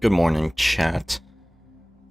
Good morning, chat.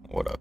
What up?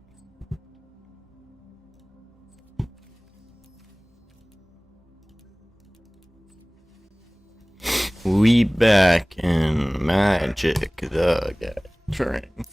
We back in Magic the Gathering.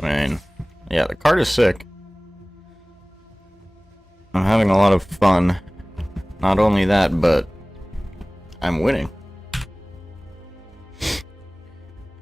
Man, yeah, the card is sick. I'm having a lot of fun. Not only that, but I'm winning. I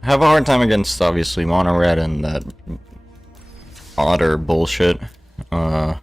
have a hard time against, obviously, mono red and that otter bullshit. Blue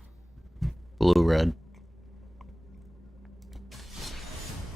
red.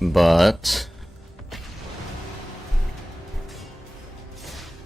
But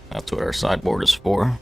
that's what our sideboard is for.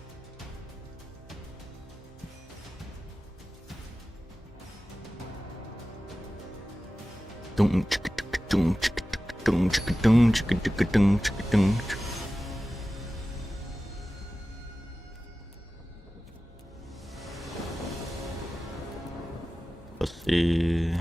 Let's see.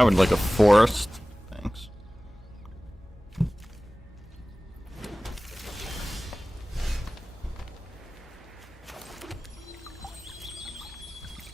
I would like a forest. Thanks.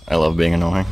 I love being annoying.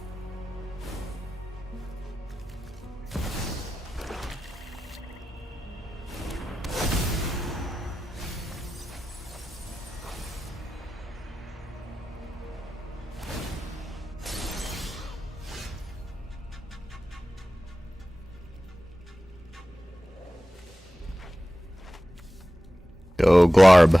Go Glarb.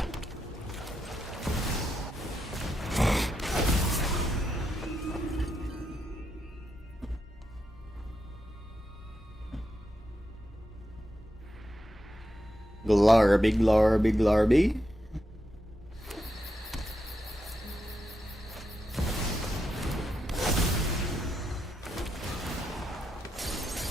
Glarby, Glarby, Glarby.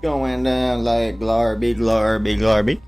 Going down like Glarby, Glarby, Glarby.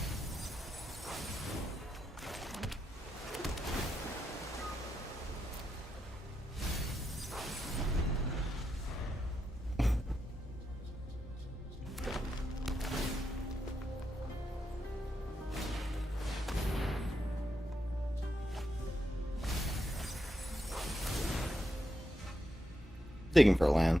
Digging for land.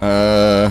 Uh...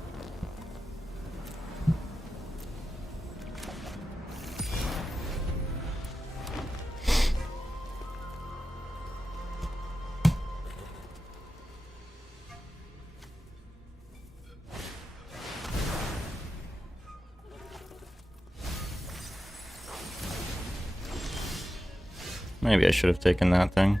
Maybe I should have taken that thing.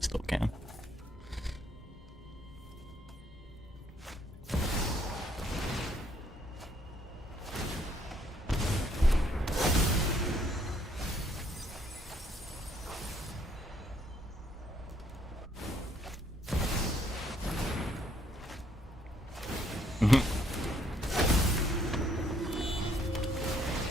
Still can.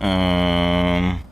Um...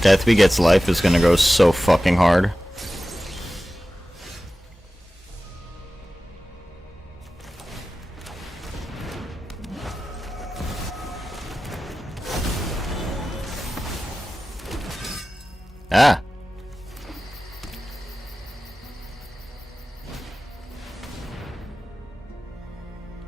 Death Begets Life is gonna go so fucking hard. Ah!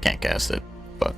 Can't cast it, but...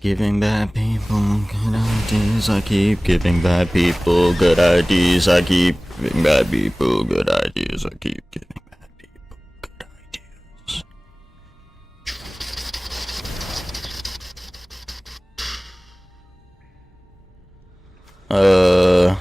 Giving bad people good ideas, I keep giving bad people good ideas, I keep giving bad people good ideas, I keep giving bad people good ideas.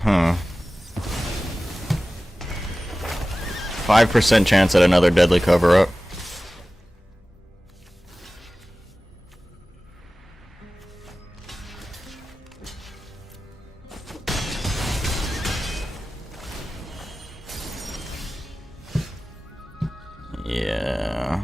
Huh. 5% chance at another deadly cover-up. Yeah.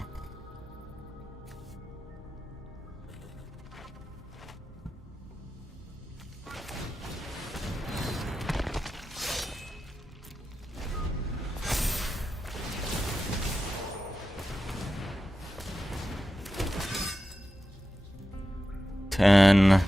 Ten.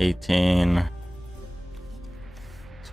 18.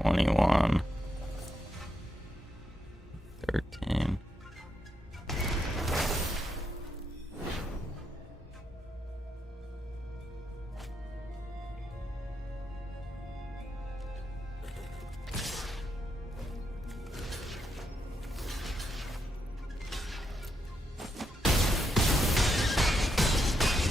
21. 13.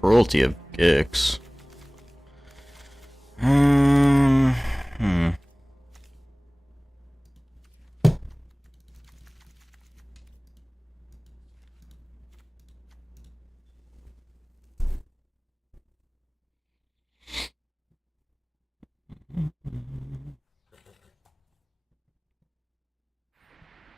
Cruelty of Gix.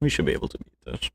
We should be able to beat this.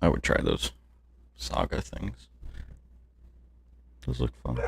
I would try those saga things. Those look fun.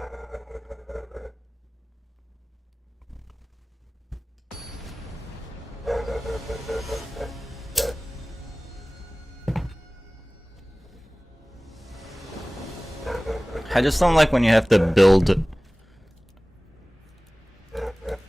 I just don't like when you have to build,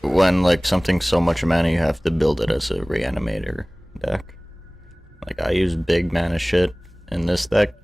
when like something's so much mana you have to build it as a reanimator deck. Like I use big mana shit in this deck,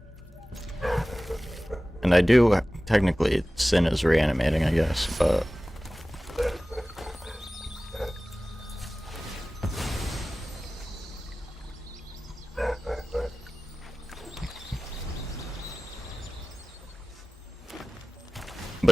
and I do technically Sin is reanimating, I guess, but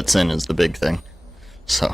Sin is the big thing, so.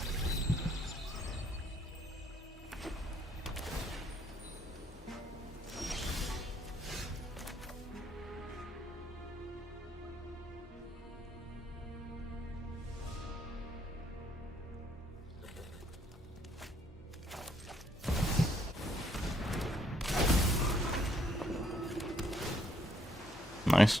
Nice.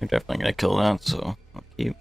You're definitely gonna kill that, so I'll keep.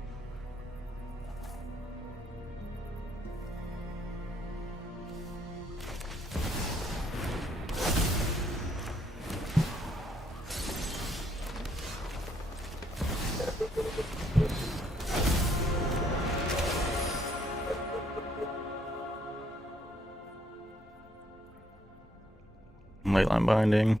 Leyline binding.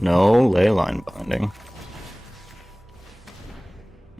No leyline binding.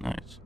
Nice.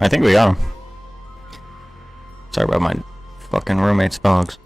I think we got him. Sorry about my fucking roommate's dogs.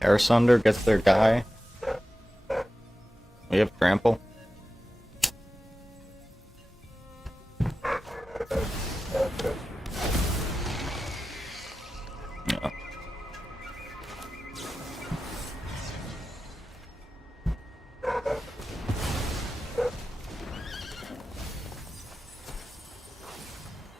Terra Sunder gets their guy. We have Trample. Yeah.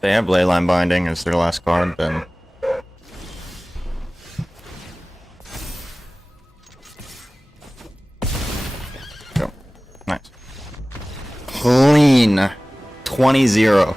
They have Leyline Binding as their last card, then. Go. Nice. Clean. 20-0.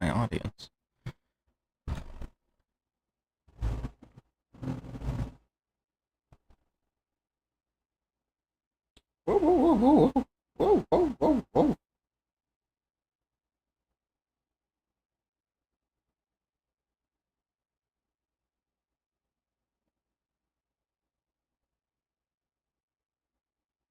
My audience. Whoa, whoa, whoa, whoa, whoa, whoa, whoa, whoa.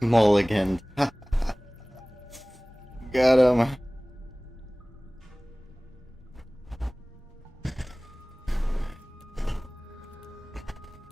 Mulligan. Got him.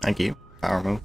Thank you. Power move.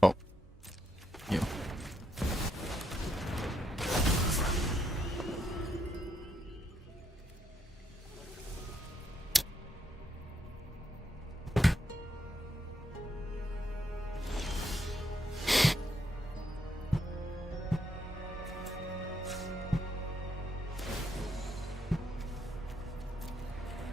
Oh. You.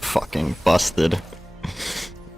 Fucking busted.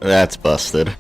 That's busted.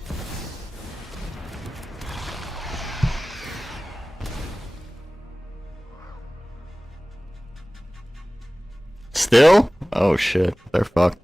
Still? Oh shit, they're fucked.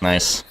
Nice.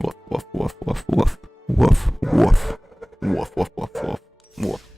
Woof, woof, woof, woof, woof, woof, woof, woof, woof, woof, woof, woof.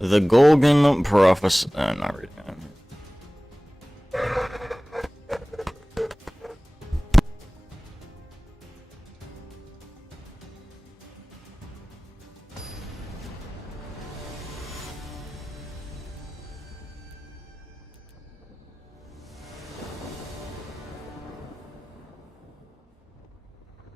The Golgan Prophecy. Not reading that.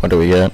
What do we get?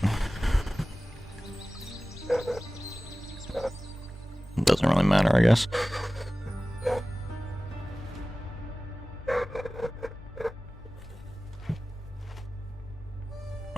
Doesn't really matter, I guess.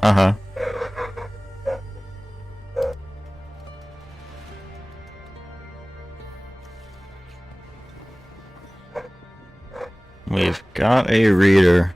Uh-huh. We've got a reader.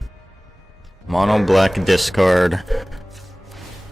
Mono black discard.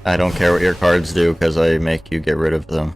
I don't care what your cards do because I make you get rid of them.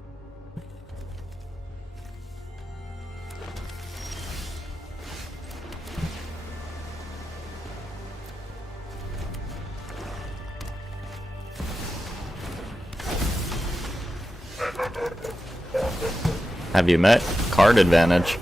Have you met card advantage?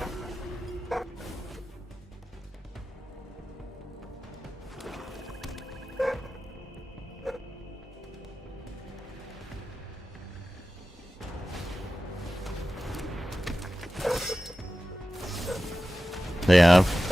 They have.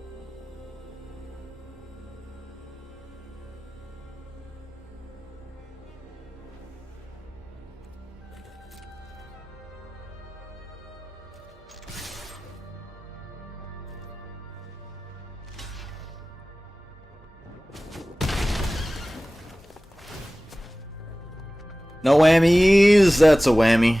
No whammies! That's a whammy.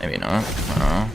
Maybe not. I don't know.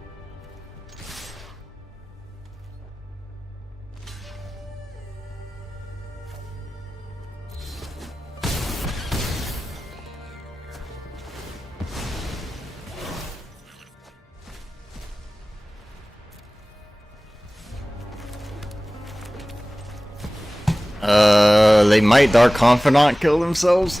They might Dark Confidant kill themselves?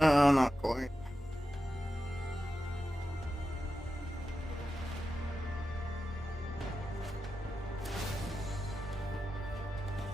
Not quite.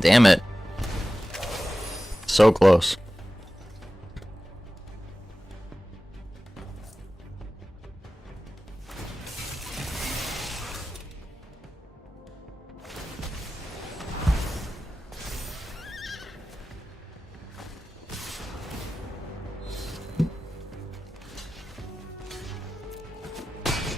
Damn it. So close.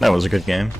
That was a good game.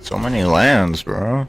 So many lands, bro.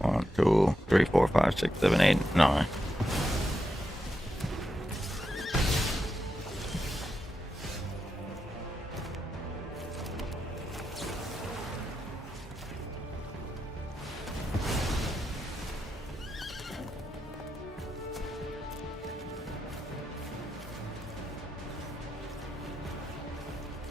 1, 2, 3, 4, 5, 6, 7, 8, 9.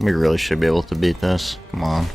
We really should be able to beat this. Come on.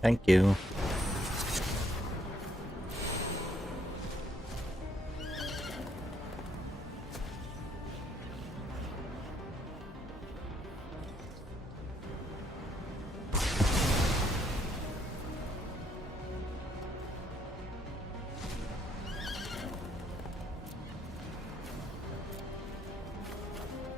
Thank you.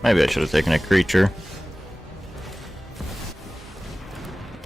Maybe I should have taken a creature.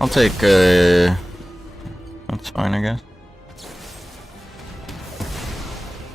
I'll take, that's fine, I guess.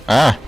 Ah!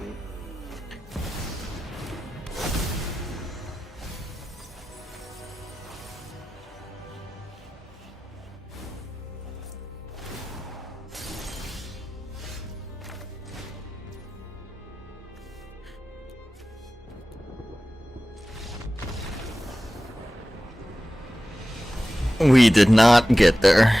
We did not get there.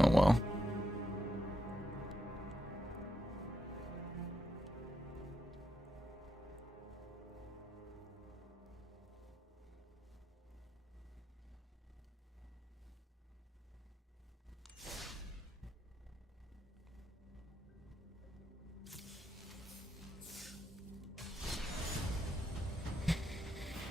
Oh well.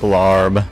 Blarb.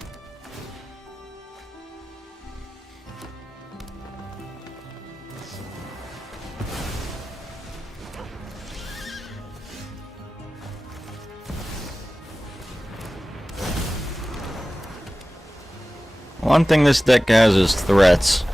One thing this deck has is threats.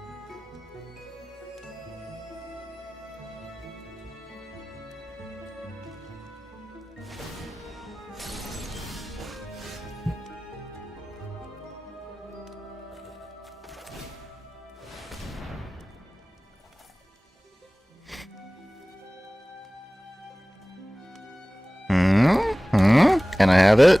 Can I have it?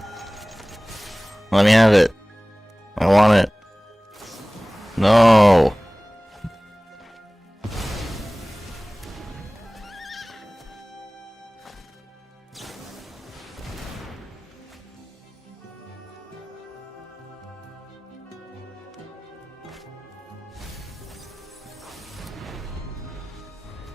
Let me have it. I want it. No.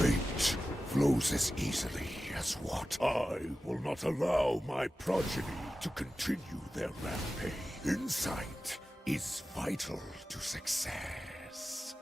Fate flows as easily as water. I will not allow my progeny to continue their rampage. Insight is vital to success.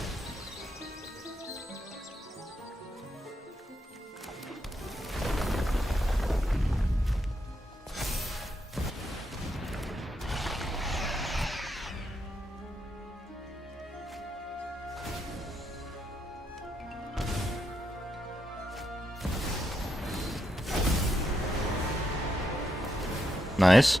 Nice.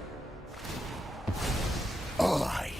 I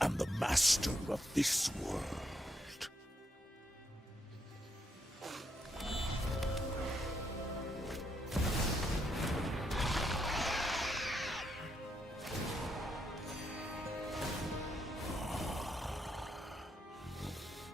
am the master of this world.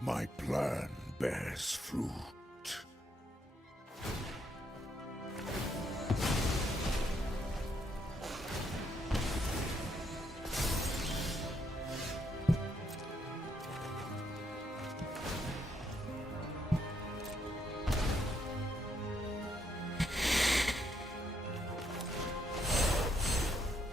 My plan bears fruit.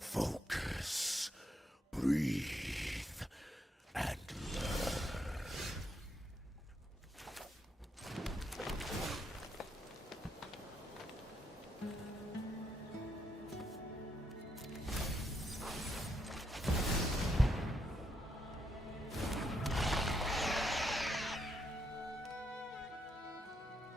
Focus, breathe, and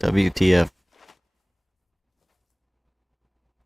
WTF.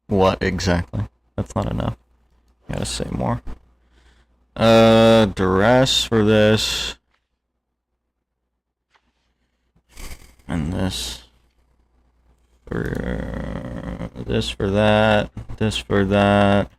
What exactly? That's not enough. Gotta say more. Duress for this. And this. For this for that. This for that.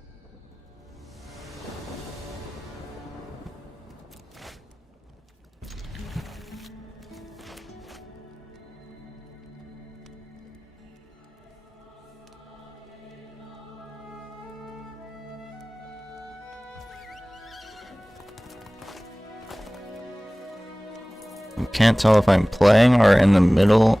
Can't tell if I'm playing or in the middle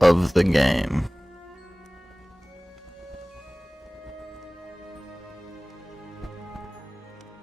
of the game.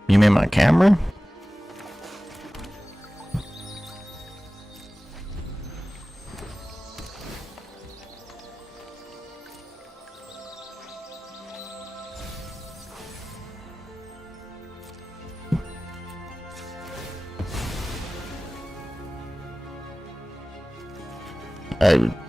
You mean my camera?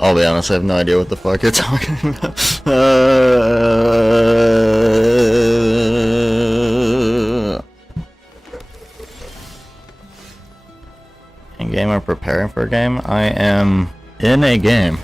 I'll be honest, I have no idea what the fuck you're talking about. In game or preparing for a game? I am in a game.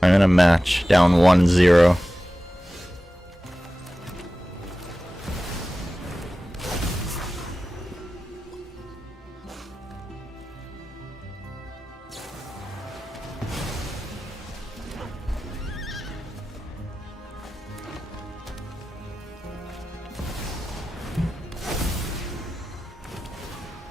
I'm in a match, down 1-0.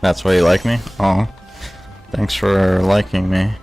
That's why you like me? Oh, thanks for liking me.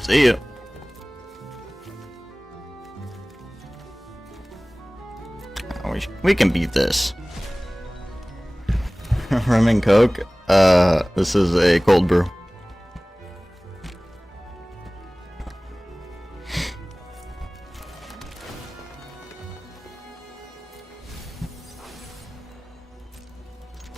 See ya. We can beat this. Rum and Coke? This is a cold brew.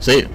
See you.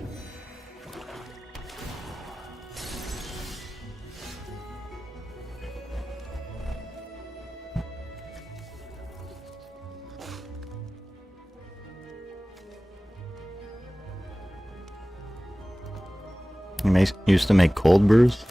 You used to make cold brews?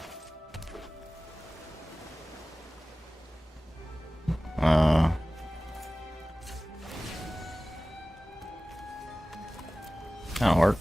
That'll work.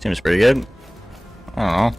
Seems pretty good. I don't know.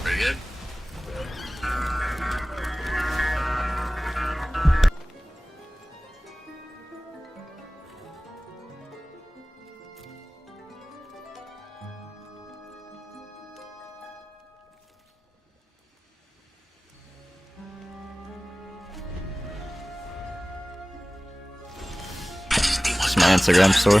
My Instagram store.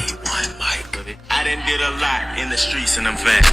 I didn't did a lot in the streets and I'm fast.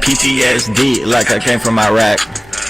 PTSD, like I came from Iraq.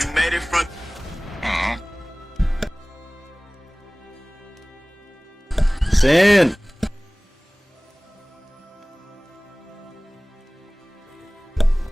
You made it from. Sin.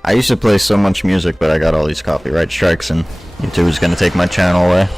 I used to play so much music, but I got all these copyright strikes, and YouTube is gonna take my channel away.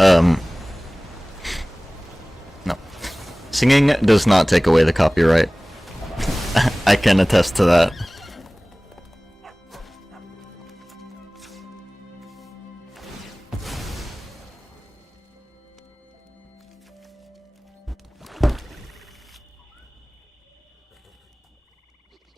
No. Singing does not take away the copyright. I can attest to that.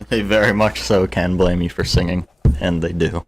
They very much so can blame you for singing, and they do.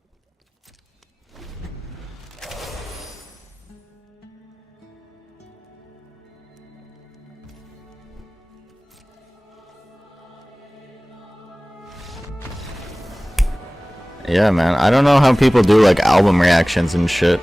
Yeah, man, I don't know how people do, like, album reactions and shit.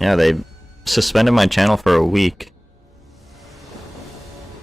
Yeah, they suspended my channel for a week.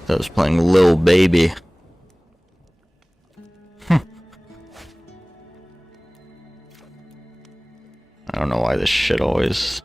I was playing Lil Baby. I don't know why this shit always...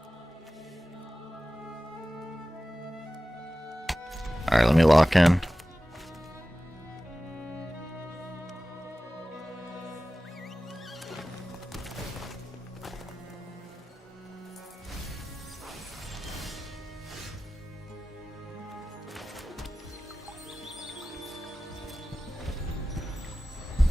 Alright, let me lock in.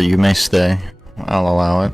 You may stay. I'll allow it.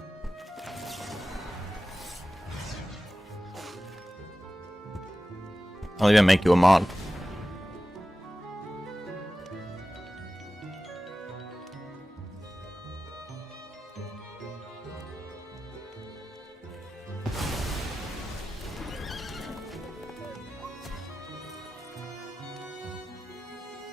I'll even make you a mod.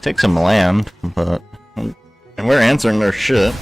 Take some land, but... And we're answering their shit.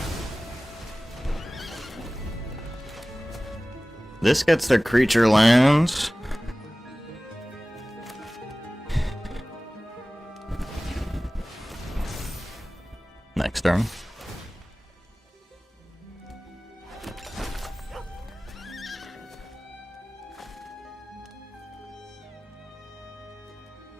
This gets their creature lands. Next turn.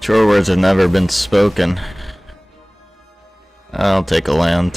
Truer words have never been spoken. I'll take a land.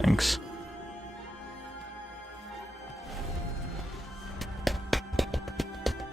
Thanks.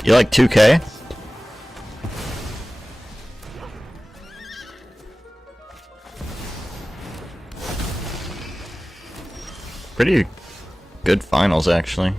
You like 2K? Pretty good finals, actually.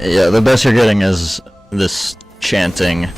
Yeah, the best you're getting is this chanting.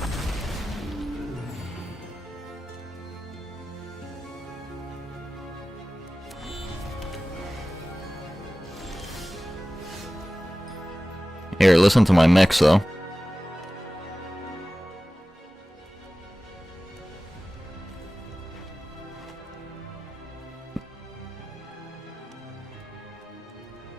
Here, listen to my mix though.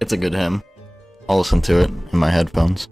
It's a good hymn. I'll listen to it in my headphones.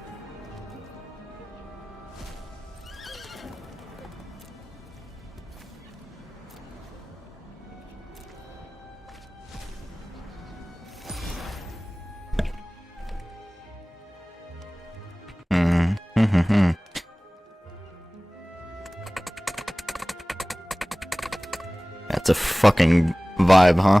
That's a fucking vibe, huh?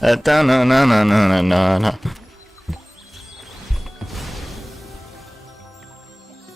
Da-na-na-na-na-na-na.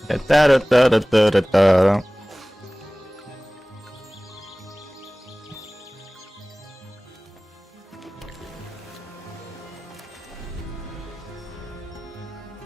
Da-da-da-da-da-da-da.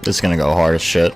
This is gonna go hard as shit.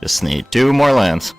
Just need 2 more lands.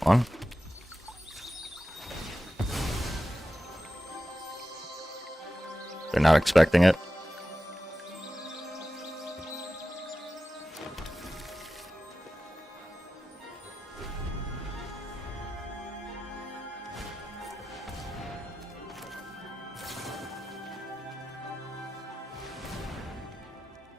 One. They're not expecting it.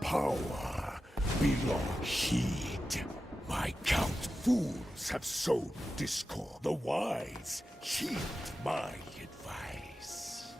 Power belongs heed. My count fools have sown discord. The wise heed my advice.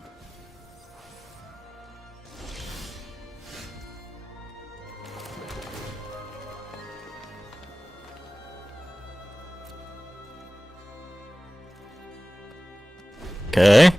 Okay.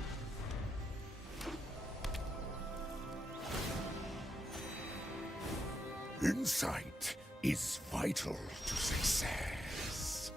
Insight is vital to success.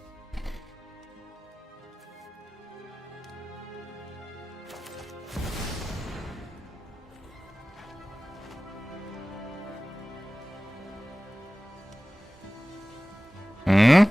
Hmm?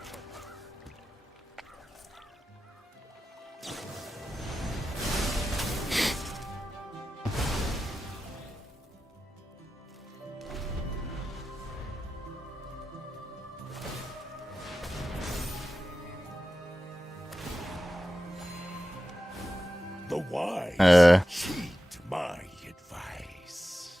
The wise heed my advice.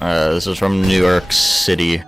This is from New York City.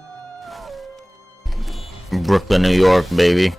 Brooklyn, New York, baby.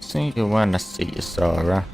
See you when I see you, Sarah.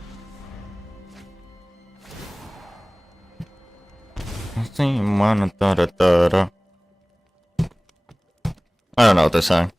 I see you when I da-da-da-da. I don't know what they're saying.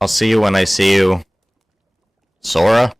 I'll see you when I see you. Sora?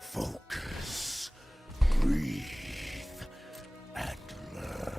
Focus, breathe, and learn.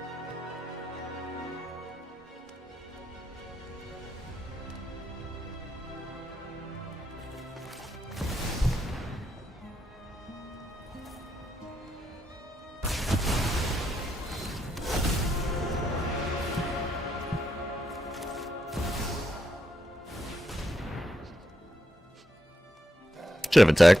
Should have attacked.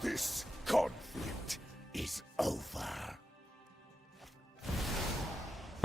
This conflict is over.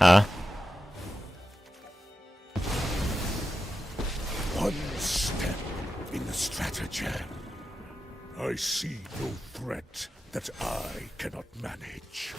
Huh? One step in the stratagem. I see no threat that I cannot manage.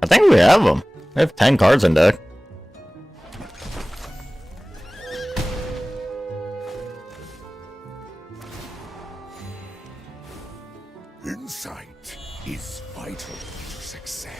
I think we have them. We have 10 cards in deck. Insight is vital to success.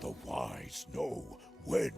The wise know when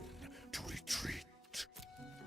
to retreat.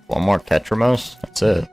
One more Ketramos? That's it.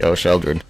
Yo, Sheldred.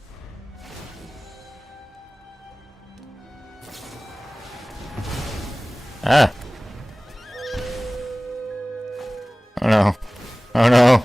Ah. Oh no. Oh no.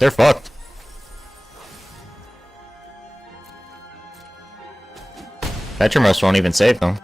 They're fucked. Petromos won't even save them.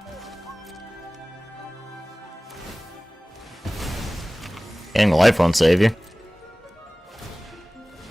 Getting life won't save you.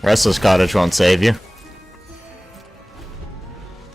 Restless Cottage won't save you.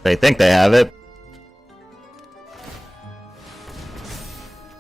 They think they have it.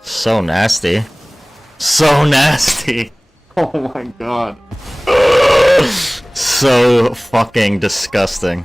So nasty. So nasty. Oh my god. So fucking disgusting.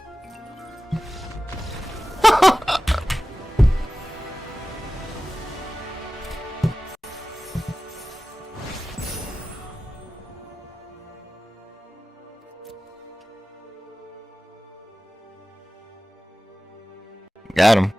Got him.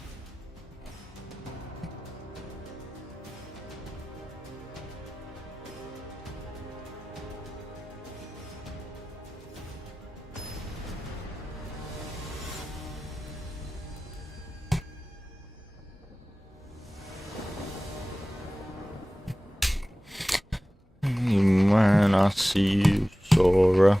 When I see you, Sora.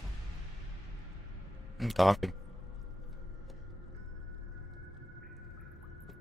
I'm talking.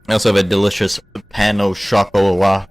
I also have a delicious pan au chocolat.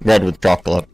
Red with chocolate.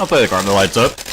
I'll play the card that lights up.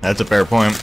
That's a fair point.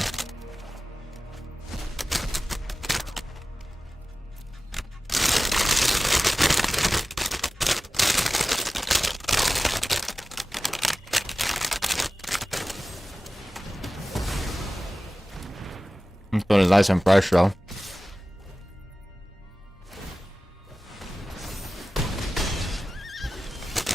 This one is nice and fresh though.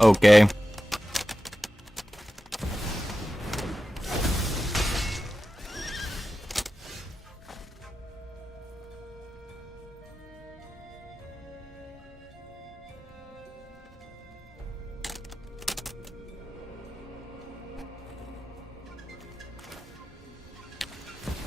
Okay.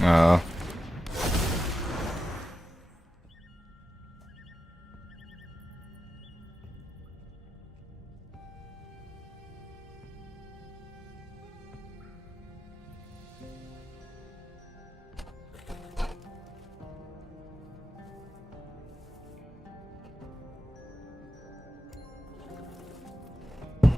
Uh.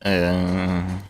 Uh.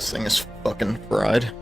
This thing is fucking fried.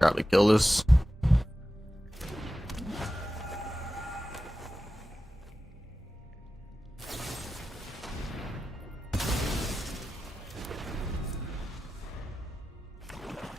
Probably kill this.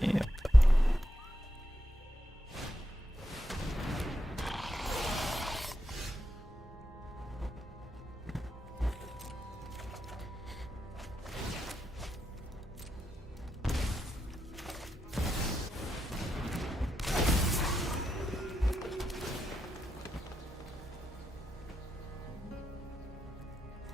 Yep.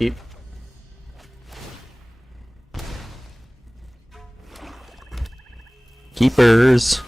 Keep. Keepers.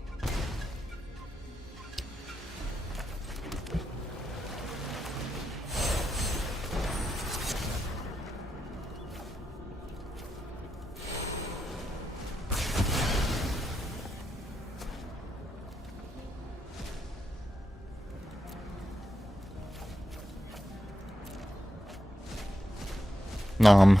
Nom.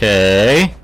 Okay.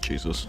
Jesus.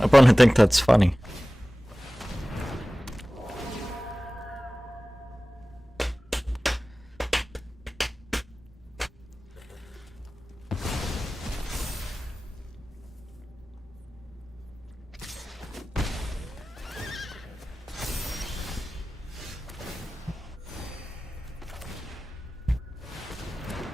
I probably think that's funny.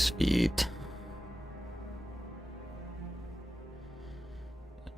6 feet.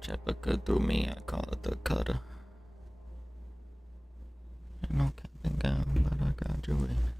Chopper cut through me, I call it the cutter. Ain't no camping gown, but I got you in.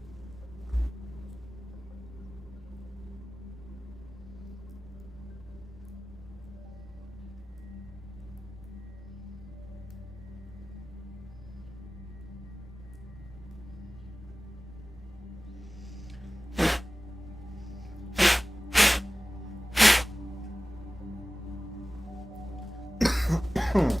The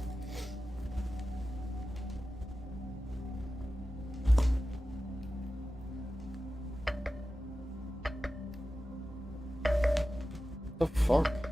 fuck?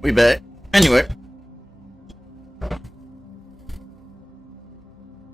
We bet. Anyway.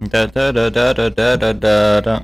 Da da da da da da da da da.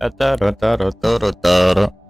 Da da da da da da da da.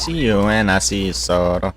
See you when I see you, Sora.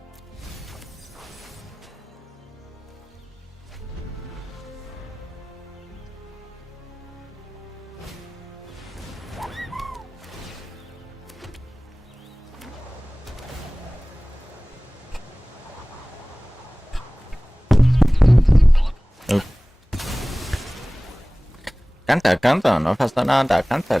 Canta, no pasa nada, canta.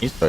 Listo.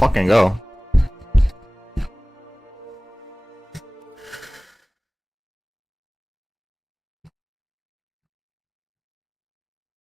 fucking go.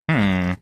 Hmm.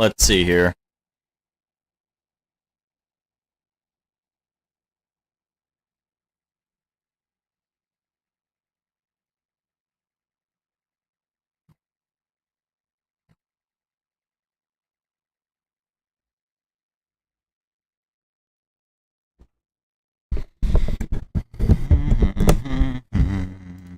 Let's see here.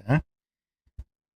Okay.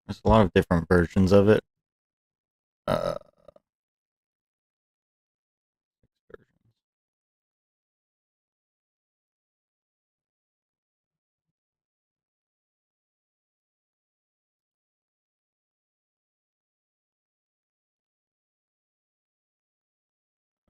There's a lot of different versions of it. Uh,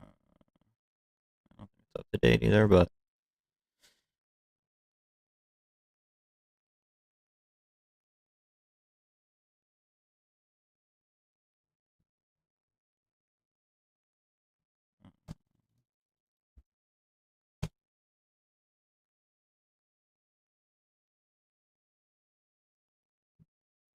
I don't think it's up to date either, but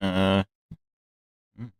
uh, mm,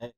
hey,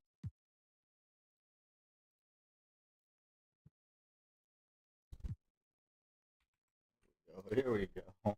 here we go.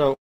So,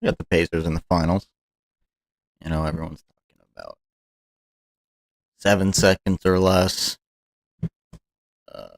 we got the Pacers in the finals. You know, everyone's talking about 7 seconds or less. Uh,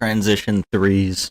transition threes.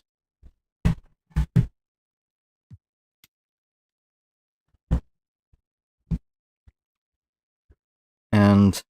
And and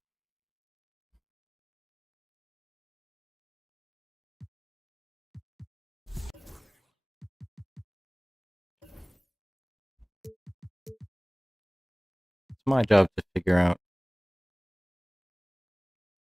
it's my job to figure out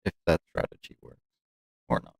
if that strategy works or not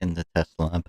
in the test lab.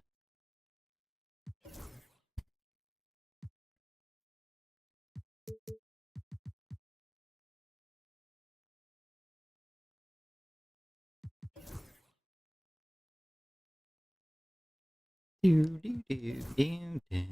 Do, do, do, do, do.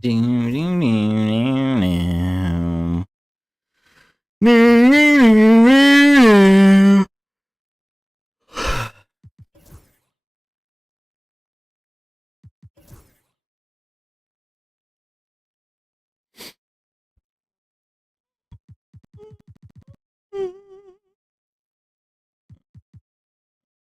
Do, do, do, do, do.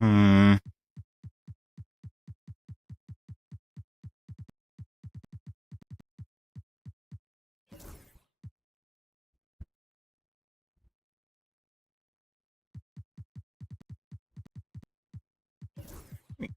Hmm.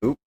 Oop.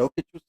Jokic was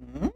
Hmm?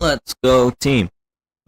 Let's go, team.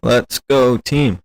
Let's go, team.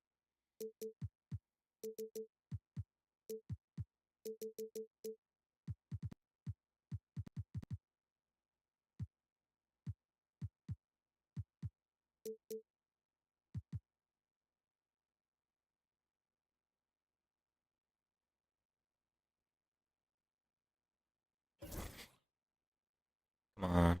Come on.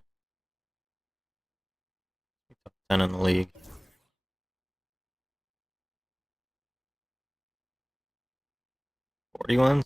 10 in the league. $41s.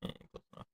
Close enough.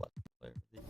Left player of the year.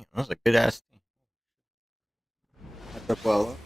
Damn, that was a good ass team. Matchup well.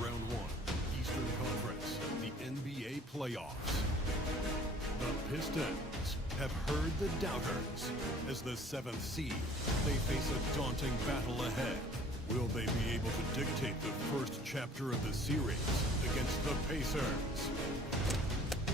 Round 1, Eastern Conference, the NBA playoffs. The Pistons have heard the doubters. As the 7th seed, they face a daunting battle ahead. Will they be able to dictate the first chapter of the series against the Pacers?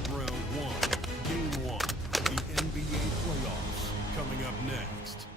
Round 1, Game 1, the NBA playoffs, coming up next.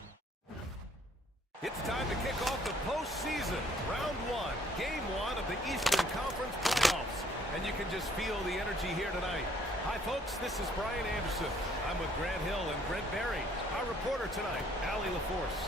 It's time to kick off the postseason. Round 1, Game 1 of the Eastern Conference playoffs. And you can just feel the energy here tonight. Hi, folks. This is Brian Anderson. I'm with Grant Hill and Brent Barry. Our reporter tonight, Allie LaForce.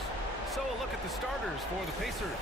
So a look at the starters for the Pacers.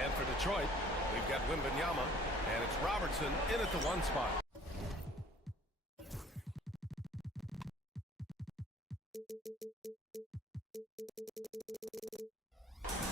And for Detroit, we've got Wembanyama, and it's Robertson in at the 1 spot.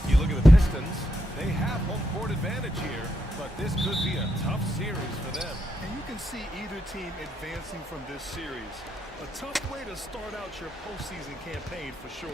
You look at the Pistons, they have home court advantage here, but this could be a tough series for them. And you can see either team advancing from this series. A tough way to start out your postseason campaign for sure.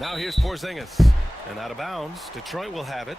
Now here's Porzingis. And out of bounds. Detroit will have it.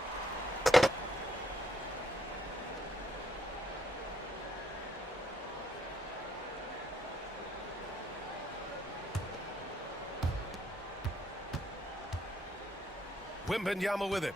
Wembanyama with it.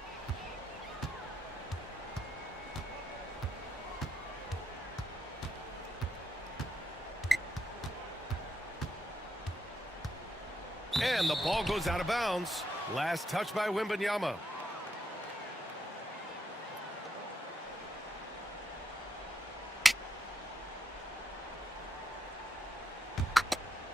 And the ball goes out of bounds. Last touch by Wembanyama.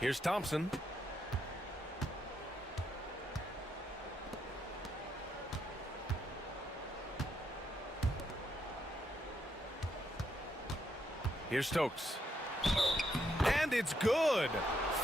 Here's Thompson. Here's Stokes. And it's good.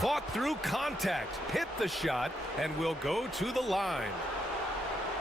Fought through contact. Hit the shot and will go to the line.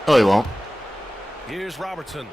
Oh, he won't. Here's Robertson.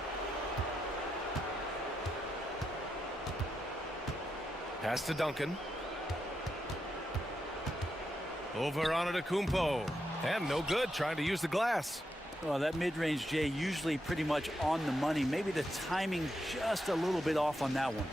Pass to Duncan. Over on Antetokounmpo. And no good, trying to use the glass. Well, that mid-range, Jay, usually pretty much on the money. Maybe the timing just a little bit off on that one.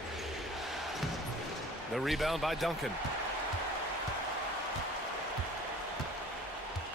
The rebound by Duncan.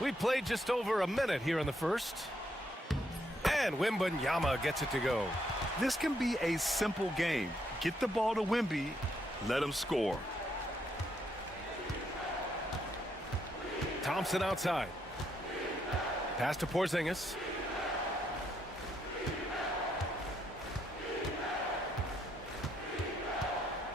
We played just over a minute here in the first. And Wembanyama gets it to go. This can be a simple game. Get the ball to Wemby, let him score. Thompson outside. Pass to Porzingis.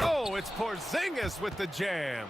Oh, it's Porzingis with the jam.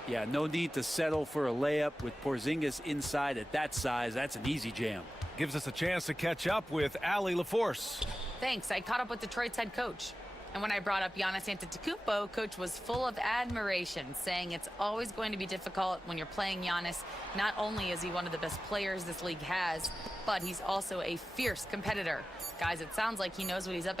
Yeah, no need to settle for a layup with Porzingis inside at that size. That's an easy jam. Gives us a chance to catch up with Allie LaForce. Thanks. I caught up with Detroit's head coach. And when I brought up Giannis Antetokounmpo, coach was full of admiration, saying it's always going to be difficult when you're playing Giannis. Not only is he one of the best players this league has, but he's also a fierce competitor. Guys, it sounds like he knows what he's up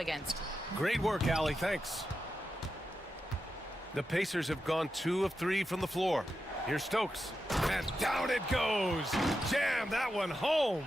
against. Great work, Allie. Thanks. The Pacers have gone 2 of 3 from the floor. Here's Stokes. And down it goes. Jam that one home.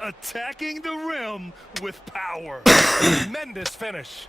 Attacking the rim with power. Tremendous finish.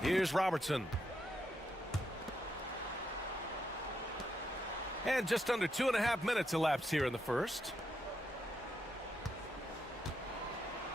Here's Robertson. And just under 2.5 minutes elapsed here in the first.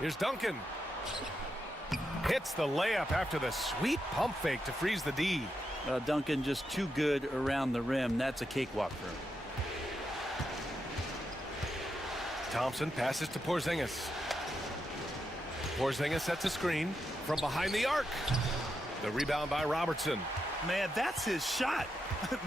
Here's Duncan. Hits the layup after the sweet pump fake to freeze the D. Duncan just too good around the rim. That's a cakewalk for him. Thompson passes to Porzingis. Porzingis sets a screen from behind the arc. The rebound by Robertson. Man, that's his shot.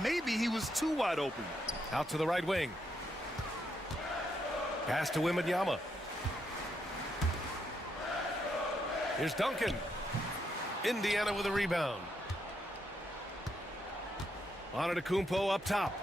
Maybe he was too wide open. Out to the right wing. Pass to Wembanyama. Here's Duncan. Indiana with a rebound. Antetokounmpo up top.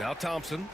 Now Thompson.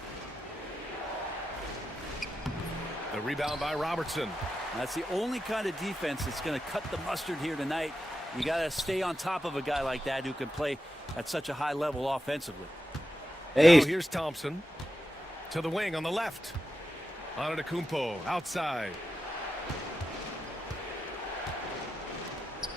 The rebound by Robertson. That's the only kind of defense that's going to cut the mustard here tonight. You got to stay on top of a guy like that who can play at such a high level offensively. Hey. Now here's Thompson. To the wing on the left. Antetokounmpo outside.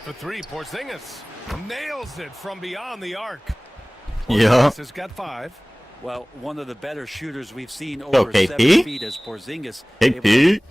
For 3, Porzingis nails it from beyond the arc. Yeah. Has got 5. Well, one of the better shooters we've seen Yo, over KP? 7 feet as Porzingis. KP.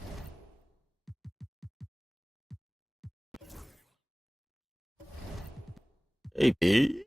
KP.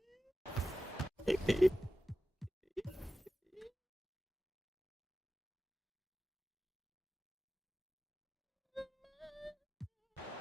KP.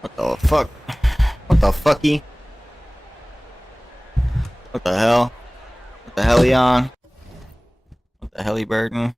What the fuck? What the fucky? What the hell? What the hell, Leon? What the hell, Burton?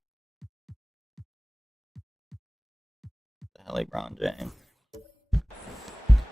What the hell, LeBron James?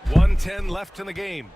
1:10 left in the game.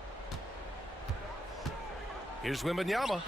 Here's Wembanyama.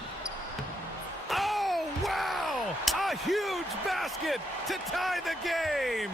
Oh, wow! A huge basket to tie the game!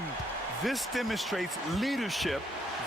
This demonstrates leadership.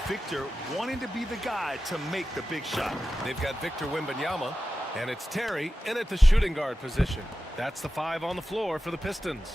Victor wanting to be the guy to make the big shot. They've got Victor Wembanyama, And it's Terry in at the shooting guard position. That's the 5 on the floor for the Pistons.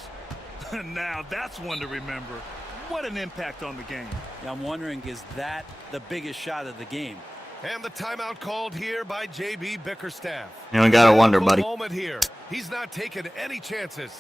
Now that's one to remember. What an impact on the game. Yeah, I'm wondering, is that the biggest shot of the game? And the timeout called here by J.B. Bickerstaff. You don't gotta wonder, buddy. Moment here. He's not taking any chances.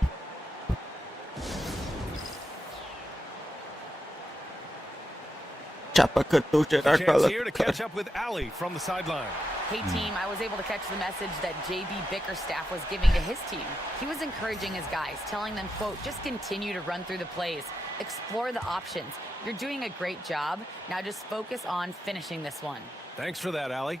Chance here to catch up with Ali from the sideline. Hey team, I was able to catch the message that JB Bickerstaff was giving to his team. He was encouraging his guys, telling them, quote, just continue to run through the plays, explore the options. You're doing a great job. Now just focus on finishing this one. Thanks for that, Ali.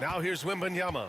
Now here's Wembanyama.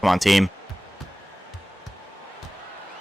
Come on, team.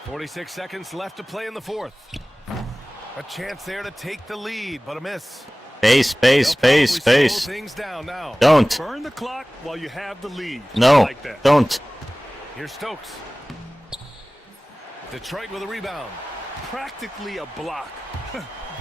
46 seconds left to play in the fourth. A chance there to take the lead, but a miss. Space. Slow things down now. Don't. Burn the clock while you have the lead. No, Like that. don't. Here's Stokes. Detroit with a rebound. Practically a block.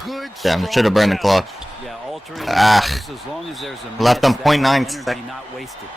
Good. Damn, should have burned the clock. Yeah, altering the process as long as there's a Left miss, them 0.9 energy seconds. not wasted.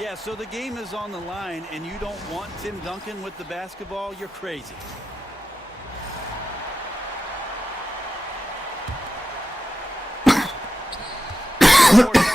Yeah, so the game is on the line, and you don't want Tim Duncan with the basketball. You're crazy.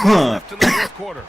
Left in the fourth quarter.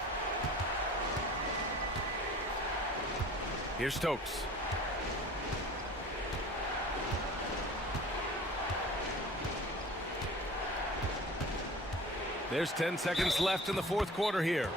Here's Stokes. There's 10 seconds left in the fourth quarter here.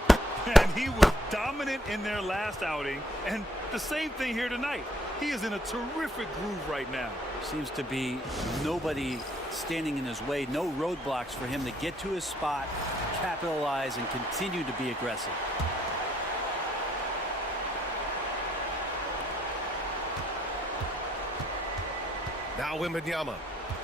And he was dominant in their last outing, and the same thing here tonight. He is in a terrific groove right now. Seems to be nobody standing in his way, no roadblocks for him to get to his spot, capitalize, and continue to be aggressive. Now Wembanyama.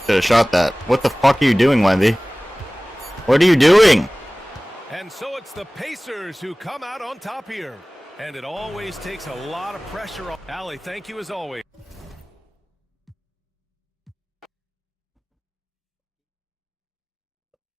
Should have shot that. What the fuck are you doing, Wendy? What are you doing? And so it's the Pacers who come out on top here. And it always takes a lot of pressure on. Ali, thank you as always.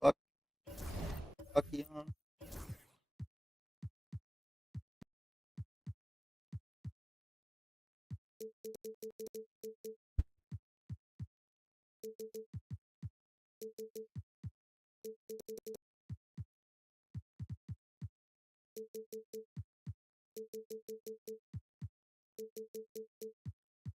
Fuck you.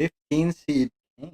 Fifteen seed Kings.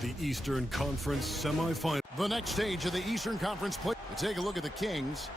The Eastern Conference semifinal. The next stage of the Eastern Conference play. Take a look at the Kings.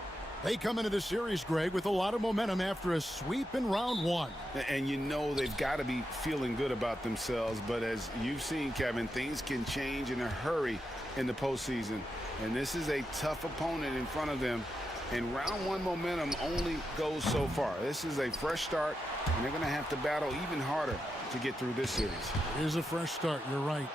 They come into the series, Greg, with a lot of momentum after a sweep in round one. And you know they've got to be feeling good about themselves. But as you've seen, Kevin, things can change in a hurry in the postseason. And this is a tough opponent in front of them. And round one momentum only goes so far. This is a fresh start, and they're going to have to battle even harder to get through this series. It is a fresh start, you're right.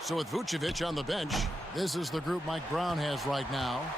So with Vucevic on the bench, this is the group Mike Brown has right now.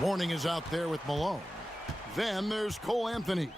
Mourning is out there with Malone. Then there's Cole Anthony.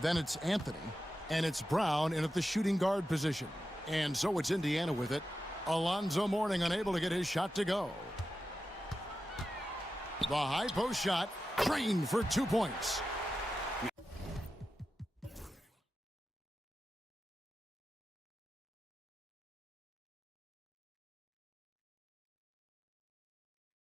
Then it's Anthony. And it's Brown in at the shooting guard position. And so it's Indiana with it. Alonzo Mourning unable to get his shot to go. The high post shot, trained for 2 points.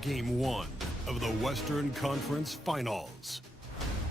Game 1 of the Western Conference Finals.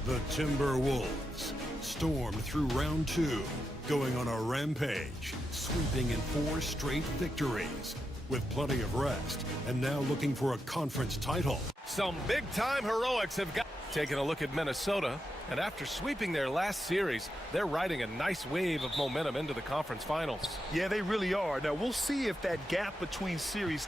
The Timberwolves stormed through round 2, going on a rampage, sweeping in 4 straight victories, with plenty of rest, and now looking for a conference title. Some big-time heroics have got. Taking a look at Minnesota, and after sweeping their last series, they're riding a nice wave of momentum into the conference finals. Yeah, they really are. Now, we'll see if that gap between series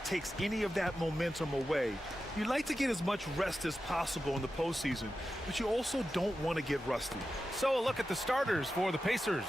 takes any of that momentum away. You'd like to get as much rest as possible in the postseason, but you also don't want to get rusty. So a look at the starters for the Pacers.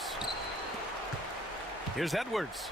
Here's Edwards.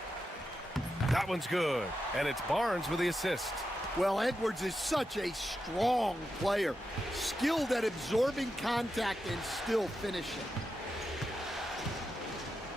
That one's good, and it's Barnes with the assist. Well, Edwards is such a strong player, skilled at absorbing contact and still finishing.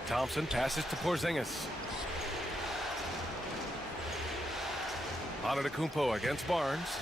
Thompson passes to Porzingis. Antetokounmpo against Barnes.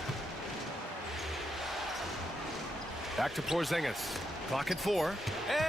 Back to Porzingis. Clock at 4,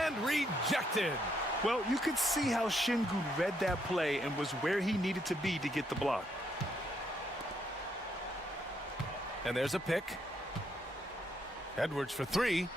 and rejected. Well, you could see how Şengün read that play and was where he needed to be to get the block. And there's a pick. Edwards for 3.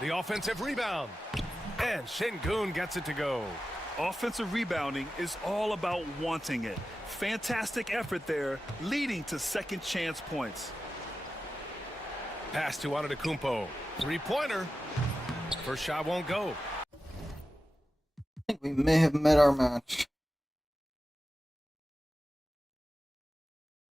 The offensive rebound. And Şengün gets it to go. Offensive rebounding is all about wanting it. Fantastic effort there, leading to second chance points. Pass to Antetokounmpo. 3-pointer. First shot won't go. I think we may have met our match.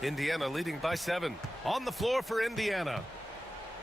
Indiana leading by 7. On the floor for Indiana.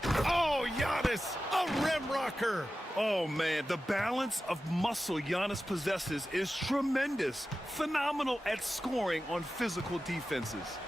Oh, Giannis, a rim rocker. Oh, man, the balance of muscle Giannis possesses is tremendous. Phenomenal at scoring on physical defenses.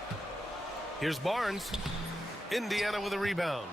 Here's Barnes. Indiana with a rebound.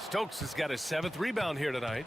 Stokes has got his 7th rebound here tonight.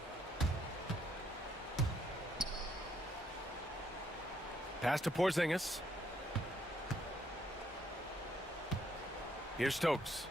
Pass to Porzingis. Here's Stokes.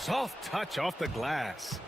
Soft touch off the glass.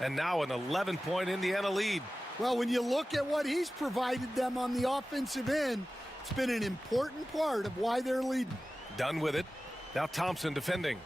And now an 11-point Indiana lead. Well, when you look at what he's provided them on the offensive end, it's been an important part of why they're leading. Done with it. Now Thompson defending.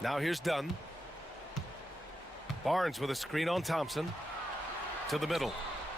Now here's Dunn. Barnes with a screen on Thompson. To the middle.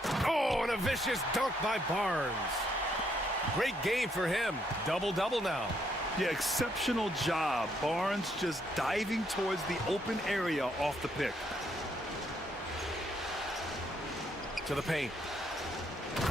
Oh, and a vicious dunk by Barnes. Great game for him. Double-double now. Yeah, exceptional job. Barnes just diving towards the open area off the pick. To the paint.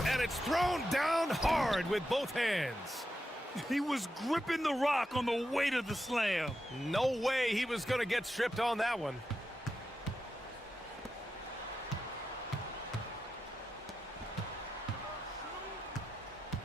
And it's thrown down hard with both hands. He was gripping the rock on the weight of the slam. No way he was going to get stripped on that one.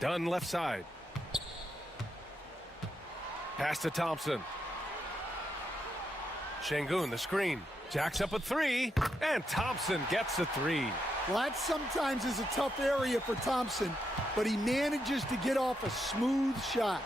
Dunn left side. Pass to Thompson. Şengün, the screen. Jacks up a three, and Thompson gets a three. Well, that sometimes is a tough area for Thompson, but he manages to get off a smooth shot.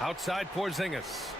Outside Porzingis.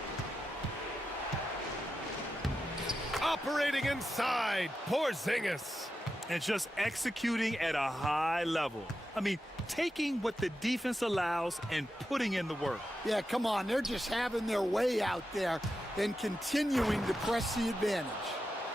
Operating inside, Porzingis. And just executing at a high level. I mean, taking what the defense allows and putting in the work. Yeah, come on. They're just having their way out there and continuing to press the advantage.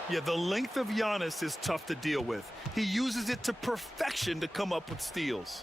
Yeah, the length of Giannis is tough to deal with. He uses it to perfection to come up with steals.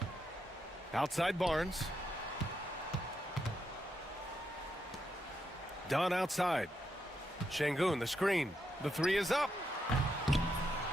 Outside Barnes. Dunn outside. Şengün, the screen. The three is up.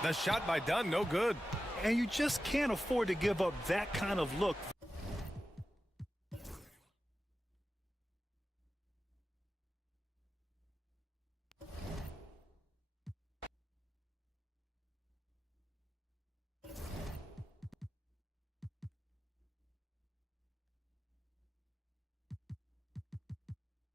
The shot by Dunn, no good. And you just can't afford to give up that kind of look.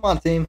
Come on, team.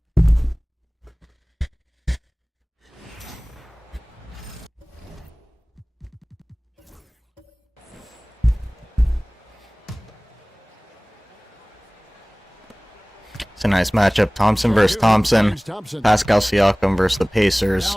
It's a nice matchup. Thompson versus Thompson. Pascal Siakam versus the Pacers.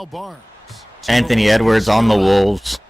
Anthony Edwards on the Wolves.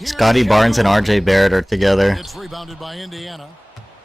Scotty Barnes and RJ Barrett are together. It's rebounded by Indiana.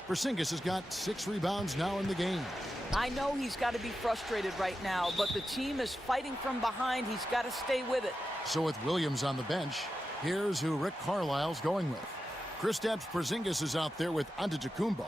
Porzingis has got 6 rebounds now in the game. I know he's got to be frustrated right now, but the team is fighting from behind. He's got to stay with it. So with Williams on the bench, here's who Rick Carlisle's going with. Kristaps Porzingis is out there with Antetokounmpo.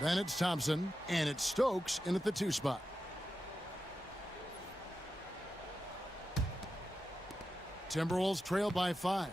Then it's Thompson, and it's Stokes in at the 2 spot. Timberwolves trail by 5.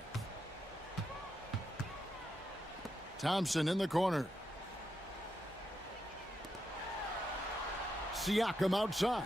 Thompson in the corner. Siakam outside.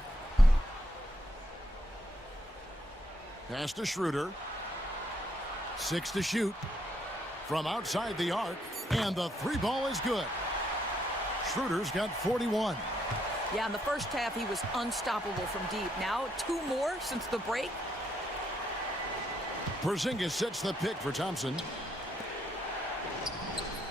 Pass to Schroeder. 6 to shoot. From outside the arc. And the 3-ball is good. Schroeder's got 41. Yeah, in the first half, he was unstoppable from deep. Now, 2 more since the break. Porzingis sets the pick for Thompson.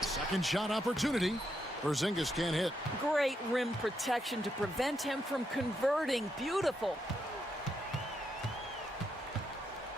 Second shot opportunity. Porzingis can't hit. Great rim protection to prevent him from converting. Beautiful.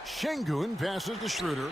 Şengün passes to Schroeder.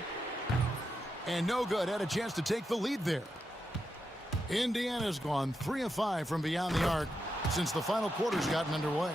And no good. Had a chance to take the lead there. Indiana's gone 3 of 5 from beyond the arc since the final quarter's gotten underway.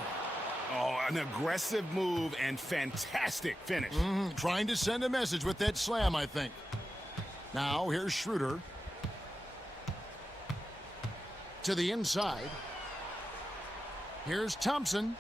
Oh, an aggressive move and fantastic finish. Trying to send a message with that slam, I think. Now, here's Schroeder. To the inside. Here's Thompson.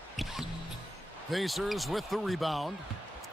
Pacers with the rebound.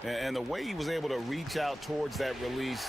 And the way he was able to reach out towards that release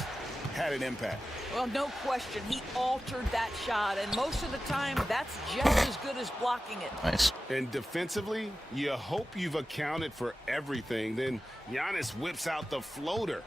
had an impact. Well, no question. He altered that shot, and most of the time, that's just as good as blocking it. Nice. And defensively, you hope you've accounted for everything. Then Giannis whips out the floater.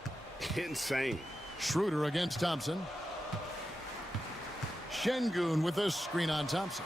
insane. Schroeder against Thompson. Şengün with a screen on Thompson.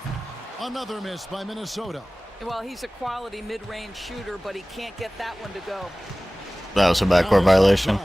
Another miss by Minnesota. Well, he's a quality mid-range shooter, but he can't get that one to go. That was a backcourt violation.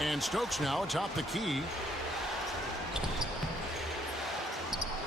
And Stokes now atop the key.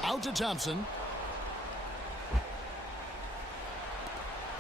Out to Thompson.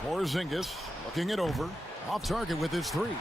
Porzingis looking it over. Off target with his three.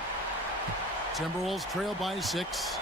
Timberwolves trail by 6.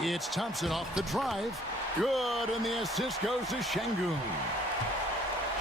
It's Thompson off the drive. Good, and the assist goes to Şengün.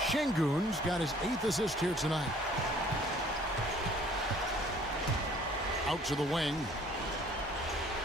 Şengün's got his 8th assist here tonight. Out to the wing.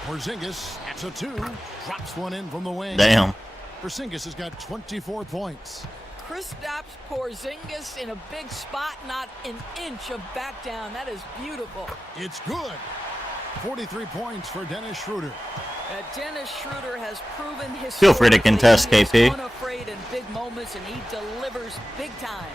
Porzingis, that's a 2. Drops one in from the wing. Damn. Porzingis has got 24 points. Kristaps Porzingis in a big spot, not an inch of back down. That is beautiful. It's good. 43 points for Dennis Schroeder. Dennis Schroeder has proven his. Feel free to contest, he is KP. unafraid in big moments, and he delivers big time.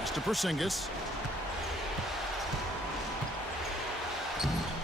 Pass to Porzingis.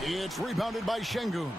It's rebounded by Şengün.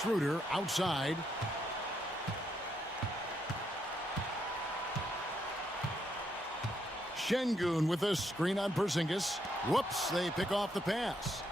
Schroeder outside. Şengün with a screen on Porzingis. Whoops, they pick off the pass.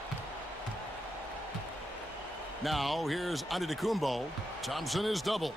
Now here's Antetokounmpo. Thompson is doubled.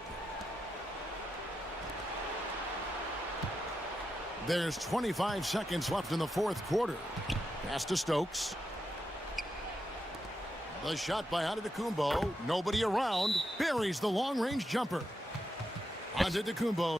There's 25 seconds left in the 4th quarter. Pass to Stokes. The shot by Antetokounmpo. Nobody around. Buries the long-range jumper. Antetokounmpo.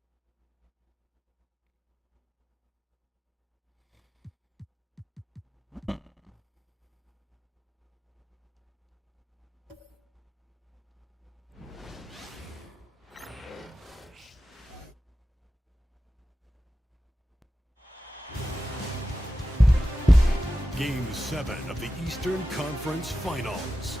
Game 7 of the Eastern Conference Finals.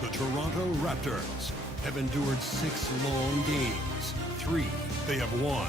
The Toronto Raptors have endured 6 long games. 3 they have won,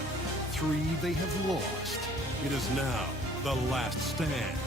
3 they have lost. It is now the last stand.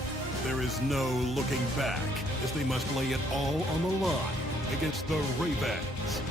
There is no looking back as they must lay it all on the line against the Ravens.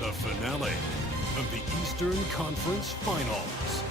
The finale of the Eastern Conference Finals.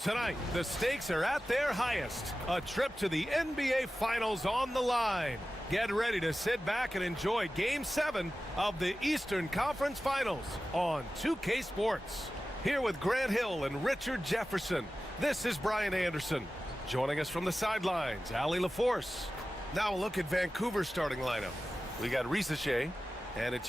Tonight, the stakes are at their highest. A trip to the NBA Finals on the line. Get ready to sit back and enjoy Game 7 of the Eastern Conference Finals on 2K Sports. Here with Grant Hill and Richard Jefferson, this is Brian Anderson. Joining us from the sidelines, Ali LaForce. Now a look at Vancouver's starting lineup. We got Risache, and it's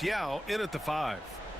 Yao in at the 5.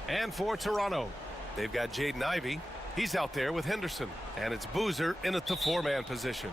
And for Toronto, they've got Jaden Ivey. He's out there with Henderson, and it's Boozer in at the 4-man position.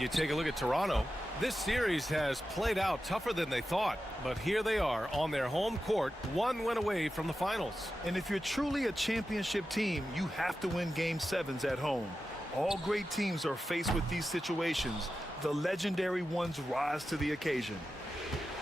You take a look at Toronto. This series has played out tougher than they thought, but here they are on their home court, 1 win away from the finals. And if you're truly a championship team, you have to win Game 7s at home. All great teams are faced with these situations. The legendary ones rise to the occasion.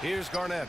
Here's Garnett.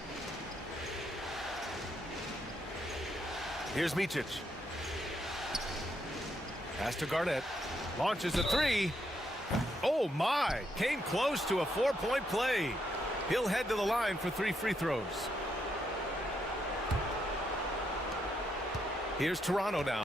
Here's Micic. Pass to Garnett. Launches a 3. Oh my! Came close to a 4-point play. He'll head to the line for 3 free throws. Here's Toronto now.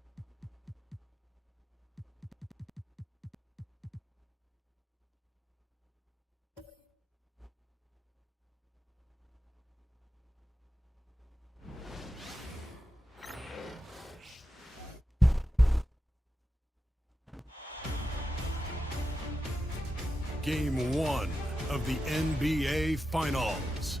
Game 1 of the NBA Finals.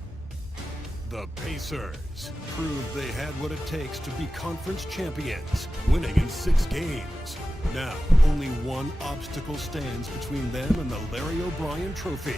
The Pacers proved they had what it takes to be conference champions, winning in 6 games. Now, only one obstacle stands between them and the Larry O'Brien Trophy.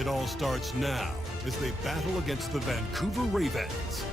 It all starts now as they battle against the Vancouver Ravens.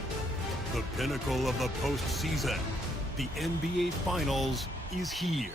The pinnacle of the postseason, the NBA Finals, is here.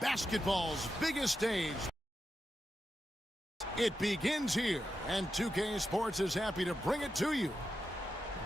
Basketball's biggest stage. It begins here, and 2K Sports is happy to bring it to you.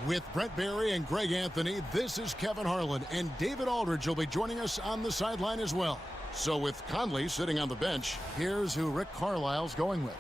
With Brett Barry and Greg Anthony, this is Kevin Harlan, and David Aldridge will be joining us on the sideline as well. So with Conley sitting on the bench, here's who Rick Carlisle's going with.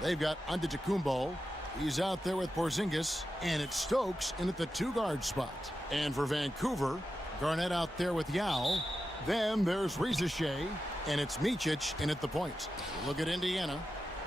They've got Antetokounmpo. He's out there with Porzingis, and it's Stokes in at the 2-guard spot. And for Vancouver, Garnett out there with Yao. Then there's Riziche, and it's Micic in at the point. Look at Indiana.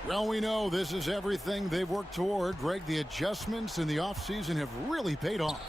Well, we know this is everything they've worked toward. Greg, the adjustments in the offseason have really paid off.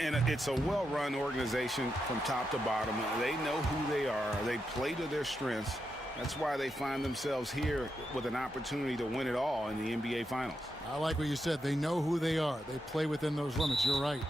And it's a well-run organization from top to bottom. They know who they are. They play to their strengths. That's why they find themselves here with an opportunity to win it all in the NBA Finals. I like what you said. They know who they are. They play within those limits. You're right.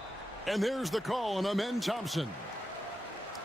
And there's the call on Amen Thompson.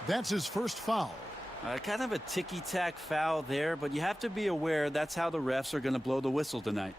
That's his first foul. Kind of a ticky-tack foul there, but you have to be aware that's how the refs are going to blow the whistle tonight.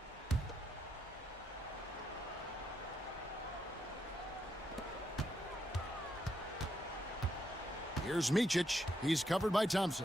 Here's Micic. He's covered by Thompson.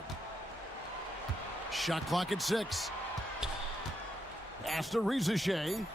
Shot clock at 6. Pass to Riziche.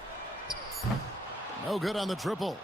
No good on the triple.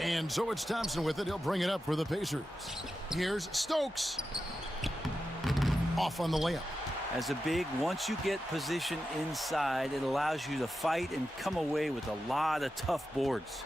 And so it's Thompson with it. He'll bring it up for the Pacers. Here's Stokes. Off on the layup. As a big, once you get position inside, it allows you to fight and come away with a lot of tough boards.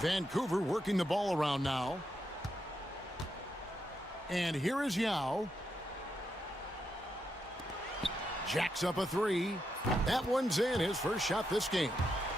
Vancouver working the ball around now. And here is Yao. Jacks up a 3. That one's in. His first shot this game.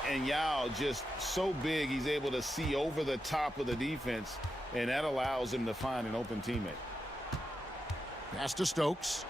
And Yao just so big, he's able to see over the top of the defense, and that allows him to find an open teammate. Pass to Stokes.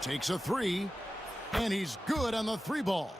Takes a 3, and he's good on the 3-ball.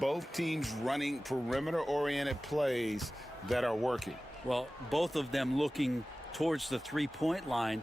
Both teams running perimeter-oriented plays that are working. Well, both of them looking towards the 3-point line,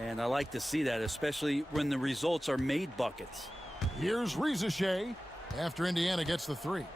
and I like to see that, especially when the results are made buckets. Here's Riziche after Indiana gets the 3.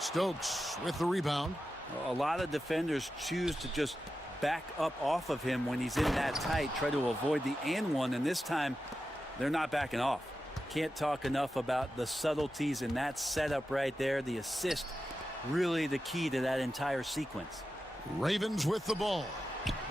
Stokes with the rebound. A lot of defenders choose to just back up off of him when he's in that tight, try to avoid the and one, and this time they're not backing off. Can't talk enough about the subtleties in that setup right there. The assist, really the key to that entire sequence. Ravens with the ball.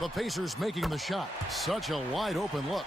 The Pacers making the shot. Such a wide open look.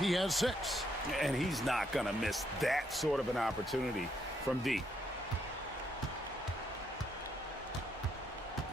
He has 6. And he's not going to miss that sort of an opportunity from deep.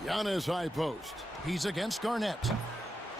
Giannis high post. He's against Garnett.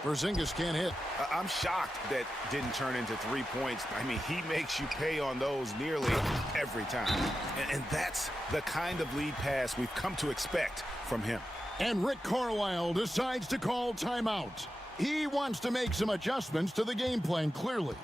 Porzingis can't hit. I'm shocked that didn't turn into 3 points. I mean, he makes you pay on those nearly every time. And that's the kind of lead pass we've come to expect from him. And Rick Carlisle decides to call timeout. He wants to make some adjustments to the game plan, clearly.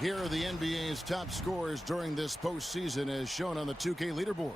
Here are the NBA's top scorers during this postseason as shown on the 2K leaderboard.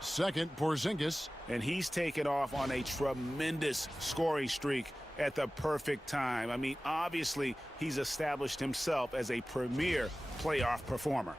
Second, Porzingis. And he's taken off on a tremendous scoring streak at the perfect time. I mean, obviously, he's established himself as a premier playoff performer.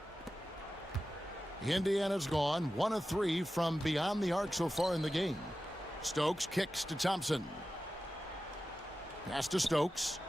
Indiana's gone 1 of 3 from beyond the arc so far in the game. Stokes kicks to Thompson. Pass to Stokes.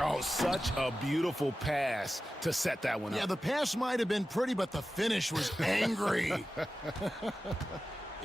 Oh, such a beautiful pass to set that one up. Yeah, the pass might have been pretty, but the finish was angry.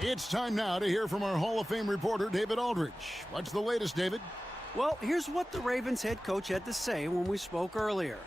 It's time now to hear from our Hall of Fame reporter, David Aldridge. What's the latest, David? Well, here's what the Ravens head coach had to say when we spoke earlier.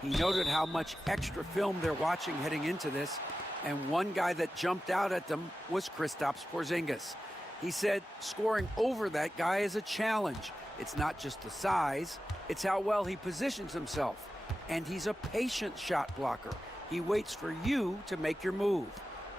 He noted how much extra film they're watching heading into this, and one guy that jumped out at them was Kristaps Porzingis. He said scoring over that guy is a challenge. It's not just the size, it's how well he positions himself. And he's a patient shot blocker. He waits for you to make your move.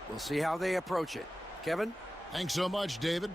We'll see how they approach it. Kevin? Thanks so much, David.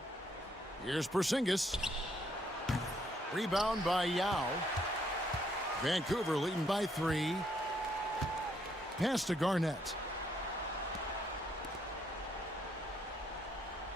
Here's Porzingis. Rebound by Yao. Vancouver leading by 3. Pass to Garnett.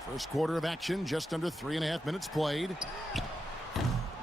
First quarter of action, just under 3.5 minutes played.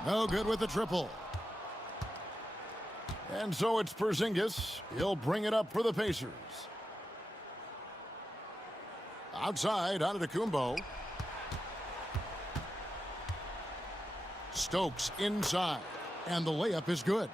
No good with the triple. And so it's Porzingis. He'll bring it up for the Pacers. Outside, Antetokounmpo. Stokes inside. And the layup is good.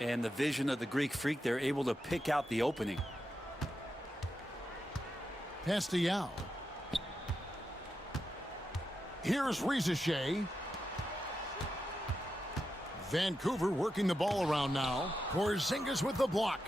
And the vision of the Greek Freak, they're able to pick out the opening. Pass to Yao. Here's Rizachet. Vancouver working the ball around now. Porzingis with the block.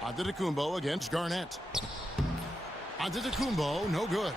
Antetokounmpo against Garnett. Antetokounmpo, no good.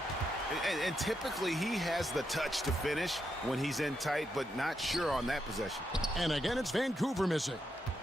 And typically he has the touch to finish when he's in tight, but not sure on that possession. And again, it's Vancouver missing.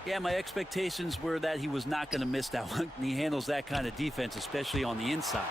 Yeah, my expectations were that he was not going to miss that one. And he handles that kind of defense, especially on the inside.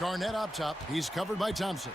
Garnett up top. He's covered by Thompson.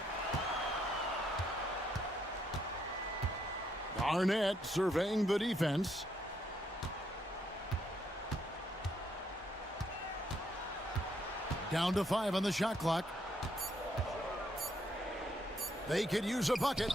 Garnett surveying the defense. Down to 5 on the shot clock. They could use a bucket.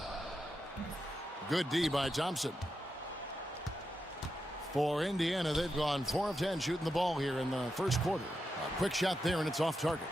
Good D by Thompson. For Indiana, they've gone 4 of 10 shooting the ball here in the first quarter. A quick shot there, and it's off target.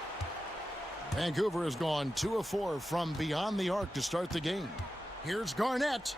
Vancouver has gone 2 of 4 from beyond the arc to start the game. Here's Garnett.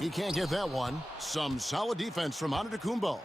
He can't get that one. Some solid defense from Antetokounmpo.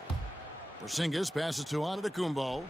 Porzingis passes to Antetokounmpo.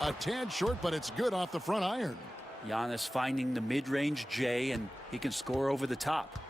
A tad short, but it's good off the front iron. Giannis finding the mid-range J, and he can score over the top.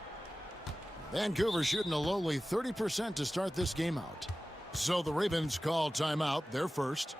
Vancouver shooting a lowly 30% to start this game out. So the Ravens call timeout, their first.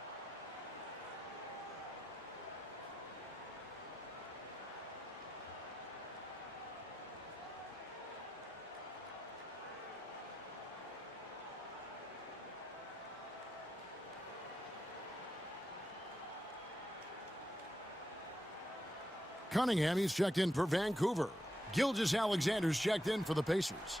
Cunningham, he's checked in for Vancouver. Gilgeous-Alexander's checked in for the Pacers.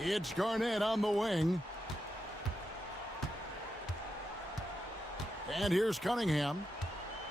It's Garnett on the wing. And here's Cunningham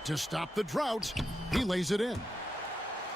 to stop the drought. He lays it in.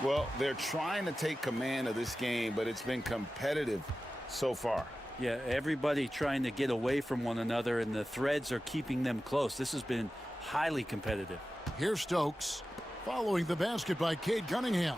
Well, they're trying to take command of this game, but it's been competitive so far. Yeah, everybody trying to get away from one another, and the threads are keeping them close. This has been highly competitive. Here's Stokes following the basket by Cade Cunningham.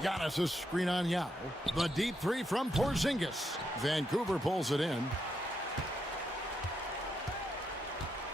Giannis' screen on Yao. The deep three from Porzingis. Vancouver pulls it in.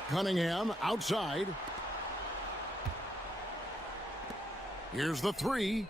Cunningham outside. Here's the three.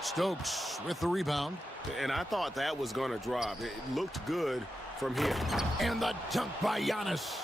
Stokes with the rebound. And I thought that was going to drop. It looked good from here. And the dunk by Giannis.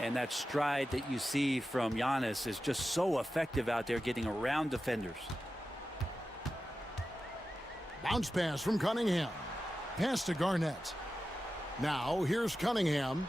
And that stride that you see from Giannis is just so effective out there getting around defenders. Bounce pass from Cunningham. Pass to Garnett. Now here's Cunningham.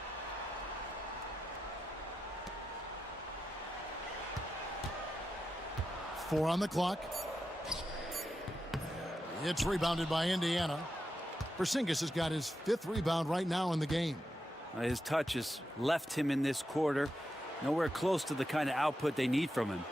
Four on the clock. It's rebounded by Indiana. Porzingis has got his 5th rebound right now in the game. His touch has left him in this quarter. Nowhere close to the kind of output they need from him.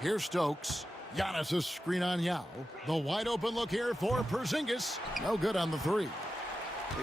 Here's Stokes. Giannis' screen on Yao. The wide open look here for Porzingis. No good on the three.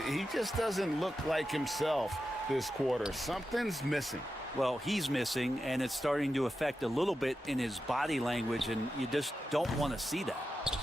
He just doesn't look like himself this quarter. Something's missing. Well, he's missing, and it's starting to affect a little bit in his body language, and you just don't want to see that.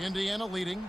Indiana leading.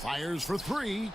Fires for three.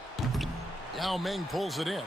Yao Ming pulls it in.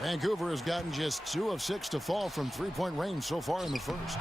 Vancouver has gotten just 2 of 6 to fall from three-point range so far in the first.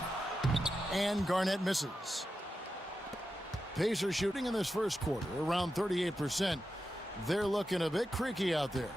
And Garnett misses. Pacers shooting in this first quarter around 38%. They're looking a bit creaky out there.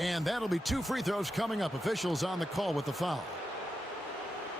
And that'll be 2 free throws coming up. Officials on the call with the foul.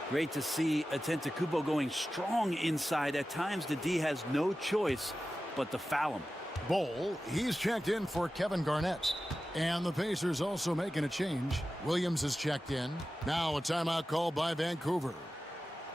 Great to see Antetokounmpo going strong inside. At times, the D has no choice but to foul him. Bowl, he's checked in for Kevin Garnett. And the Pacers also making a change. Williams is checked in. Now a timeout called by Vancouver.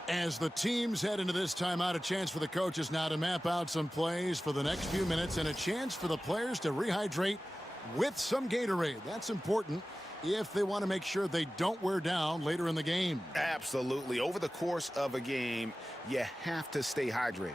As the teams head into this timeout, a chance for the coaches now to map out some plays for the next few minutes and a chance for the players to rehydrate with some Gatorade. That's important if they want to make sure they don't wear down later in the game. Absolutely. Over the course of a game, you have to stay hydrated.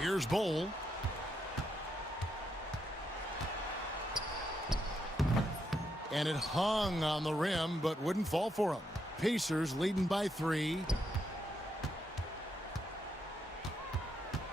Here's Bowl. And it hung on the rim, but wouldn't fall for him. Pacers leading by 3.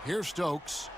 Here's Stokes.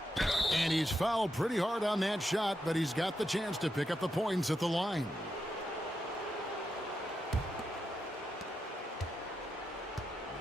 And he's fouled pretty hard on that shot, but he's got the chance to pick up the points at the line.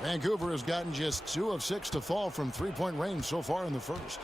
Vancouver has gotten just 2 of 6 to fall from three-point range so far in the first.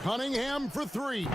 Cunningham for 3.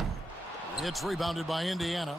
It's rebounded by Indiana.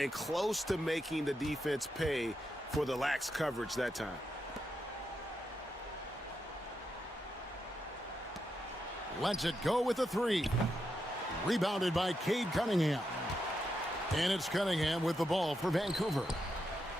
And close to making the defense pay for the lax coverage that time. Lets it go with a three. Rebounded by Cade Cunningham. And it's Cunningham with the ball for Vancouver.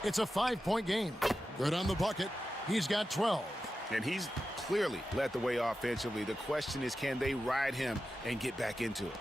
It's a 5-point game. Good on the bucket. He's got 12. And he's clearly led the way offensively. The question is, can they ride him and get back into it?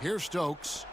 Here's Stokes.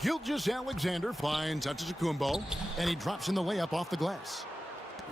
Gilgeous-Alexander finds Antetokounmpo, and he drops in the layup off the glass.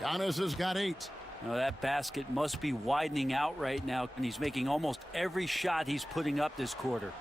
Giannis has got 8. Now that basket must be widening out right now, and he's making almost every shot he's putting up this quarter.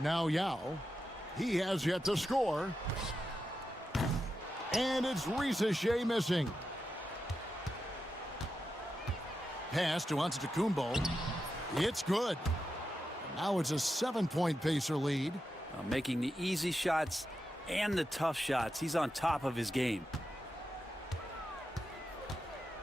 Now Yao. He has yet to score. And it's Shea missing. Pass to Antetokounmpo. It's good. Now it's a 7-point Pacer lead. Making the easy shots and the tough shots. He's on top of his game.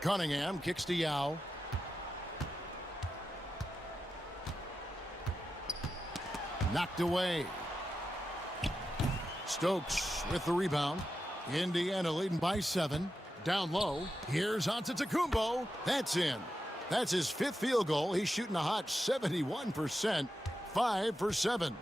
Cunningham kicks to Yao. Knocked away. Stokes with the rebound. Indiana leading by 7. Down low. Here's Antetokounmpo. That's in. That's his 5th field goal. He's shooting a hot 71%. 5 for 7.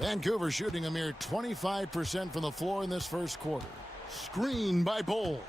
Vancouver shooting a mere 25% from the floor in this first quarter. Screen by Bol.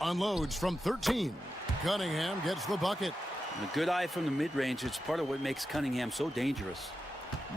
Unloads from 13. Cunningham gets the bucket. And a good eye from the mid-range. It's part of what makes Cunningham so dangerous.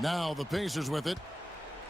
Now the Pacers with it.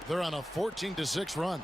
They're on a 14-6 run.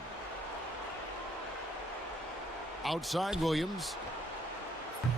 Outside Williams.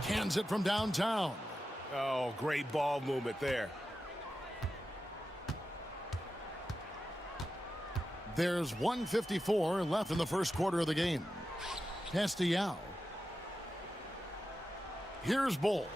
Cans it from downtown. Oh, great ball movement there. There's 1:54 left in the first quarter of the game. Pass to Yao. Here's Bol.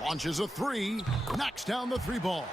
Launches a 3. Knocks down the 3 ball.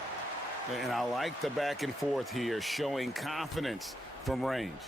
And I like the back and forth here, showing confidence from range.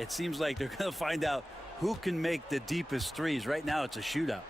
It seems like they're going to find out who can make the deepest threes. Right now it's a shootout.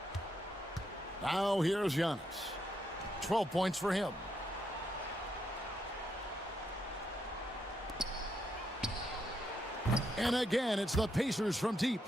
Now here's Giannis. 12 points for him. And again, it's the Pacers from deep.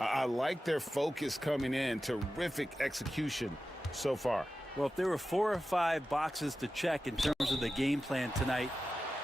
I like their focus coming in. Terrific execution so far. Well, if there were 4 or 5 boxes to check in terms of the game plan tonight,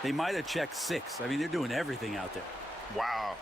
they might have checked 6. I mean, they're doing everything out there. Wow,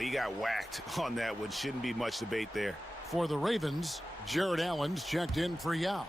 he got whacked on that one. Shouldn't be much debate there. For the Ravens, Jared Allen's checked in for Yao.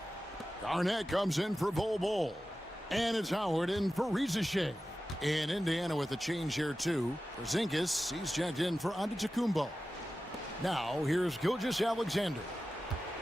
Garnett comes in for Bol. And it's Howard in for Shea. In Indiana with a change here too. For Zinkas, he's checked in for Antetokounmpo. Now here's Gilgeous-Alexander.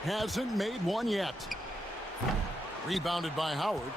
Hasn't made one yet. Rebounded by Howard.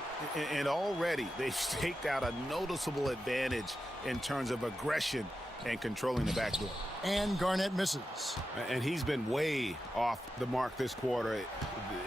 And already they've staked out a noticeable advantage in terms of aggression and controlling the backdoor. And Garnett misses. And he's been way off the mark this quarter.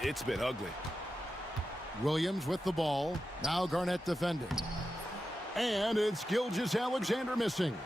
It's been ugly. Williams with the ball. Now Garnett defending. And it's Gilgeous-Alexander missing.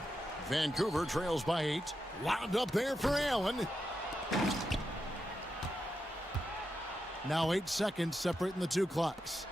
Vancouver trails by 8. Wound up there for Allen. Now 8 seconds separating the 2 clocks.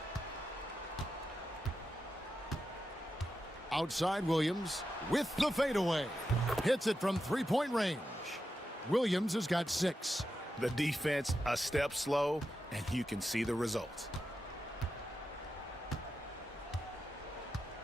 Outside Williams with the fadeaway. Hits it from 3-point range. Williams has got 6. The defense a step slow, and you can see the result.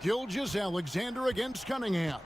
Gilgeous-Alexander against Cunningham.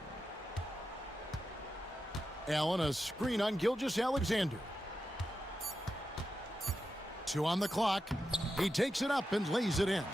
Allen a screen on Gilgeous-Alexander. 2 on the clock. He takes it up and lays it in.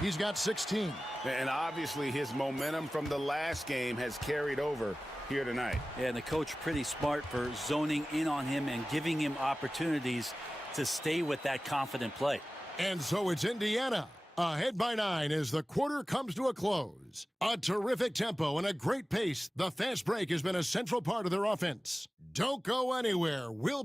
He's got 16. And obviously his momentum from the last game has carried over here tonight. Yeah, and the coach pretty smart for zoning in on him and giving him opportunities to stay with that confident play. And so it's Indiana ahead by 9 as the quarter comes to a close. A terrific tempo and a great pace. The fast break has been a central part of their offense. Don't go anywhere. We'll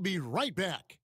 be right back.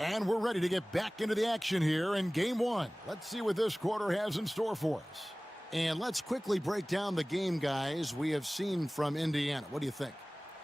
And we're ready to get back into the action here in Game 1. Let's see what this quarter has in store for us. And let's quickly break down the game, guys, we have seen from Indiana. What do you think?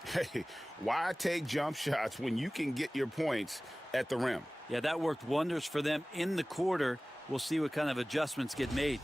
Hey, why take jump shots when you can get your points at the rim? Yeah, that worked wonders for them in the quarter. We'll see what kind of adjustments get made.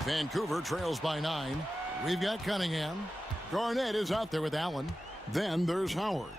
Vancouver trails by 9. We've got Cunningham. Garnett is out there with Allen. Then there's Howard.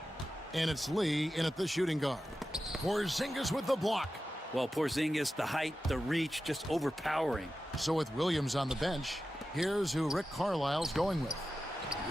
And it's Lee in at the shooting guard. Porzingis with the block. Well, Porzingis, the height, the reach, just overpowering. So with Williams on the bench, here's who Rick Carlisle's going with.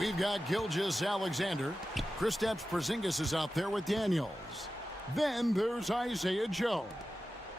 We've got Gilgeous-Alexander. Kristaps Porzingis is out there with Daniels. Then there's Isaiah Joe.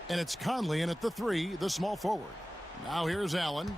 And it's Conley in at the 3, the small forward. Now here's Allen.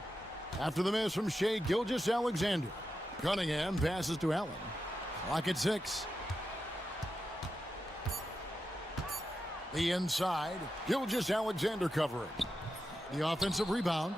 After the miss from Shai Gilgeous-Alexander. Cunningham passes to Allen. Clock at 6. The inside. Gilgeous-Alexander covering. The offensive rebound.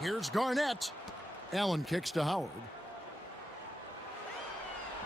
Here's Garnett. Allen kicks to Howard.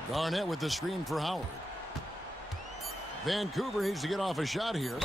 Garnett with the screen for Howard. Vancouver needs to get off a shot here.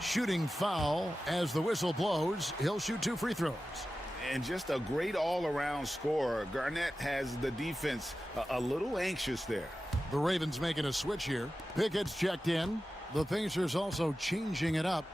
Shooting foul as the whistle blows. He'll shoot 2 free throws. And just a great all-around scorer. Garnett has the defense a little anxious there. The Ravens making a switch here. Pickett's checked in. The Pacers also changing it up.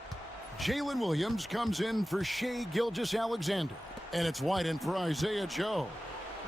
Jalen Williams comes in for Shai Gilgeous-Alexander. And it's wide in for Isaiah Joe.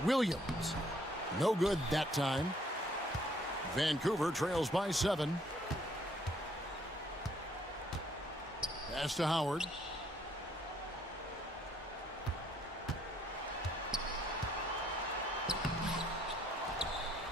Williams. No good that time. Vancouver trails by 7. Pass to Howard.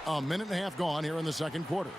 A minute and a half gone here in the second quarter.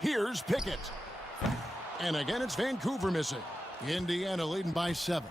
Here's Pickett. And again, it's Vancouver missing. Indiana leading by 7.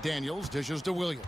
Daniels dishes to Williams.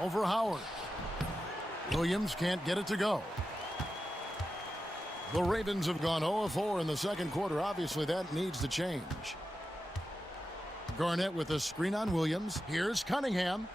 Over Howard. Williams can't get it to go. The Ravens have gone 0-4 in the second quarter. Obviously, that needs to change. Garnett with a screen on Williams. Here's Cunningham.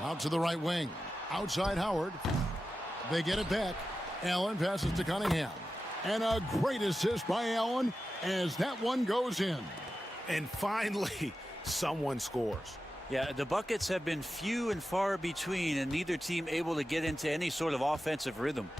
Out to the right wing. Outside Howard. They get it back. Allen passes to Cunningham. And a great assist by Allen as that one goes in. And finally, someone scores. Yeah, the buckets have been few and far between, and neither team able to get into any sort of offensive rhythm.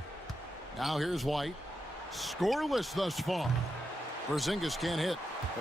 Now here's White. Scoreless thus far. Porzingis can't hit.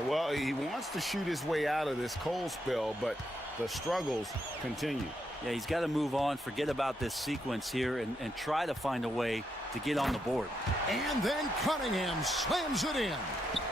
Well, he wants to shoot his way out of this cold spell, but the struggles continue. Yeah, he's got to move on, forget about this sequence here, and try to find a way to get on the board. And then Cunningham slams it in.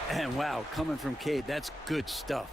And wow, coming from Cade, that's good stuff.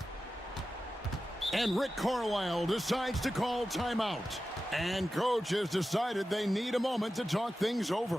And Rick Carlisle decides to call timeout. And coach has decided they need a moment to talk things over.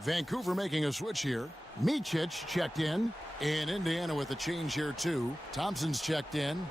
Vancouver making a switch here. Micic checked in. And Indiana with a change here too. Thompson's checked in.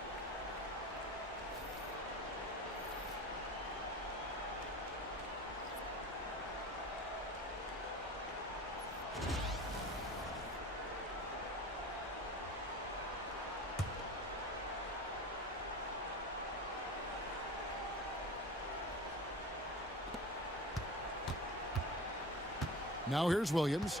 Now here's Williams.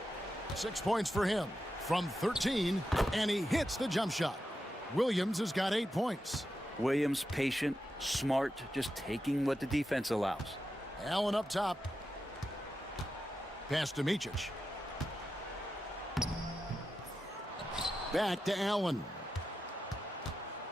6 points for him from 13, and he hits the jump shot. Williams has got 8 points. Williams, patient, smart, just taking what the defense allows. Allen up top. Pass to Micic. Back to Allen.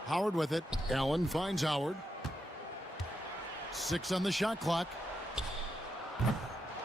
Howard with it. Allen finds Howard. 6 on the shot clock.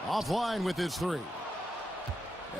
Offline with his 3.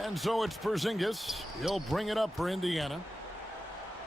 And so it's Porzingis. He'll bring it up for Indiana.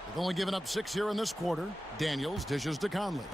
They've only given up 6 here in this quarter. Daniels dishes to Conley.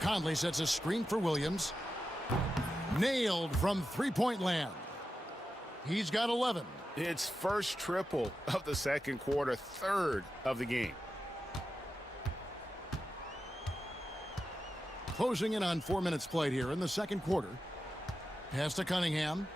Conley sets a screen for Williams. Nailed from three-point land. He's got 11. It's first triple of the second quarter, third of the game. Closing in on 4 minutes played here in the second quarter. Pass to Cunningham.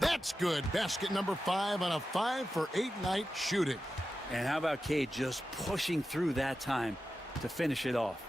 That's good. Basket number 5 on a 5-for-8 night shooting. And how about Cade just pushing through that time to finish it off?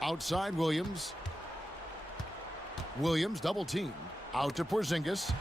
Outside Williams. Williams double teamed. Out to Porzingis.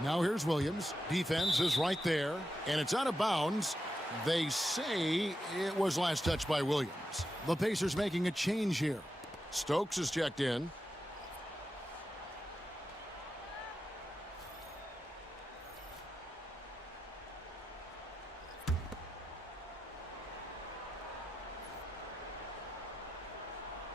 Now here's Williams. Defense is right there, and it's out of bounds. They say it was last touched by Williams. The Pacers making a change here. Stokes is checked in.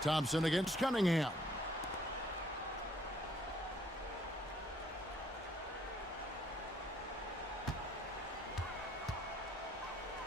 Thompson against Cunningham.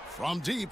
From deep.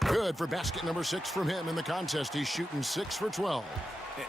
Good for basket number 6 from him in the contest. He's shooting 6 for 12.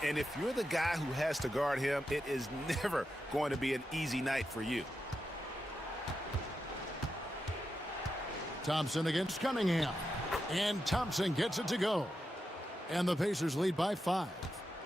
And if you're the guy who has to guard him, it is never going to be an easy night for you. Thompson against Cunningham. And Thompson gets it to go. And the Pacers lead by 5.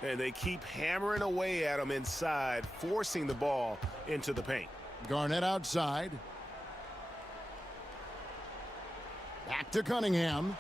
And they keep hammering away at him inside, forcing the ball into the paint. Garnett outside. Back to Cunningham.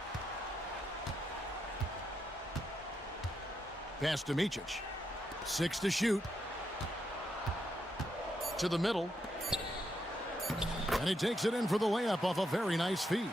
Pass to Micic. 6 to shoot. To the middle. And he takes it in for the layup off a very nice feed.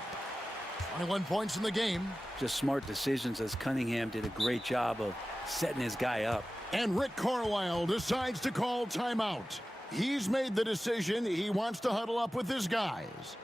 21 points in the game. Just smart decisions, as Cunningham did a great job of setting his guy up. And Rick Carlisle decides to call timeout. He's made the decision. He wants to huddle up with his guys.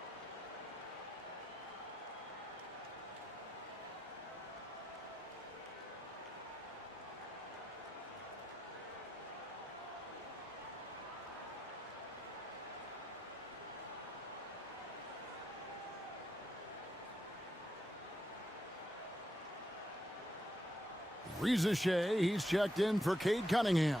Reza Shea, he's checked in for Cade Cunningham.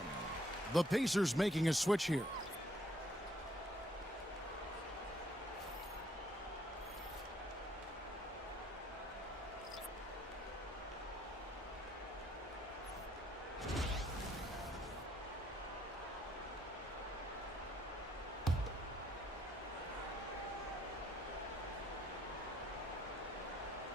The Pacers making a switch here.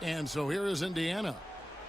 And so here is Indiana.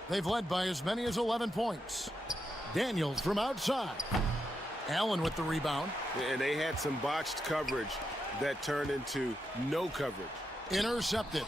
They've led by as many as 11 points. Daniels from outside. Allen with the rebound. And they had some botched coverage that turned into no coverage. Intercepted.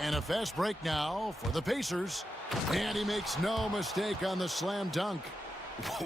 And a fast break now for the Pacers. And he makes no mistake on the slam dunk.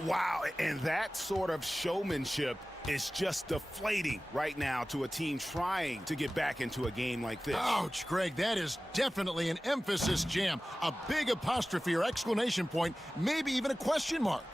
Wow, and that sort of showmanship is just deflating right now to a team trying to get back into a game like this. Ouch, Greg, that is definitely an emphasis jam. A big apostrophe or exclamation point, maybe even a question mark.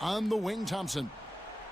On the wing, Thompson.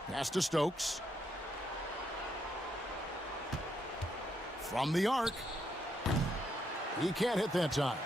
Pass to Stokes. From the arc. He can't hit that time.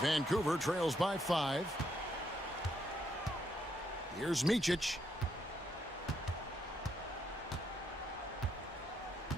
Vancouver trails by 5. Here's Micic.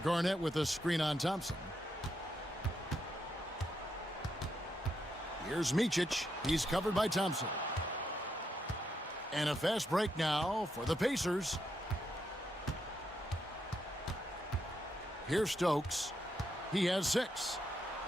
Garnett with a screen on Thompson. Here's Micic. He's covered by Thompson. And a fast break now for the Pacers. Here's Stokes. He has 6.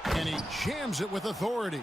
And he jams it with authority.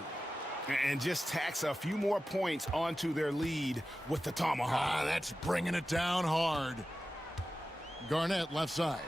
And just tacks a few more points onto their lead with the tomahawk. That's bringing it down hard. Garnett left side.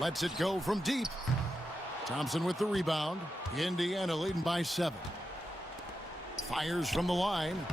Lets it go from deep. Thompson with the rebound. Indiana leading by 7. Fires from the line.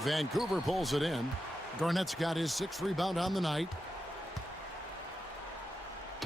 Vancouver pulls it in. Garnett's got his 6th rebound on the night.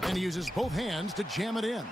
And he uses both hands to jam it in.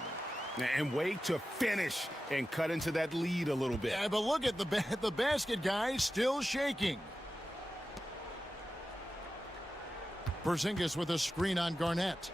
And wait to finish and cut into that lead a little bit. Yeah, but look at the basket, guy, still shaking. Porzingis with a screen on Garnett.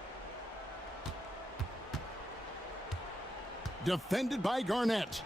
Defended by Garnett.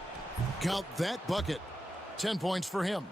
Count that bucket. 10 points for him.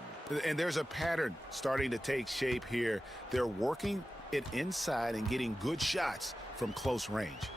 And there's a pattern starting to take shape here. They're working it inside and getting good shots from close range.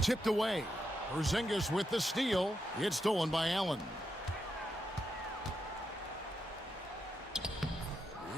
Tipped away. Porzingis with the steal. It's stolen by Allen.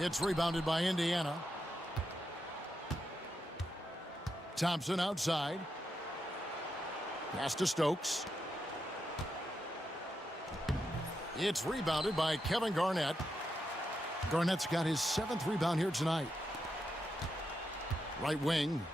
It's rebounded by Indiana. Thompson outside. Pass to Stokes. It's rebounded by Kevin Garnett. Garnett's got his 7th rebound here tonight. Right wing.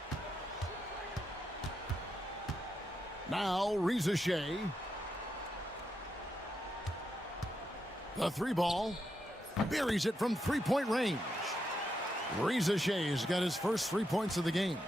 Now Reza Shea. The 3 ball. Buries it from 3-point range. Reza Shea's got his first 3 points of the game.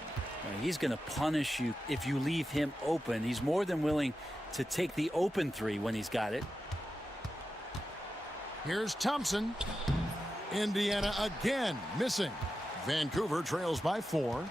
He's going to punish you if you leave him open. He's more than willing to take the open 3 when he's got it. Here's Thompson. Indiana again missing. Vancouver trails by 4.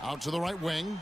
Out to the right wing.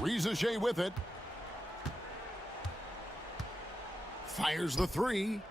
Reza Shea with it. Fires the 3.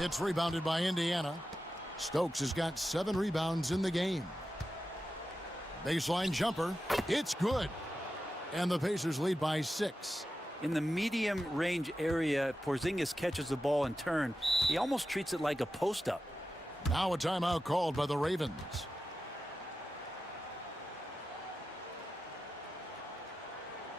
It's rebounded by Indiana. Stokes has got 7 rebounds in the game. Baseline jumper. It's good. And the Pacers lead by 6. In the medium range area, Porzingis catches the ball in turn. He almost treats it like a post-up. Now a timeout called by the Ravens.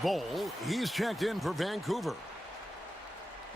Bol, he's checked in for Vancouver.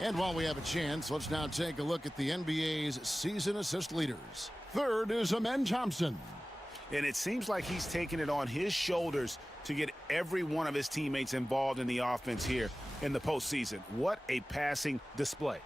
And while we have a chance, let's now take a look at the NBA's season assist leaders. Third is Amen Thompson. And it seems like he's taking it on his shoulders to get every one of his teammates involved in the offense here in the postseason. What a passing display.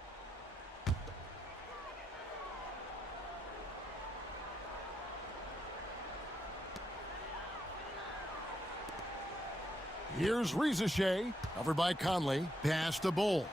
Here's Reza Shea, covered by Conley, pass to Bull.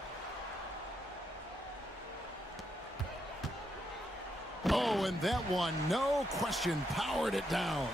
Oh, and that one, no question, powered it down.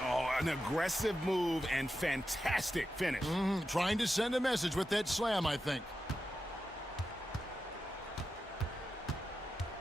Oh, an aggressive move and fantastic finish. Trying to send a message with that slam, I think.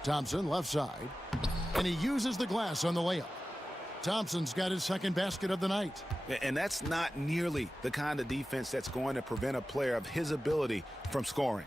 Thompson, left side, and he uses the glass on the layup. Thompson's got his second basket of the night. And that's not nearly the kind of defense that's going to prevent a player of his ability from scoring.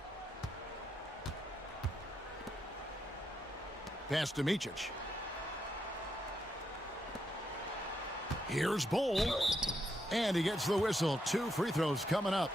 Pass to Micic. Here's Bull. And he gets the whistle. 2 free throws coming up.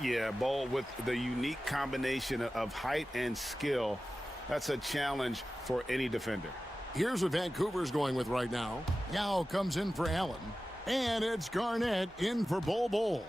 Yeah, Bull with the unique combination of height and skill. That's a challenge for any defender. Here's what Vancouver's going with right now. Yao comes in for Allen. And it's Garnett in for Bull.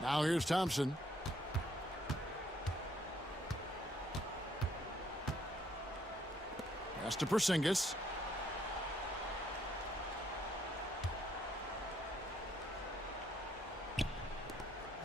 Now here's Thompson. Pass to Porzingis.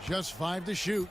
Just 5 to shoot.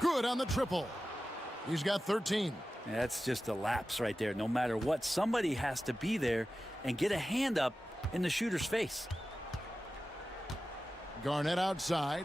Good on the triple. He's got 13. That's just a lapse right there. No matter what, somebody has to be there and get a hand up in the shooter's face. Garnett outside.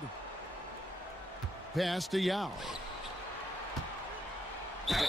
Pass to Yao.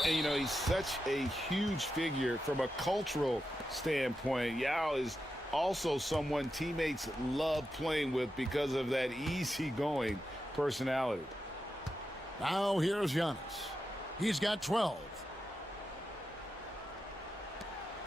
And, you know, he's such a huge figure from a cultural standpoint. Yao is also someone teammates love playing with because of that easygoing personality. Now here's Giannis. He's got 12.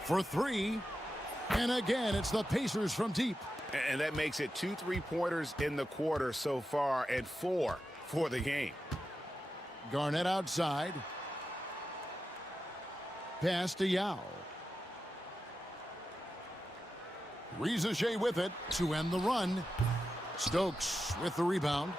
For 3. And again, it's the Pacers from deep. And that makes it 2 3-pointers in the quarter so far and 4 for the game. Garnett outside. Pass to Yao. Reza Shea with it to end the run. Stokes with the rebound.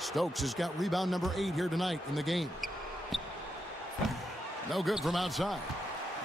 Stokes has got rebound number 8 here tonight in the game. No good from outside.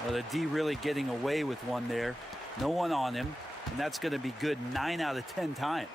Well, the D really getting away with one there. No one on him, and that's going to be good 9 out of 10 times.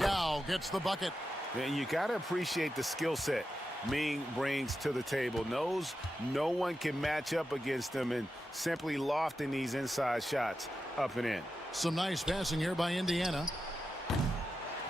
Yao gets the bucket. And you got to appreciate the skill set Ming brings to the table. Knows no one can match up against him and simply lofting these inside shots up and in. Some nice passing here by Indiana.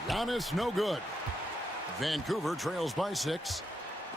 Giannis, no good. Vancouver trails by 6.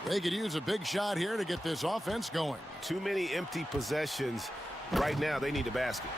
They could use a big shot here to get this offense going. Too many empty possessions. Right now, they need a basket.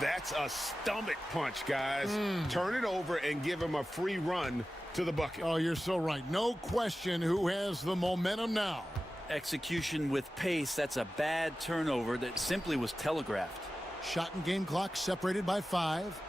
That's a stomach punch, guys. Turn it over and give him a free run to the bucket. Oh, you're so right. No question who has the momentum now. Execution with pace. That's a bad turnover that simply was telegraphed. Shot and game clock separated by 5.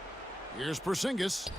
Here's Porzingis.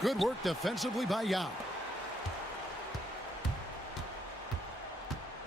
Good work defensively by Yao.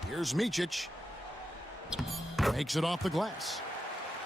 Here's Micic. Makes it off the glass.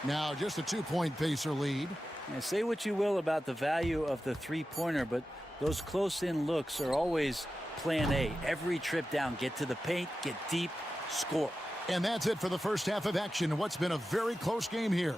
Now just a 2-point Pacer lead. Now, say what you will about the value of the 3-pointer, but those close-in looks are always plan A. Every trip down, get to the paint, get deep, score. And that's it for the first half of action in what's been a very close game here.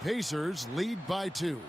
Pacers lead by 2.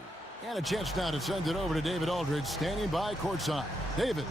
And a chance now to send it over to David Aldridge, standing by courtside. David.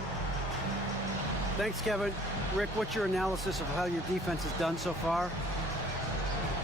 Thanks, Kevin. Rick, what's your analysis of how your defense has done so far?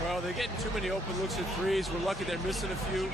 Well, they're getting too many open looks at threes. We're lucky they're missing a few.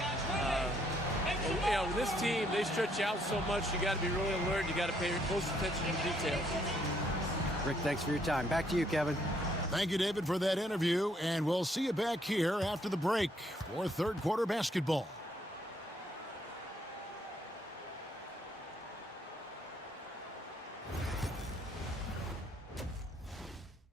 You know, this team, they stretch out so much. You got to be really alert. You got to pay close attention to details. Rick, thanks for your time. Back to you, Kevin. Thank you, David, for that interview. And we'll see you back here after the break for third quarter basketball.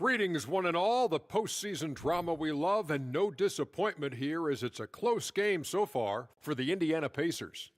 Greetings, one and all. The postseason drama we love, and no disappointment here as it's a close game so far for the Indiana Pacers.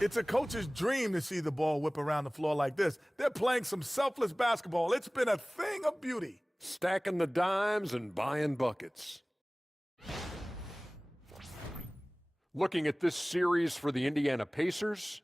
It's a coach's dream to see the ball whip around the floor like this. They're playing some selfless basketball. It's been a thing of beauty. Stacking the dimes and buying buckets. Looking at this series for the Indiana Pacers,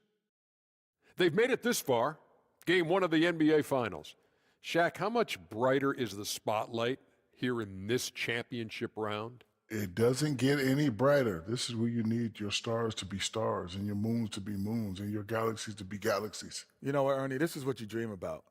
they've made it this far, game 1 of the NBA Finals. Shaq, how much brighter is the spotlight here in this championship round? It doesn't get any brighter. This is where you need your stars to be stars and your moons to be moons and your galaxies to be galaxies. You know what, Ernie, this is what you dream about.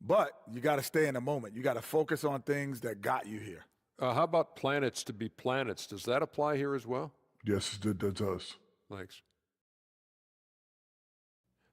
But you got to stay in the moment. You got to focus on things that got you here. How about planets to be planets? Does that apply here as well? Yes, it does. Thanks.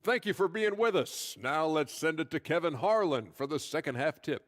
Thank you for being with us. Now let's send it to Kevin Harlan for the second half tip.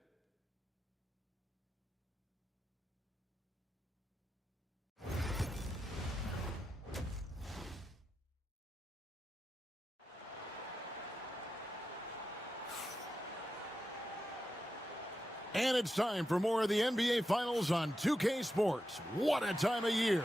And it's time for more of the NBA Finals on 2K Sports. What a time of year.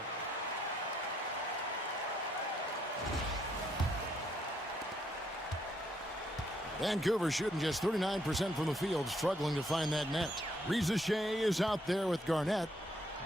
Vancouver shooting just 39% from the field, struggling to find that net. Reza Shea is out there with Garnett.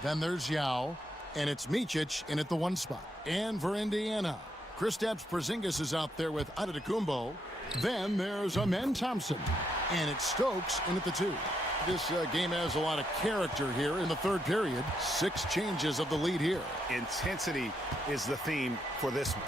Then there's Yao, and it's Micic in at the 1 spot. And for Indiana, Kristaps Porzingis is out there with Antetokounmpo. Then there's Amen Thompson, and it's Stokes in at the 2. This game has a lot of character here in the third period. 6 changes of the lead here. Intensity is the theme for this one.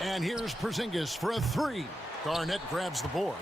And here's Porzingis for a 3. Garnett grabs the board.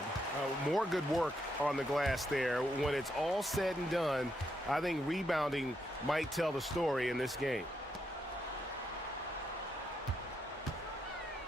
More good work on the glass there. When it's all said and done, I think rebounding might tell the story in this game.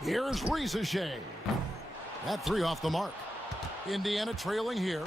Here's Reza Shea. That 3 off the mark. Indiana trailing here.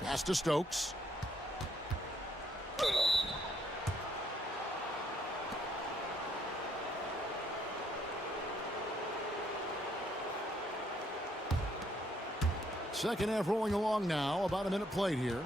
Pass to Stokes. Second half rolling along now. About a minute played here.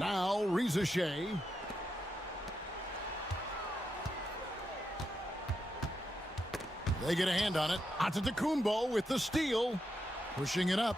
Now Reza Shea. They get a hand on it. Antetokounmpo with the steal. Pushing it up.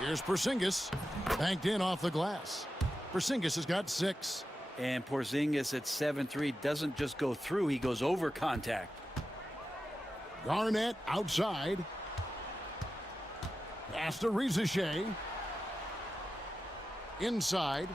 Here's Porzingis. Banked in off the glass. Porzingis has got 6. And Porzingis at 7-3 doesn't just go through, he goes over contact. Garnett outside. Pass to Reza Shea. Inside.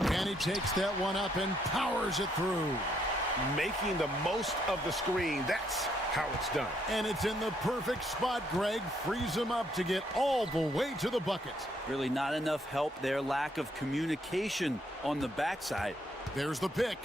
And he takes that one up and powers it through. Making the most of the screen. That's how it's done. And it's in the perfect spot. Greg frees him up to get all the way to the bucket. Really not enough help there. Lack of communication on the backside. There's the pick.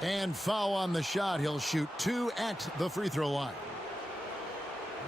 And foul on the shot. He'll shoot 2 at the free throw line.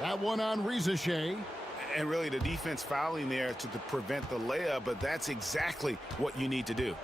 That one on Reza Shea. And really the defense fouling there to prevent the layup, but that's exactly what you need to do.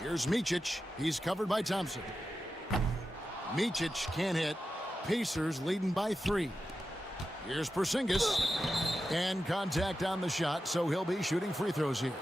Here's Micic. He's covered by Thompson. Micic can't hit. Pacers leading by 3. Here's Porzingis. And contact on the shot, so he'll be shooting free throws here.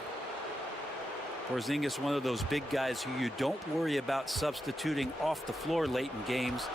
Porzingis, one of those big guys who you don't worry about substituting off the floor late in games.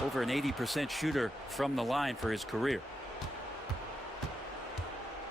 Over an 80% shooter from the line for his career.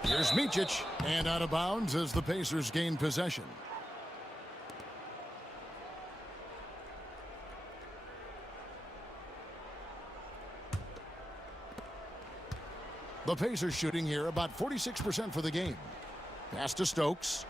Here's Micic. And out of bounds as the Pacers gain possession. The Pacers shooting here about 46% for the game. Pass to Stokes.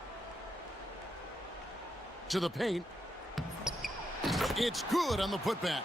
To the paint. It's good on the putback.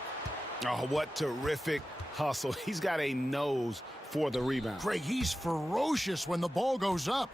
Oh, what terrific hustle. He's got a nose for the rebound. Craig, he's ferocious when the ball goes up.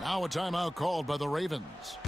Now a timeout called by the Ravens.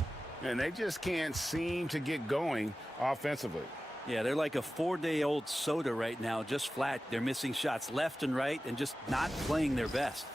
And they just can't seem to get going offensively. Yeah, they're like a 4-day-old soda right now, just flat. They're missing shots left and right and just not playing their best.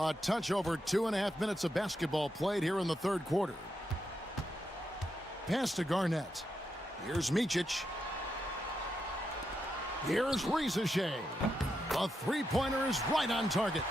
A touch over 2.5 minutes of basketball played here in the third quarter. Pass to Garnett. Here's Micic. Here's Rizachet. A three-pointer is right on target.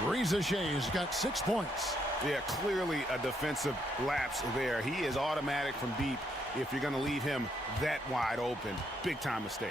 Rizachet's got 6 points. Yeah, clearly a defensive lapse there. He is automatic from deep if you're going to leave him that wide open. Big-time mistake.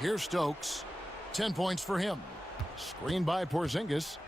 Here's Stokes. 10 points for him. Screened by Porzingis.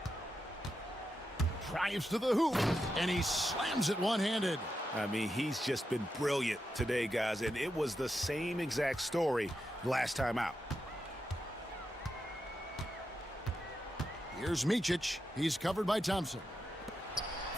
Drives to the hoop, and he slams it one-handed. I mean, he's just been brilliant today, guys, and it was the same exact story last time out. Here's Micic. He's covered by Thompson.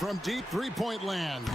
From deep three-point land.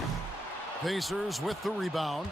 Pacers with the rebound.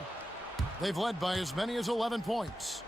They've led by as many as 11 points.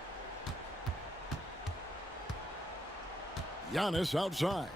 Giannis outside.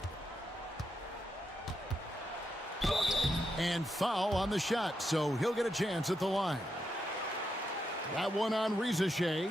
And foul on the shot, so he'll get a chance at the line. That one on Rizachet.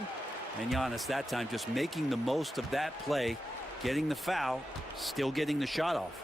And Giannis that time just making the most of that play, getting the foul, still getting the shot off.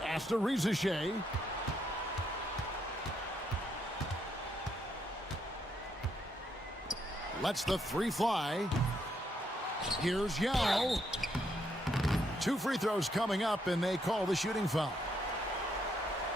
Pass to Rizachet. Lets the three fly. Here's Yao. 2 free throws coming up, and they call the shooting foul.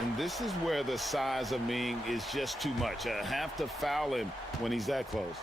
And this is where the size of Ming is just too much. I have to foul him when he's that close.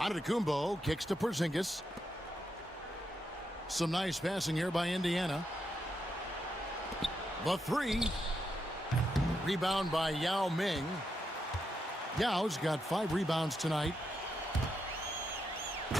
Antetokounmpo kicks to Porzingis. Some nice passing here by Indiana. The three. Rebound by Yao Ming. Yao's got 5 rebounds tonight.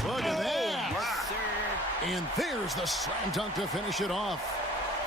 Look at that. And there's the slam dunk to finish it off.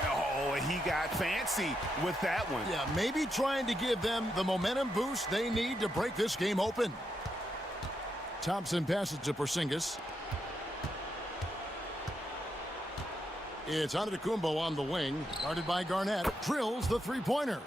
Oh, he got fancy with that one. Yeah, maybe trying to give them the momentum boost they need to break this game open. Thompson passes to Porzingis. It's Antetokounmpo on the wing, guarded by Garnett. Drills the three-pointer.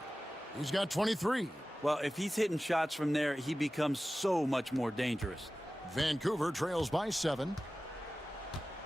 He's got 23. Well, if he's hitting shots from there, he becomes so much more dangerous. Vancouver trails by 7.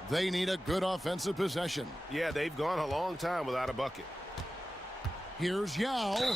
They need a good offensive possession. Yeah, they've gone a long time without a bucket. Here's Yao,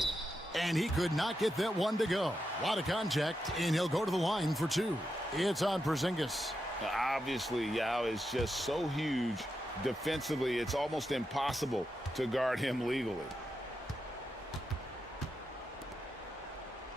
and he could not get that one to go. A lot of contact, and he'll go to the line for 2. It's on Porzingis. Obviously, Yao is just so huge. Defensively, it's almost impossible to guard him legally.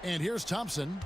And here's Thompson.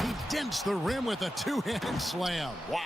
He dents the rim with a 2-hand slam. Wow.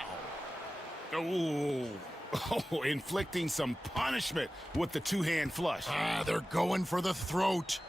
Oh, inflicting some punishment with the 2-hand flush. They're going for the throat.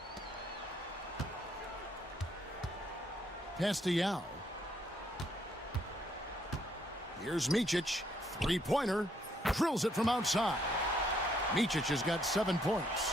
Pass to Yao. Here's Micic. Three-pointer. Drills it from outside. Micic has got 7 points.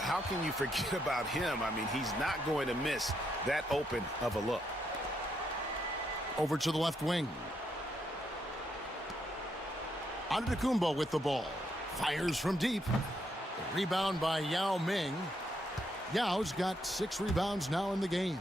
How can you forget about him? I mean, he's not going to miss that open of a look. Over to the left wing. Antetokounmpo with the ball. Fires from deep. Rebound by Yao Ming. Yao's got 6 rebounds now in the game.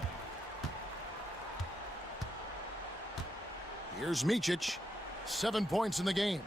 Here's Micic. 7 points in the game.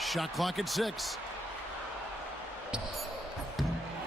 Shot clock at 6.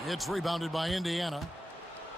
It's rebounded by Indiana.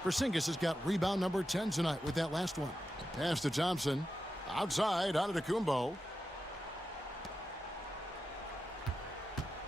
Porzingis has got rebound number 10 tonight with that last one. Pass to Thompson. Outside, Antetokounmpo.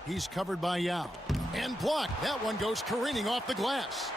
He's covered by Yao. And blocked. That one goes careening off the glass.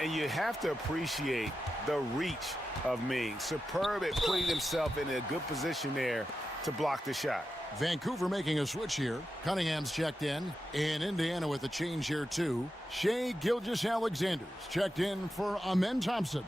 And you have to appreciate the reach of Ming. Superb at putting himself in a good position there to block the shot. Vancouver making a switch here. Cunningham's checked in. And Indiana with a change here too. Shai Gilgeous-Alexander's checked in for Amen Thompson.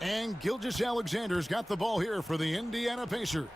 And Gilgeous-Alexander's got the ball here for the Indiana Pacers.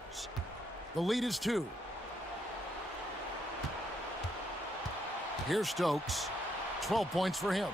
The lead is 2. Here's Stokes. 12 points for him.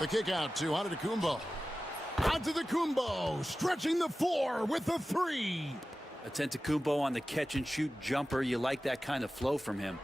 The kick out to Antetokounmpo. Antetokounmpo stretching the floor with the 3. Antetokounmpo on the catch and shoot jumper. You like that kind of flow from him.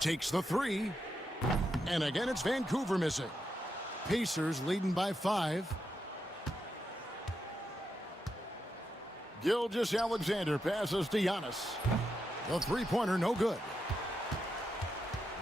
Takes the three. And again, it's Vancouver missing. Pacers leading by 5. Gilgeous-Alexander passes to Giannis. The three-pointer, no good.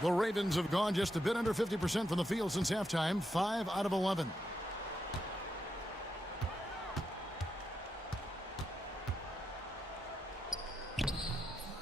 The Ravens have gone just a bit under 50% from the field since halftime, 5 out of 11.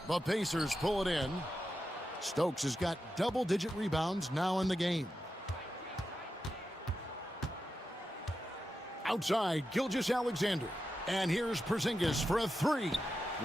The Pacers pull it in. Stokes has got double-digit rebounds now in the game. Outside, Gilgeous-Alexander. And here's Porzingis for a three.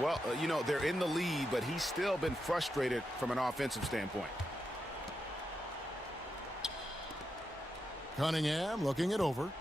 Well, you know, they're in the lead, but he's still been frustrated from an offensive standpoint. Cunningham looking it over.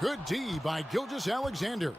Good D by Gilgeous-Alexander.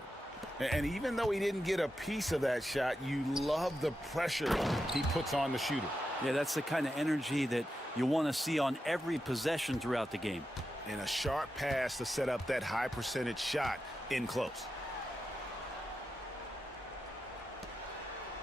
And even though he didn't get a piece of that shot, you love the pressure he puts on the shooter. Yeah, that's the kind of energy that you want to see on every possession throughout the game. And a sharp pass to set up that high percentage shot in close.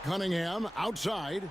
Cunningham outside.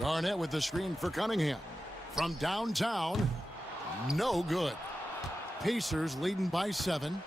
Garnett with the screen for Cunningham. From downtown, no good. Pacers leading by 7.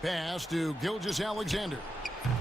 Pass to Gilgeous-Alexander.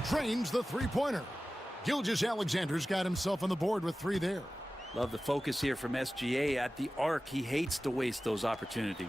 Trains the three-pointer. Gilgeous-Alexander's got himself on the board with 3 there. Love the focus here from SGA at the arc. He hates to waste those opportunities.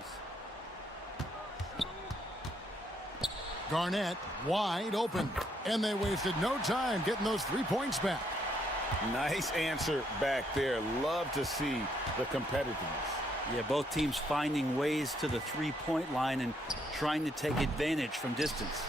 Garnett wide open. And they wasted no time getting those 3 points back. Nice answer back there. Love to see the competitiveness. Yeah, both teams finding ways to the three-point line and trying to take advantage from distance.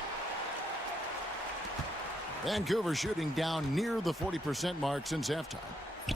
Vancouver shooting down near the 40% mark since halftime.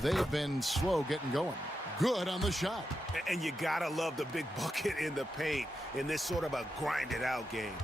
They've been slow getting going. Good on the shot. And you gotta love the big bucket in the paint in this sort of a grinded-out game.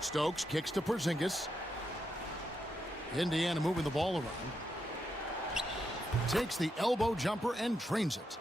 Stokes kicks to Porzingis. Indiana moving the ball around. Takes the elbow jumper and trains it.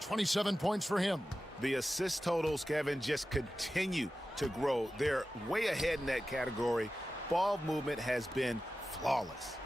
27 points for him. The assist totals, Kevin, just continue to grow. They're way ahead in that category. Ball movement has been flawless.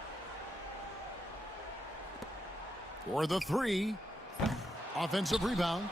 For the three. Offensive rebound.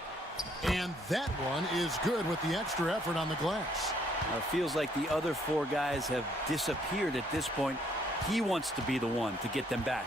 And that one is good with the extra effort on the glass. Feels like the other 4 guys have disappeared at this point. He wants to be the one to get them back.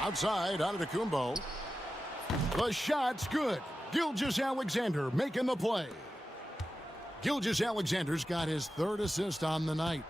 Outside, Antetokounmpo. The shot's good. Gilgeous-Alexander making the play. Gilgeous-Alexander's got his 3rd assist on the night.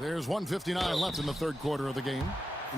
There's 1:59 left in the 3rd quarter of the game.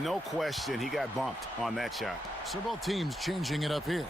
No question, he got bumped on that shot. So both teams changing it up here.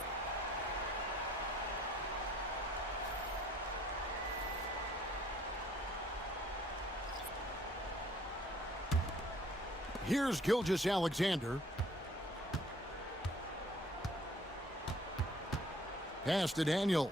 Here's Gilgeous-Alexander. Pass to Daniels.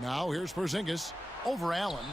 Now here's Porzingis over Allen.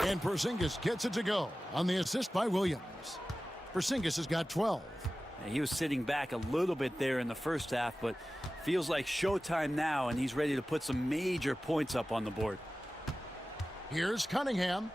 And Porzingis gets it to go on the assist by Williams. Porzingis has got 12. He was sitting back a little bit there in the first half, but feels like showtime now, and he's ready to put some major points up on the board. Here's Cunningham.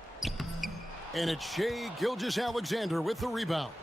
And it's Shai Gilgeous-Alexander with the rebound.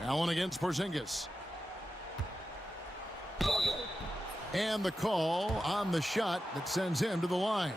Allen against Porzingis. And the call on the shot that sends him to the line.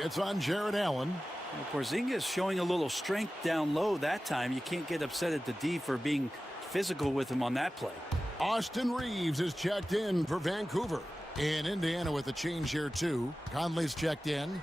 It's on Jared Allen. Well, Porzingis showing a little strength down low that time. You can't get upset at the D for being physical with him on that play. Austin Reeves is checked in for Vancouver. In Indiana with a change here too. Conley's checked in.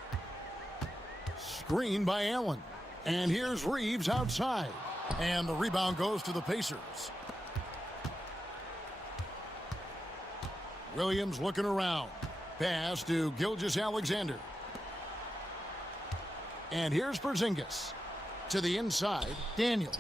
Screen by Allen. And here's Reeves outside. And the rebound goes to the Pacers. Williams looking around. Pass to Gilgeous-Alexander. And here's Porzingis. To the inside, Daniels.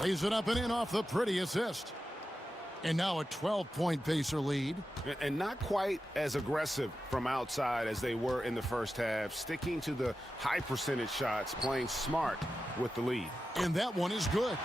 Lays it up and in off the pretty assist. And now a 12-point Pacer lead. And not quite as aggressive from outside as they were in the first half, sticking to the high percentage shots, playing smart with the lead. And that one is good.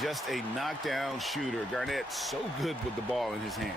Just a knockdown shooter. Garnett so good with the ball in his hands.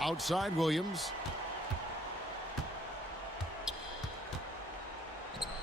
Outside Williams.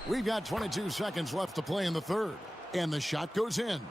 We've got 22 seconds left to play in the third. And the shot goes in.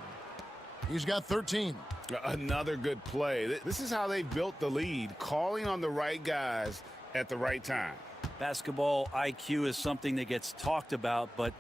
He's got 13. Another good play. This is how they built the lead, calling on the right guys at the right time. Basketball IQ is something that gets talked about, but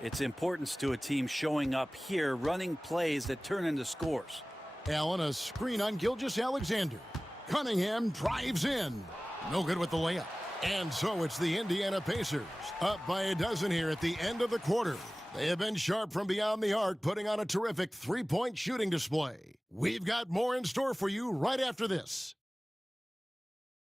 its importance to a team showing up here, running plays that turn into scores. Allen, a screen on Gilgeous-Alexander. Cunningham drives in. No good with the layup. And so it's the Indiana Pacers, up by a dozen here at the end of the quarter. They have been sharp from beyond the arc, putting on a terrific three-point shooting display. We've got more in store for you right after this.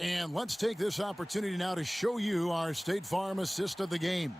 And let's take this opportunity now to show you our State Farm assist of the game.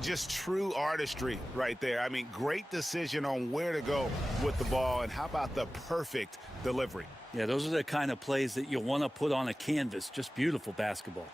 Just true artistry right there. I mean, great decision on where to go with the ball, and how about the perfect delivery? Yeah, those are the kind of plays that you want to put on a canvas. Just beautiful basketball.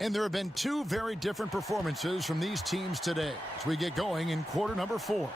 And there have been two very different performances from these teams today as we get going in quarter number 4.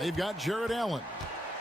They've got Jared Allen,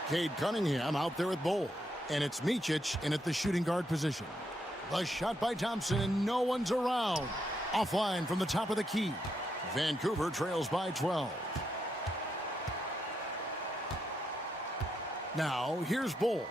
Cade Cunningham out there at Bowl, and it's Micic in at the shooting guard position. The shot by Thompson, and no one's around. Offline from the top of the key. Vancouver trails by 12. Now, here's Bull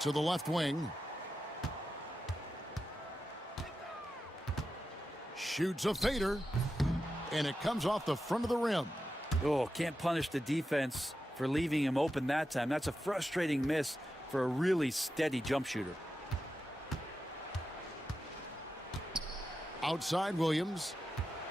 to the left wing. Shoots a fader, and it comes off the front of the rim. Oh, can't punish the defense for leaving him open that time. That's a frustrating miss for a really steady jump shooter. Outside Williams.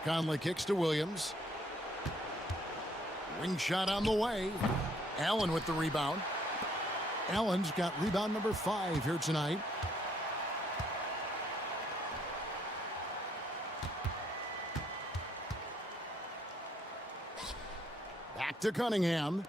Conley kicks to Williams. Ring shot on the way. Allen with the rebound. Allen's got rebound number 5 here tonight. Back to Cunningham.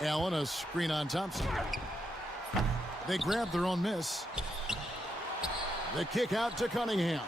Allen, a screen on Thompson. They grab their own miss. The kick out to Cunningham.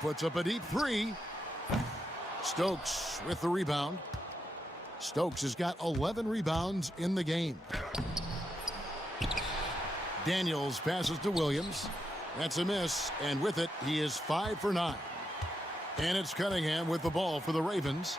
Puts up a deep 3. Stokes with the rebound. Stokes has got 11 rebounds in the game. Daniels passes to Williams. That's a miss, and with it, he is 5 for 9. And it's Cunningham with the ball for the Ravens.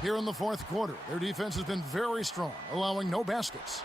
Here in the fourth quarter, their defense has been very strong, allowing no baskets.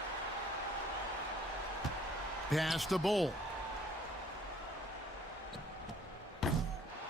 Pass to Bull.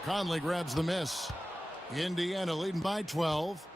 Conley grabs the miss. Indiana leading by 12.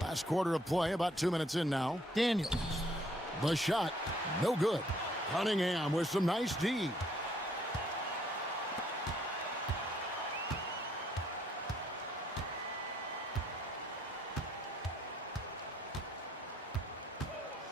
Last quarter of play, about 2 minutes in now. Daniels. The shot, no good. Cunningham with some nice D.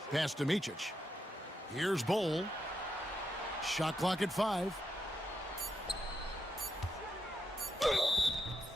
Pass to Micic. Here's Bull. Shot clock at 5.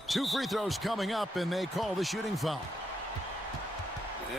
2 free throws coming up, and they call the shooting foul.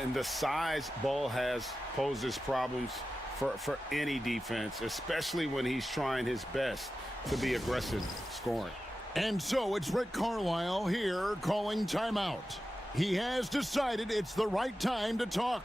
And the size Bull has poses problems for any defense, especially when he's trying his best to be aggressive scoring. And so it's Rick Carlisle here calling timeout. He has decided it's the right time to talk.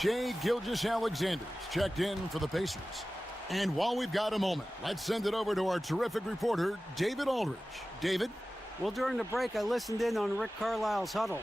Shai Gilgeous-Alexander's checked in for the Pacers. And while we've got a moment, let's send it over to our terrific reporter, David Aldridge. David? Well, during the break, I listened in on Rick Carlisle's huddle.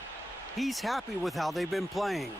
He's happy with how they've been playing.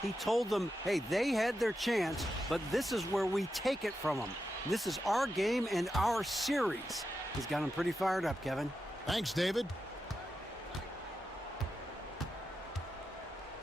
He told them, hey, they had their chance, but this is where we take it from them. This is our game and our series. He's got them pretty fired up, Kevin. Thanks, David.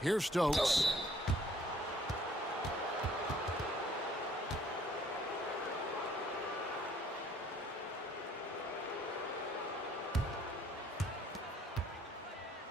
Here's Stokes.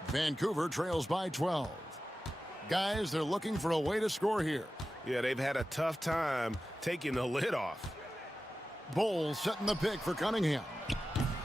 Vancouver trails by 12. Guys, they're looking for a way to score here. Yeah, they've had a tough time taking the lid off. Bowles setting the pick for Cunningham.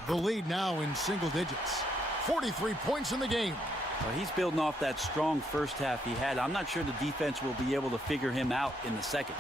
The lead now in single digits. 43 points in the game. Well, he's building off that strong first half he had. I'm not sure the defense will be able to figure him out in the second.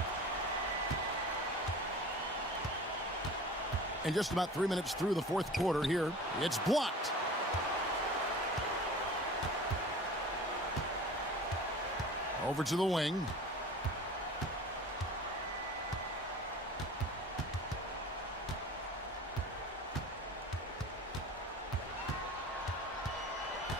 And just about 3 minutes through the fourth quarter here, it's blocked. Over to the wing.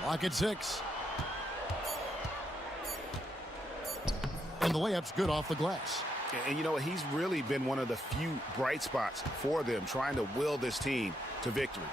Clock at 6. And the layup's good off the glass. And you know what? He's really been one of the few bright spots for them, trying to will this team to victory.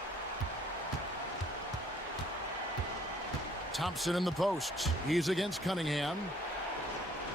Thompson in the post. He's against Cunningham.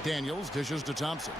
Daniels dishes to Thompson.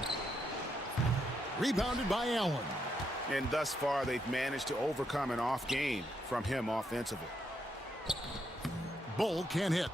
Rebounded by Allen. And thus far, they've managed to overcome an off game from him offensively. Bull can't hit.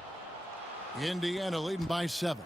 Indiana leading by 7.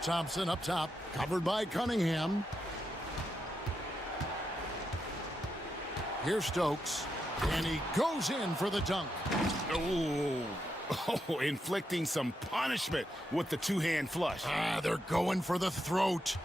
Thompson up top, covered by Cunningham. Here's Stokes, and he goes in for the dunk. Oh, inflicting some punishment with the two-hand flush. They're going for the throat.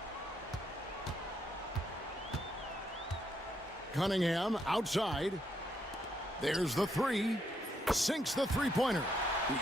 Cunningham outside. There's the three. Sinks the three-pointer.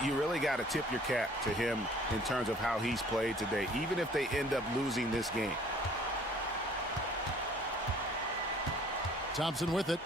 You really got to tip your cap to him in terms of how he's played today, even if they end up losing this game. Thompson with it.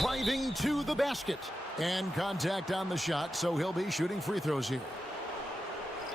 Driving to the basket. And contact on the shot, so he'll be shooting free throws here.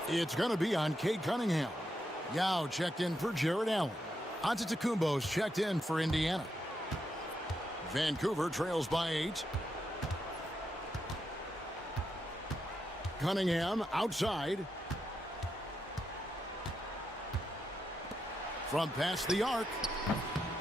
It's going to be on Cade Cunningham. Yao checked in for Jared Allen. Antetokounmpo's checked in for Indiana. Vancouver trails by 8. Cunningham outside. From past the arc.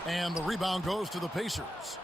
And the rebound goes to the Pacers.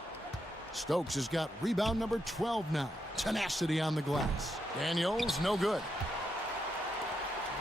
Stokes has got rebound number 12 now. Tenacity on the glass. Daniels, no good.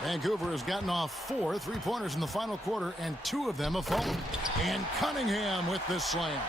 Vancouver has gotten off 4 three-pointers in the final quarter, and 2 of them have fallen. And Cunningham with this slam.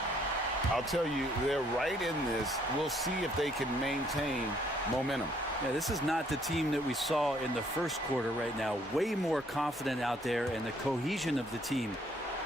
I'll tell you, they're right in this. We'll see if they can maintain momentum. Yeah, this is not the team that we saw in the first quarter right now. Way more confident out there, and the cohesion of the team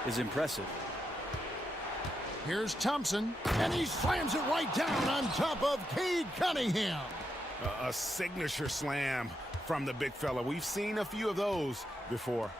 is impressive. Here's Thompson, and he slams it right down on top of Cade Cunningham. A signature slam from the big fella. We've seen a few of those before.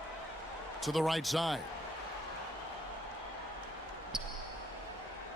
To the right side.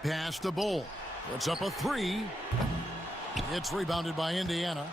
Pass to Bull. Puts up a 3. It's rebounded by Indiana.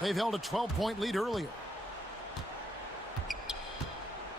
They've held a 12-point lead earlier.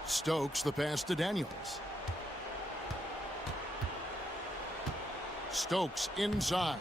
Stokes the pass to Daniels. Stokes inside.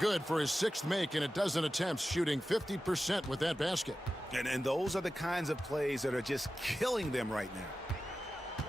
Good for his 6th make in a dozen attempts, shooting 50% with that basket. And those are the kinds of plays that are just killing them right now.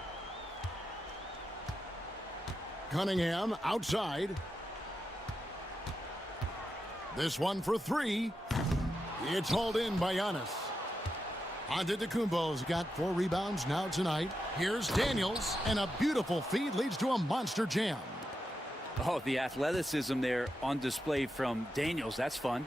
Cunningham outside. This one for 3. It's hauled in by Giannis. Antetokounmpo's got 4 rebounds now tonight. Here's Daniels, and a beautiful feed leads to a monster jam. Oh, the athleticism there on display from Daniels. That's fun.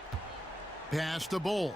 Pass to Bull.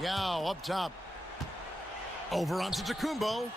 Yao up top. Over on Antetokounmpo.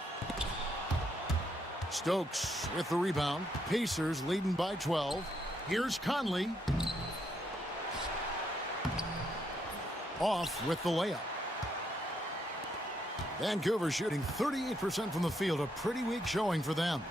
Stokes with the rebound. Pacers leading by 12. Here's Conley. Off with the layup. Vancouver shooting 38% from the field. A pretty weak showing for them.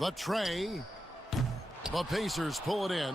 The tray. The Pacers pull it in.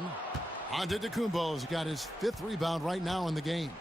Antetokounmpo's got his 5th rebound right now in the game.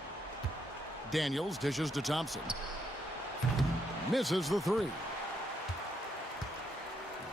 Daniels dishes to Thompson. Misses the 3.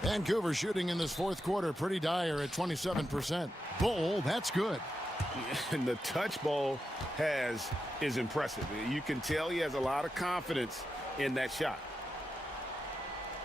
Vancouver shooting in this 4th quarter pretty dire at 27%. Bowl, that's good. And the touch Bowl has is impressive. You can tell he has a lot of confidence in that shot.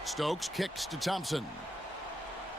Stokes kicks to Thompson.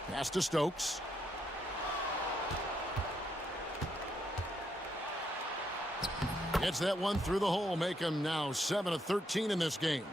Pass to Stokes. Gets that one through the hole, make him now 7 of 13 in this game.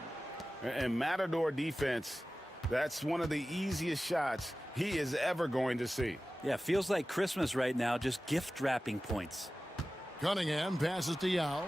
And Matador defense, that's one of the easiest shots he is ever going to see. Yeah, feels like Christmas right now, just gift wrapping points. Cunningham passes to Yao.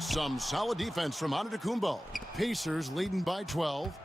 Some solid defense from Antetokounmpo. Pacers leading by 12.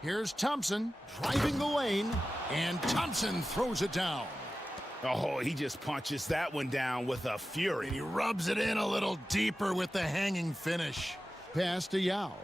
Here's Thompson driving the lane, and Thompson throws it down. Oh, he just punches that one down with a fury. And he rubs it in a little deeper with the hanging finish. Pass to Yao.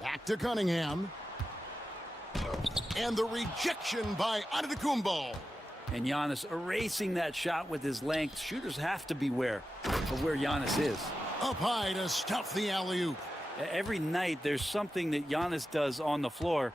Back to Cunningham. And the rejection by Antetokounmpo. And Giannis erasing that shot with his length. Shooters have to beware of where Giannis is. Up high to stuff the alley-oop. Every night there's something that Giannis does on the floor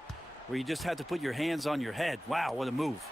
where you just have to put your hands on your head. Wow, what a move.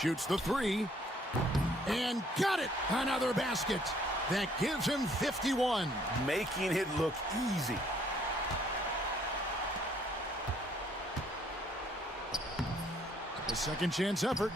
Shoots the 3. And got it! Another basket. That gives him 51. Making it look easy. The second chance effort.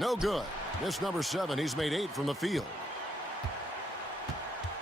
No good. This number 7, he's made 8 from the field.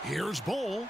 Here's Bowl.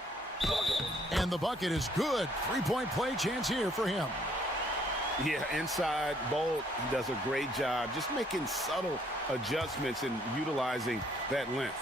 And the bucket is good. 3-point play chance here for him. Yeah, inside, Bolt does a great job just making subtle adjustments and utilizing that length.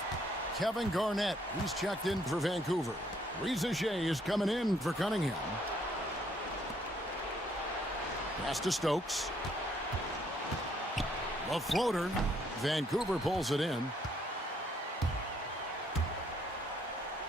Kevin Garnett, he's checked in for Vancouver. Reza Shea is coming in for Cunningham. Pass to Stokes. The floater. Vancouver pulls it in.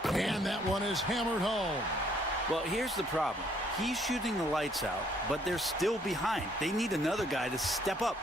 And that one is hammered home. Well, here's the problem. He's shooting the lights out, but they're still behind. They need another guy to step up.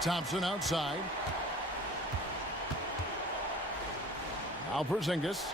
Thompson outside. Now Porzingis.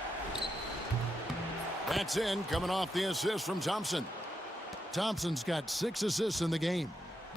That's in, coming off the assist from Thompson. Thompson's got 6 assists in the game.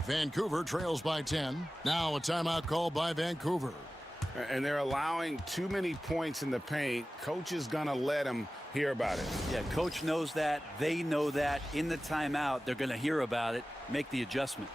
Vancouver trails by 10. Now a timeout called by Vancouver. And they're allowing too many points in the paint. Coach is going to let them hear about it. Yeah, coach knows that. They know that. In the timeout, they're going to hear about it, make the adjustment.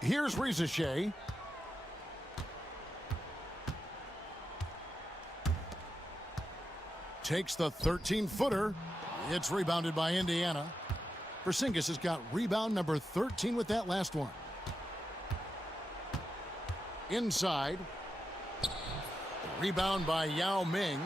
Here's Reza Shea. Takes the 13-footer. It's rebounded by Indiana. Porzingis has got rebound number 13 with that last one. Inside. Rebound by Yao Ming.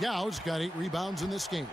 Yao's got 8 rebounds in this game.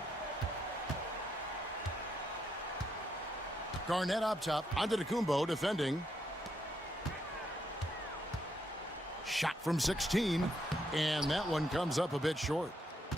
Garnett up top. Antetokounmpo defending. Shot from 16. And that one comes up a bit short.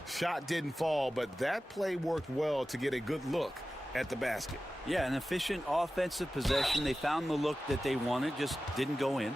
Shot didn't fall, but that play worked well to get a good look at the basket. Yeah, an efficient offensive possession. They found the look that they wanted, just didn't go in.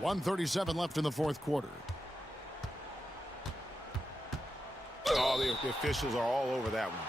.137 left in the 4th quarter. Oh, the officials are all over that one.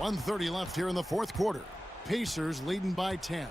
.130 left here in the 4th quarter. Pacers leading by 10.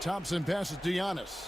Thompson passes to Giannis.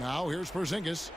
Now here's Porzingis.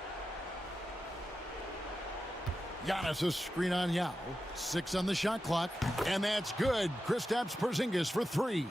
Giannis' screen on Yao. 6 on the shot clock. And that's good. Kristaps Porzingis for 3.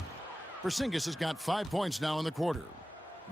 Porzingis has got 5 points now in the quarter.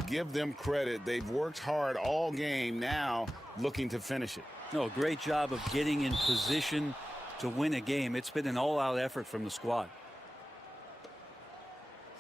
Give them credit. They've worked hard all game, now looking to finish it. No, great job of getting in position to win a game. It's been an all-out effort from the squad.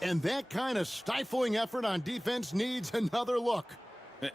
And that kind of stifling effort on defense needs another look.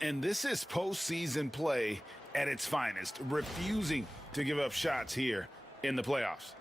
And this is postseason play at its finest, refusing to give up shots here in the playoffs.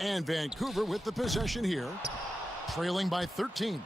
And Vancouver with the possession here, trailing by 13.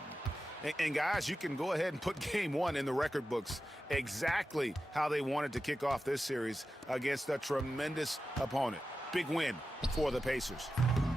And guys, you can go ahead and put game 1 in the record books. Exactly how they wanted to kick off this series against a tremendous opponent. Big win for the Pacers.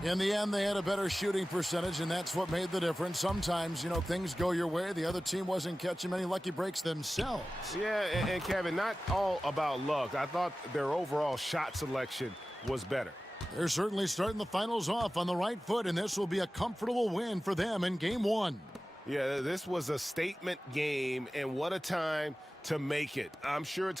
In the end, they had a better shooting percentage, and that's what made the difference. Sometimes, you know, things go your way. The other team wasn't catching many lucky breaks themselves. Yeah, and Kevin, not all about luck. I thought their overall shot selection was better. They're certainly starting the finals off on the right foot, and this will be a comfortable win for them in game 1. Yeah, this was a statement game, and what a time to make it. I'm sure it's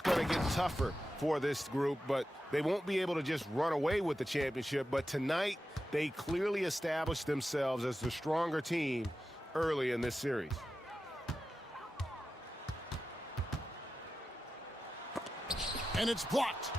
going to get tougher for this group, but they won't be able to just run away with the championship. But tonight, they clearly established themselves as the stronger team early in this series. And it's blocked.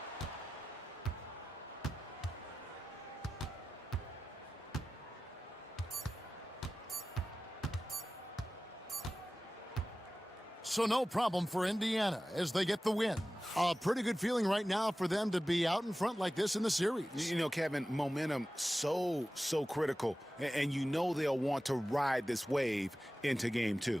So no problem for Indiana as they get the win. A pretty good feeling right now for them to be out in front like this in the series. You know, Kevin, momentum so critical. And you know they'll want to ride this wave into game 2.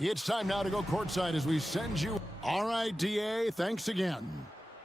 It's time now to go courtside as we send you. All right, DA, thanks again.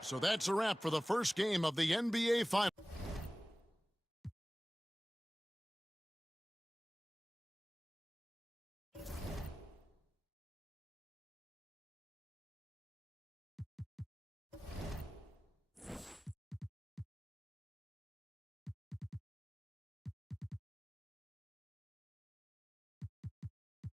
So that's a wrap for the first game of the NBA Finals.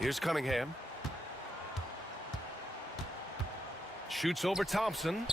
Here's Cunningham. Shoots over Thompson.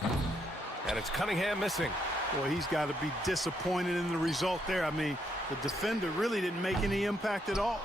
And it's Cunningham missing. Boy, he's got to be disappointed in the result there. I mean, the defender really didn't make any impact at all.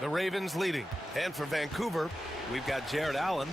The Ravens leading. And for Vancouver, we've got Jared Allen.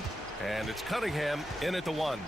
And it's Cunningham in at the 1.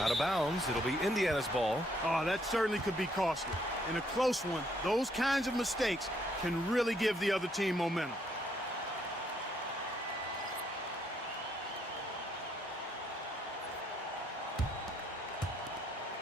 Out of bounds, it'll be Indiana's ball. Oh, that certainly could be costly. In a close one, those kinds of mistakes can really give the other team momentum.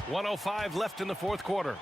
.105 left in the fourth quarter.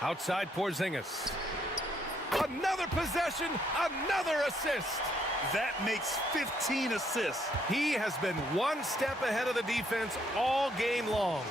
Outside Porzingis. Another possession, another assist. That makes 15 assists. He has been one step ahead of the defense all game long.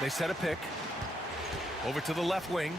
They set a pick. Over to the left wing.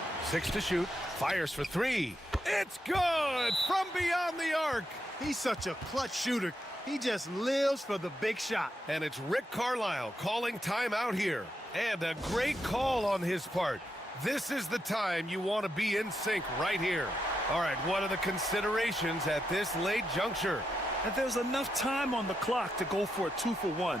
Six to shoot. Fires for 3. It's good from beyond the arc. He's such a clutch shooter. He just lives for the big shot. And it's Rick Carlisle calling timeout here. And a great call on his part. This is the time you want to be in sync right here. All right, what are the considerations at this late juncture? And there's enough time on the clock to go for a 2-for-1.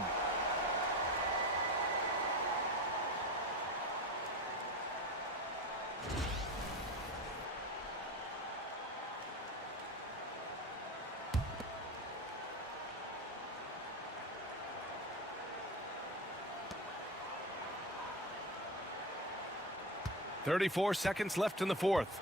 .34 seconds left in the fourth.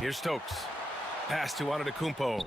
Here's Stokes. Pass to Antetokounmpo.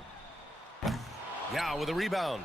Yeah, with a rebound.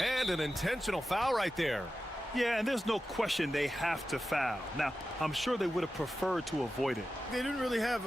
And an intentional foul right there. Yeah, and there's no question they have to foul. Now, I'm sure they would have preferred to avoid it. They didn't really have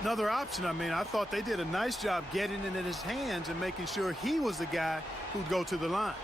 another option. I mean, I thought they did a nice job getting it in his hands and making sure he was the guy who'd go to the line.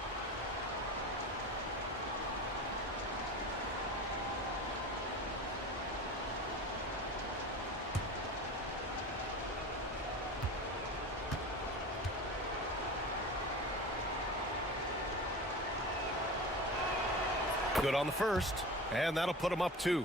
Good on the first, and that'll put him up 2.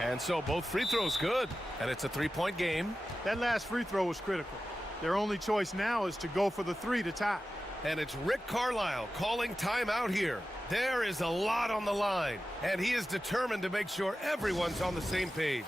And so both free throws good, and it's a 3-point game. That last free throw was critical. Their only choice now is to go for the 3 to tie. And it's Rick Carlisle calling timeout here. There is a lot on the line, and he is determined to make sure everyone's on the same page.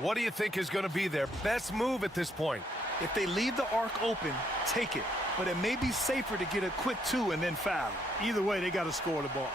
What do you think is going to be their best move at this point? If they leave the arc open, take it. But it may be safer to get a quick 2 and then foul. Either way, they got to score the ball.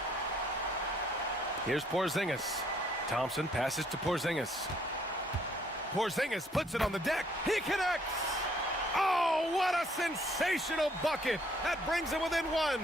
Here's Porzingis. Thompson passes to Porzingis. Porzingis puts it on the deck. He connects. Oh, what a sensational bucket. That brings him within 1.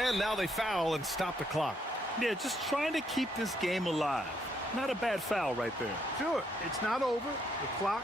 And now they foul and stop the clock. Yeah, just trying to keep this game alive. Not a bad foul right there. Sure, it's not over. The clock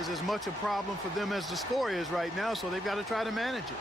is as much a problem for them as the score is right now, so they've got to try to manage it.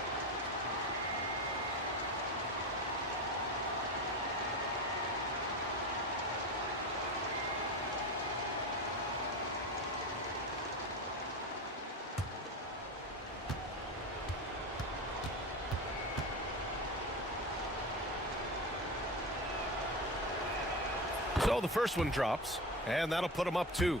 So the first one drops, and that'll put him up 2.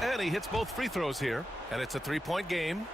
And he hits both free throws here, and it's a 3-point game.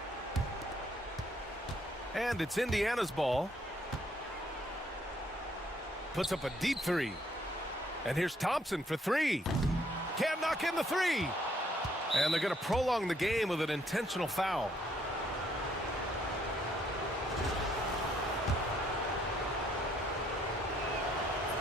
And it's Indiana's ball. Puts up a deep 3. And here's Thompson for 3. Can't knock in the 3. And they're going to prolong the game with an intentional foul.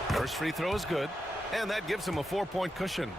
First free throw is good, and that gives him a 4-point cushion.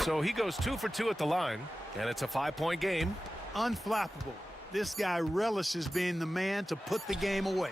So he goes 2 for 2 at the line, and it's a 5-point game. Unflappable. This guy relishes being the man to put the game away.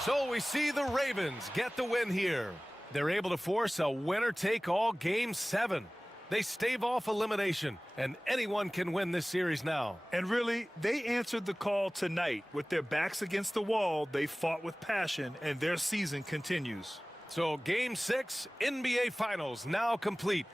So we see the Ravens get the win here. They're able to force a winner-take-all Game 7. They stave off elimination, and anyone can win this series now. And really, they answered the call tonight. With their backs against the wall, they fought with passion, and their season continues. So Game 6, NBA Finals now complete.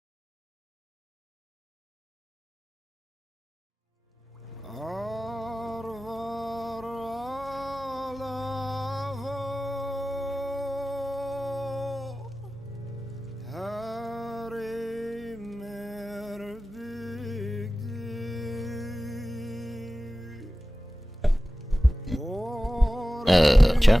Chat.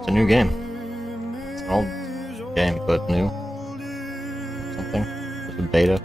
It's a new game. It's an old game, but new. Something. It's a beta.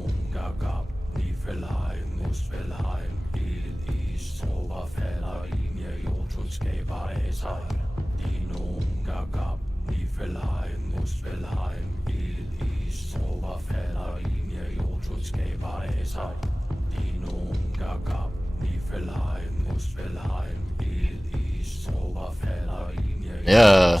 Yeah.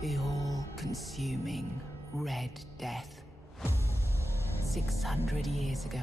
The all-consuming Red Death. 600 years ago,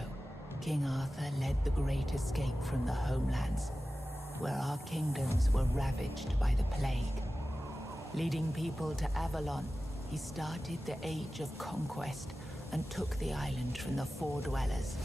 King Arthur led the Great Escape from the homelands, where our kingdoms were ravaged by the plague. Leading people to Avalon, he started the Age of Conquest and took the island from the Four Dwellers.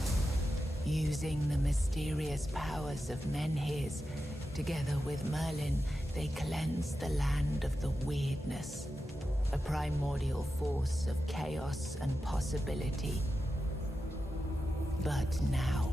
Using the mysterious powers of Menhirs, together with Merlin, they cleansed the land of the weirdness, a primordial force of chaos and possibility. But now,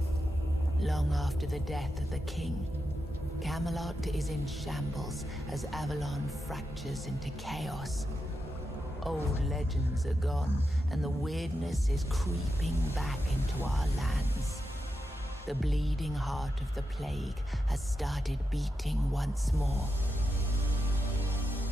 long after the death of the king, Camelot is in shambles as Avalon fractures into chaos. Old legends are gone, and the weirdness is creeping back into our lands. The bleeding heart of the plague has started beating once more.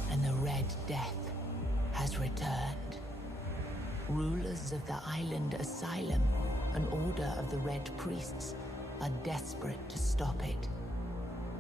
And the Red Death has returned. Rulers of the island asylum, an order of the Red Priests, are desperate to stop it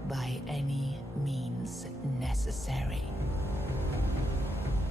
by any means necessary.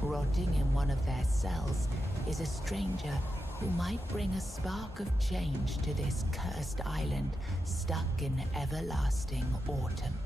Rotting in one of their cells is a stranger who might bring a spark of change to this cursed island stuck in everlasting autumn.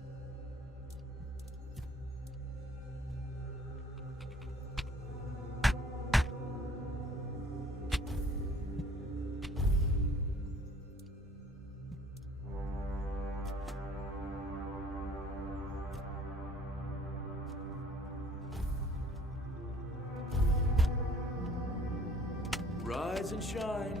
Rise and shine.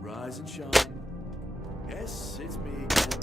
Rise and shine. Yes, it's me again.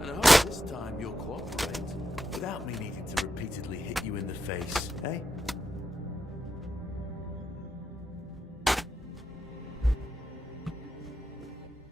And I hope this time you'll cooperate without me needing to repeatedly hit you in the face, eh?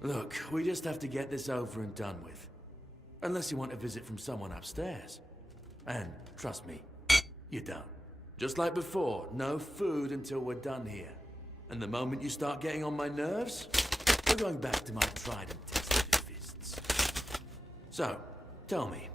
Look, we just have to get this over and done with. Unless you want a visit from someone upstairs. And trust me, you don't. Just like before, no food until we're done here. And the moment you start getting on my nerves, we're going back to my tried and tested fists. So, tell me,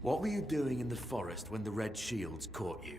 what were you doing in the forest when the Red Shields caught you?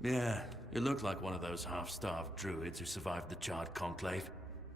Yeah, you look like one of those half-starved druids who survived the Charred Conclave.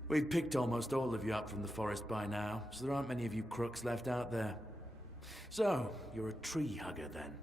We've picked almost all of you up from the forest by now, so there aren't many of you crooks left out there. So, you're a tree hugger then?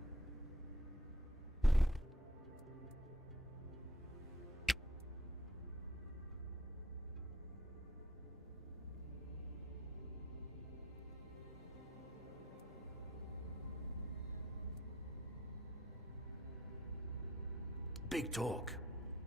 Big talk,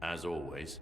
as always.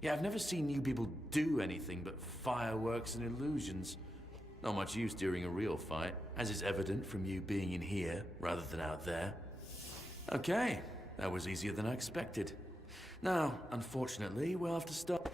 Yeah, I've never seen you people do anything but fireworks and illusions. Not much use during a real fight, as is evident from you being in here rather than out there. Okay, that was easier than I expected. Now, unfortunately, we'll have to stop.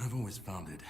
I've always found it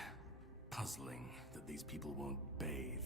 puzzling that these people won't bathe.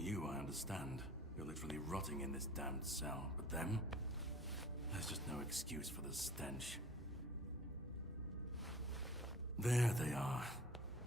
You, I understand. You're literally rotting in this damned cell. But them? There's just no excuse for the stench. There they are.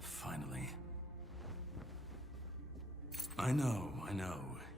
Finally. I know.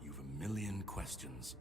You've a million questions.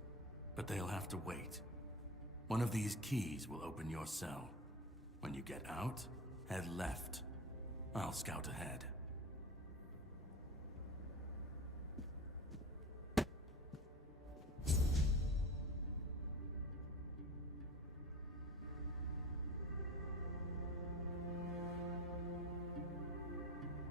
But they'll have to wait. One of these keys will open your cell. When you get out, head left. I'll scout ahead.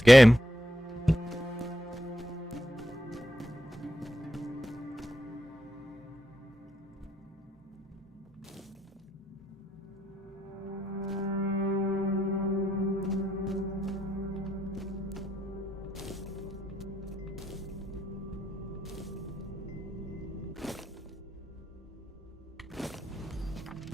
It's game.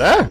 Ah!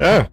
Ah!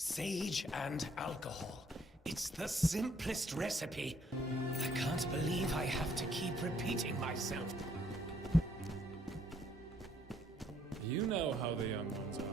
Sage and alcohol. It's the simplest recipe. I can't believe I have to keep repeating myself. You know how the young ones are.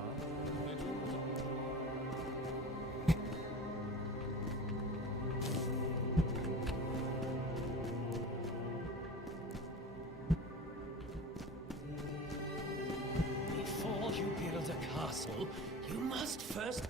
Before you build a castle, you must first...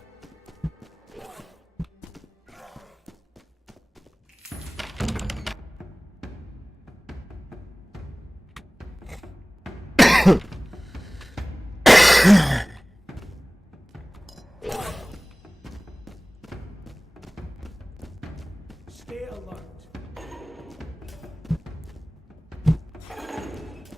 Stay alert.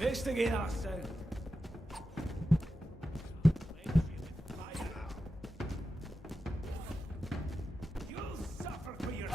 Investigate ourselves. You'll suffer for your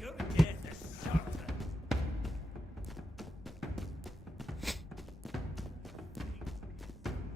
Your death is certain.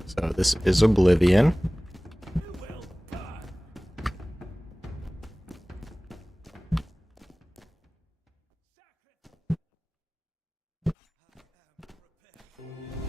So this is Oblivion.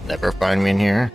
Never find me in here.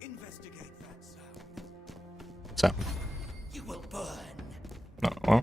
Investigate that sound. So. You will burn. Oh.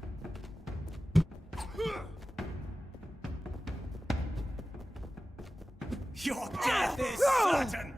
Your death is certain.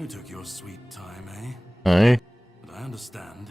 You took your sweet time, eh? Aye. But I understand.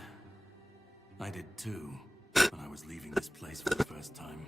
I did too, when I was leaving this place for the first time.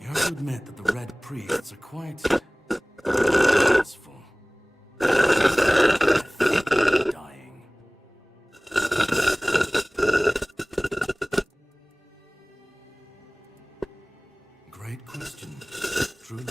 You have to admit that the Red Priests are quite peaceful. Dying. Great question, truly.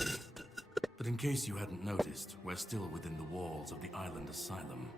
But in case you hadn't noticed, we're still within the walls of the island asylum.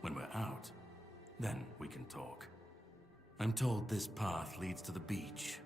When we're out, then we can talk. I'm told this path leads to the beach.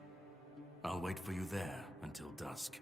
I'll wait for you there until dusk.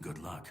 Good luck.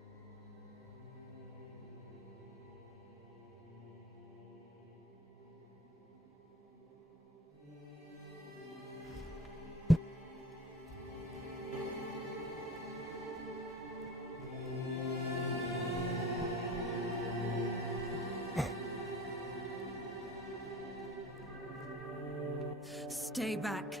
Stay back.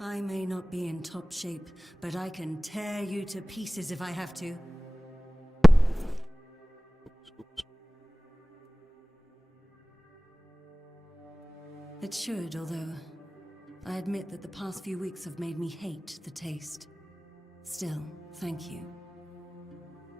I may not be in top shape, but I can tear you to pieces if I have to. It should, although I admit that the past few weeks have made me hate the taste. Still, thank you.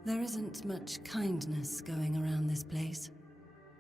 There isn't much kindness going around this place.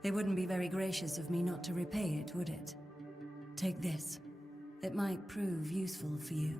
It wouldn't be very gracious of me not to repay it, would it? Take this. It might prove useful for you.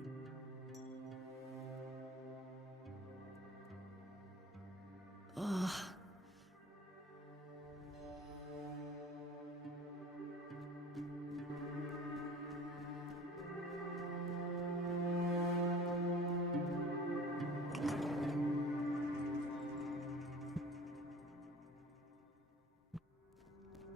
Oh.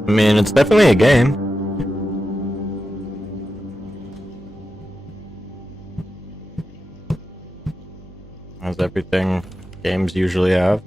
I mean, it's definitely a game. As everything games usually have.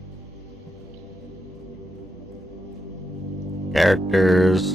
Characters.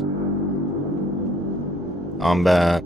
Combat.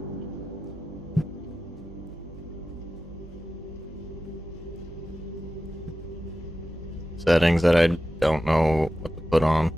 Settings that I don't know what to put on.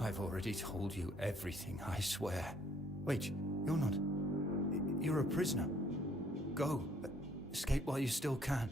I've already told you everything, I swear. Wait, you're not. You're a prisoner. Go. Escape while you still can.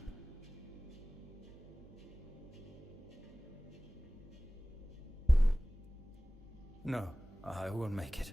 No, I won't make it.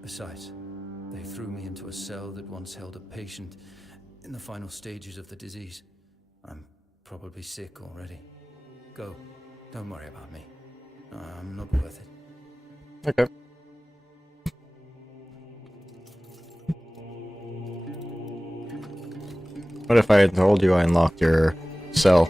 Besides, they threw me into a cell that once held a patient in the final stages of the disease. I'm probably sick already. Go. Don't worry about me. I'm not worth it. Okay. What if I had told you I unlocked your cell?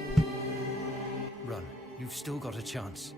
Run. You've still got a chance.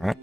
Alright.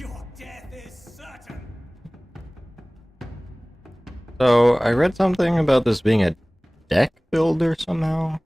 Your death is certain. So, I read something about this being a deck builder somehow.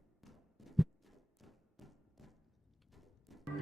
Really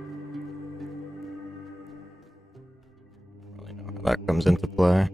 know how that comes into play.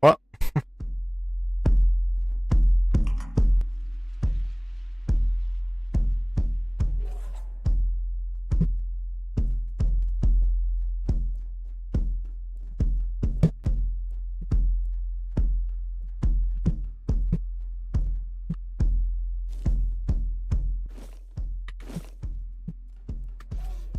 What?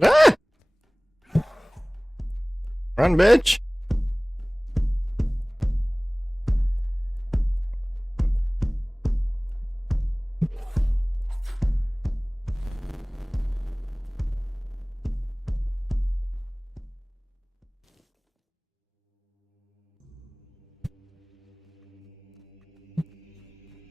Ah! Run, bitch!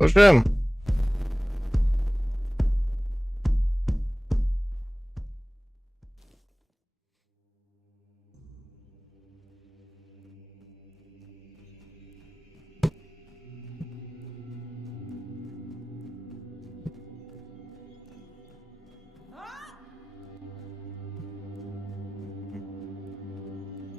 Push him!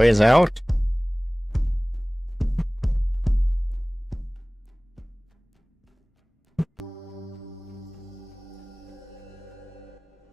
ways out?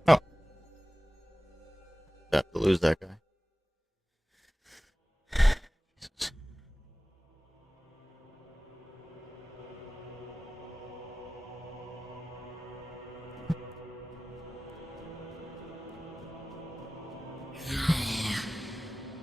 Oh. Have to lose that guy.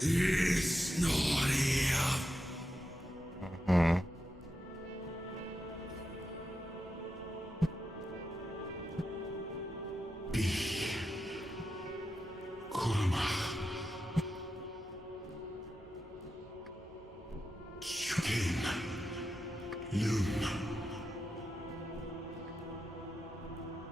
Jesus. It's not here. Mm-hmm.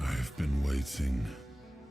I've been waiting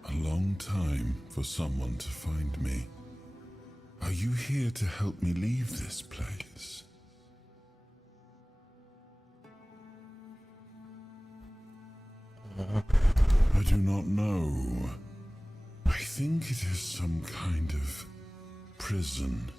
a long time for someone to find me. Are you here to help me leave this place? I do not know. I think it is some kind of prison,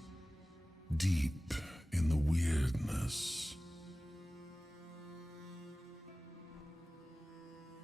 deep in the weirdness.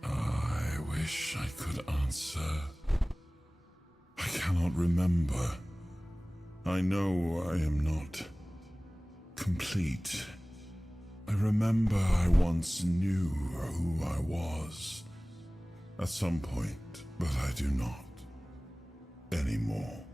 I wish I could answer. I cannot remember. I know I am not complete. I remember I once knew who I was at some point, but I do not anymore.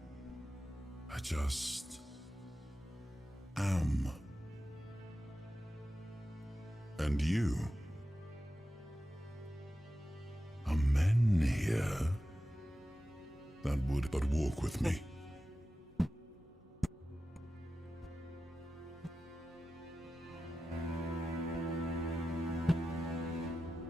I just am. And you? Are men here that would but walk with me?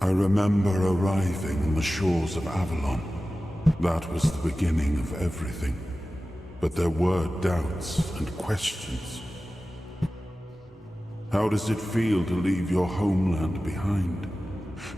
I remember arriving on the shores of Avalon. That was the beginning of everything. But there were doubts and questions. How does it feel to leave your homeland behind?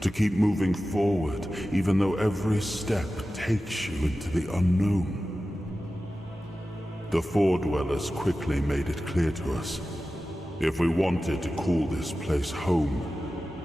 To keep moving forward, even though every step takes you into the unknown? The Four Dwellers quickly made it clear to us. If we wanted to call this place home,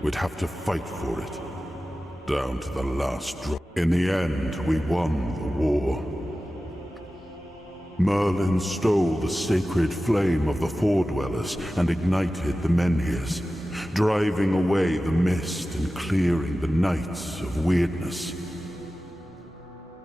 we'd have to fight for it, down to the last drop. In the end, we won the war. Merlin stole the sacred flame of the Four Dwellers and ignited the menhirs, driving away the mist and clearing the nights of weirdness.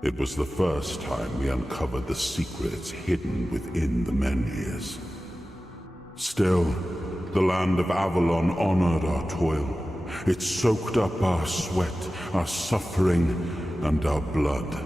It was the first time we uncovered the secrets hidden within the menhirs. Still, the land of Avalon honored our toil. It soaked up our sweat, our suffering, and our blood.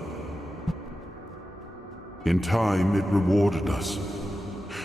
In time, it rewarded us.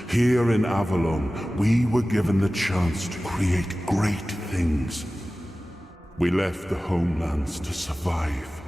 Here in Avalon, we were given the chance to create great things. We left the homelands to survive.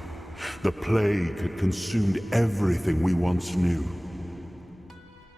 The plague had consumed everything we once knew.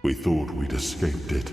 We thought we'd escaped it,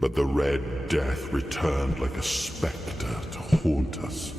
but the Red Death returned like a specter to haunt us.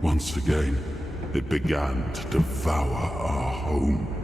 Once again, it began to devour our home.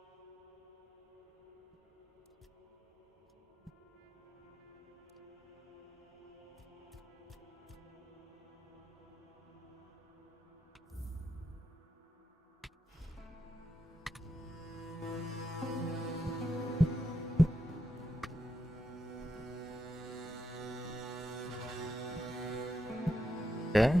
Okay.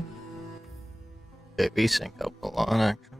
Baby sync up a lot, actually.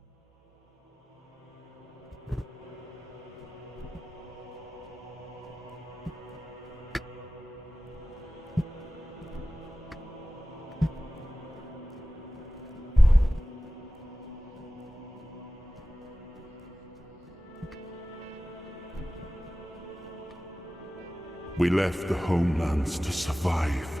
We left the homelands to survive.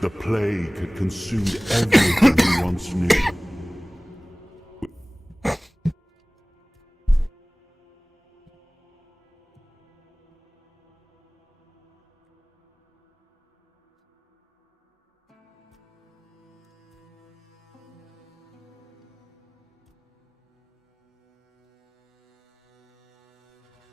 The plague had consumed everything we once knew.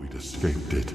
We'd escaped it,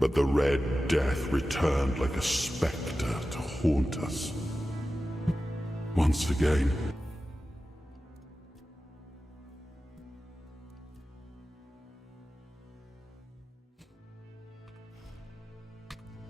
but the Red Death returned like a specter to haunt us. Once again.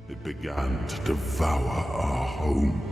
It began to devour our home.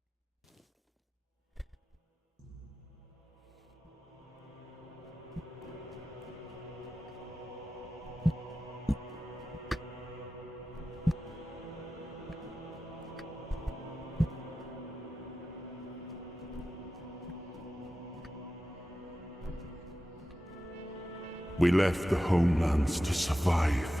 We left the homelands to survive.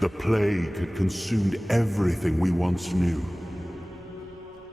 The plague had consumed everything we once knew.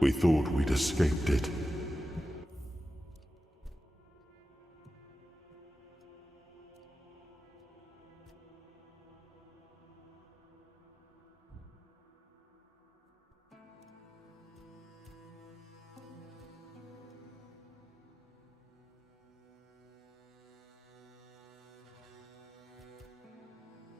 We thought we'd escaped it.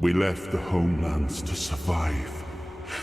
We left the homelands to survive.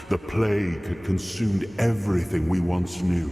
The plague had consumed everything we once knew.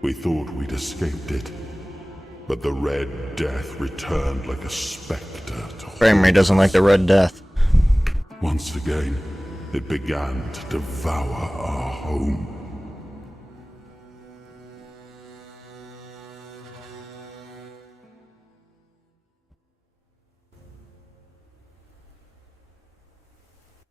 We thought we'd escaped it, but the Red Death returned like a specter to Frame rate doesn't like the Red Death. Once again, it began to devour our home.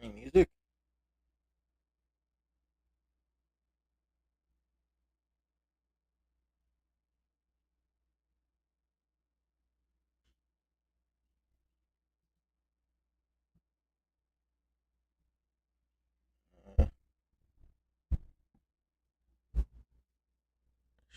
Any music?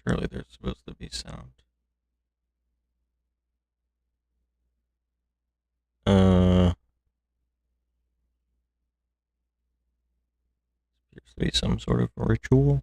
Surely there's supposed to be sound. Appears to be some sort of ritual.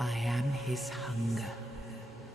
I am his hunger,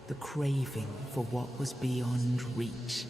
the craving for what was beyond reach.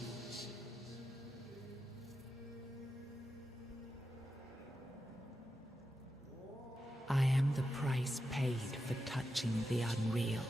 I am the price paid for touching the unreal.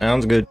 Sounds good.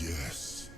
Yes,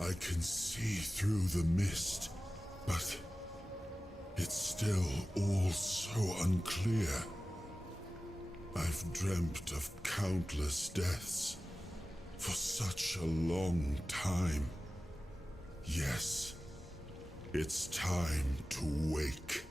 I can see through the mist, but it's still all so unclear. I've dreamt of countless deaths for such a long time. Yes, it's time to wake.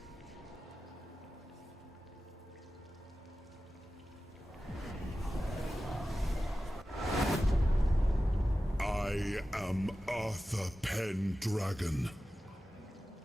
I am Arthur Pendragon.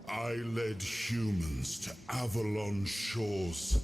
I led humans to Avalon shores.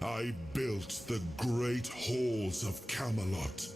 I built the great halls of Camelot.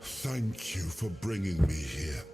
Thank you for bringing me here.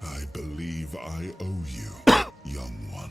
I believe I owe you, young one.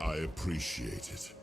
I appreciate it.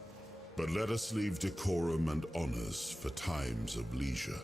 But let us leave decorum and honors for times of leisure.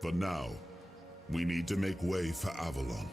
For now, we need to make way for Avalon.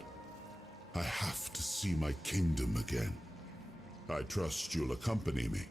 I have to see my kingdom again. I trust you'll accompany me,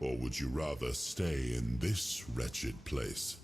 or would you rather stay in this wretched place?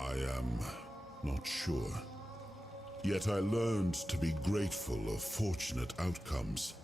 I am not sure. Yet I learned to be grateful of fortunate outcomes,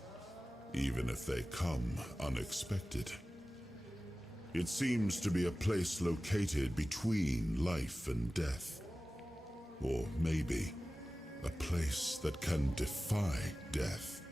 even if they come unexpected. It seems to be a place located between life and death. Or maybe a place that can defy death.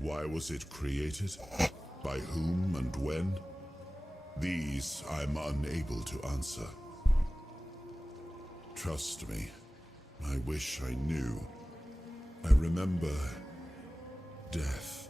Why was it created? By whom and when? These I'm unable to answer. Trust me, I wish I knew. I remember death,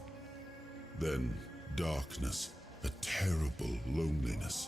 then darkness, a terrible loneliness,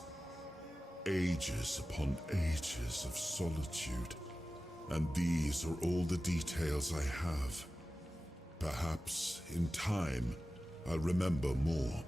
ages upon ages of solitude, and these are all the details I have. Perhaps, in time, I'll remember more.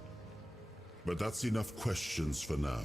But that's enough questions for now.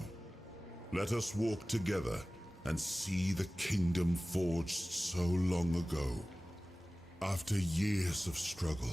Let us walk together and see the kingdom forged so long ago. After years of struggle,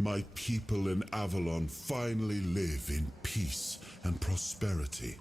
my people in Avalon finally live in peace and prosperity.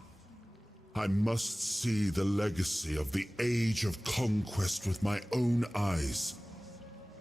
I must see the legacy of the Age of Conquest with my own eyes.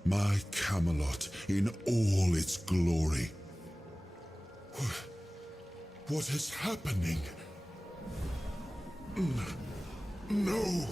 My Camelot in all its glory. What is happening? No.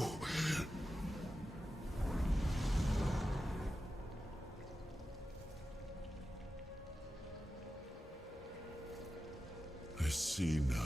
I see now.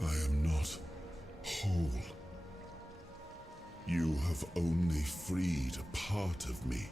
I am not whole. You have only freed a part of me.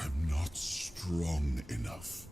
I'm not strong enough.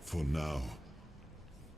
For now,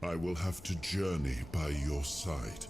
I will have to journey by your side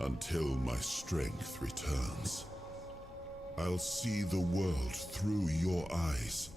until my strength returns. I'll see the world through your eyes.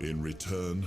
In return,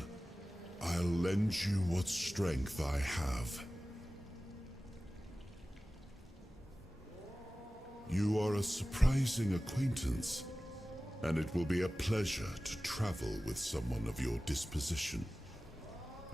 I'll lend you what strength I have. You are a surprising acquaintance, and it will be a pleasure to travel with someone of your disposition.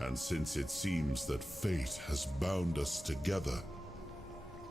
And since it seems that fate has bound us together,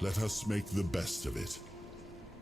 let us make the best of it.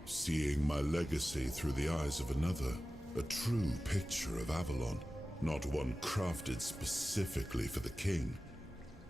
Seeing my legacy through the eyes of another, a true picture of Avalon, not one crafted specifically for the king,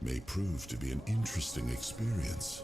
may prove to be an interesting experience.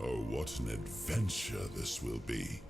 Oh, what an adventure this will be.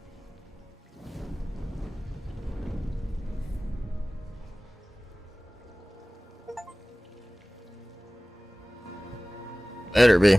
Better be.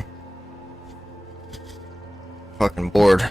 Fucking bored.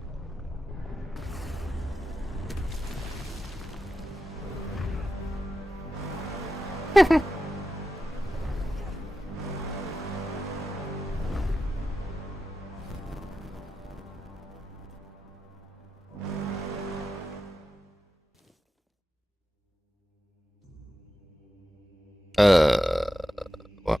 What?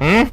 Hmm?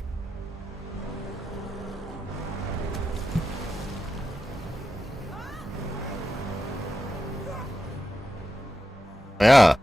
Yeah.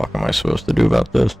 fuck am I supposed to do about this?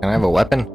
Can I have a weapon?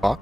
Fuck.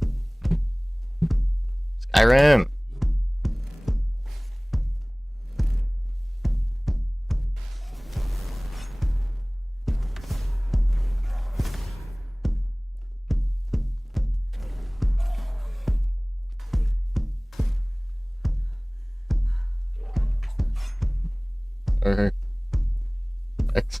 X.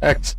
X.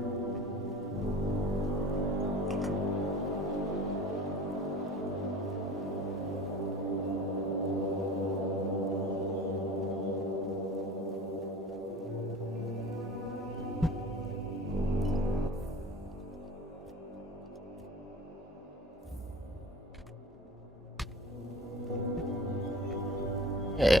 Yeah,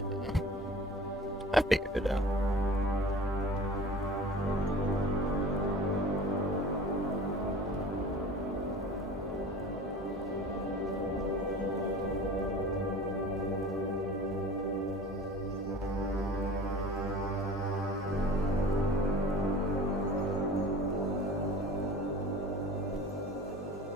I figured it out.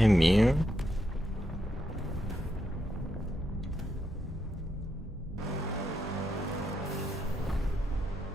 Immune?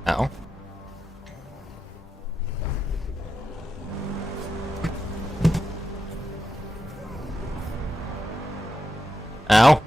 Ow. Ow.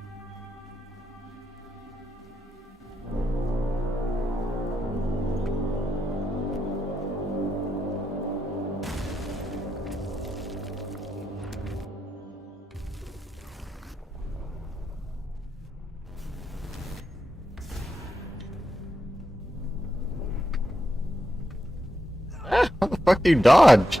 Ah, how the fuck do you dodge?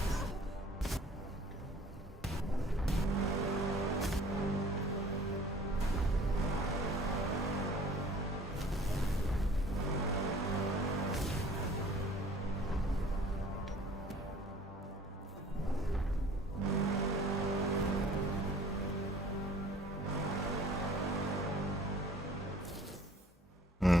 Hmm.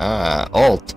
Ah, alt.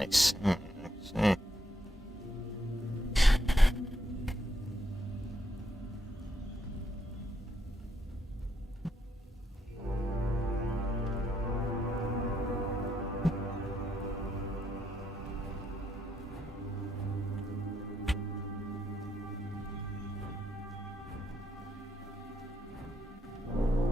Nice.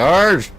Charge!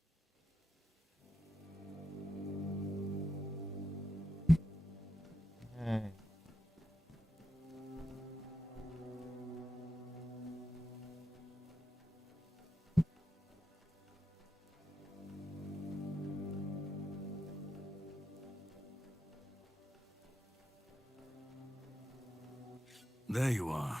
There you are.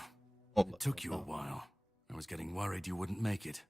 It took you a while. I was getting worried you wouldn't make it.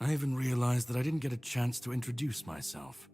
I even realized that I didn't get a chance to introduce myself.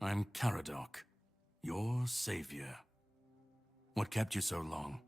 I'm Caradoc, your savior. What kept you so long?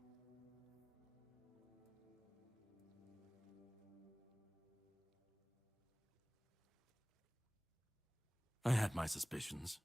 I had my suspicions.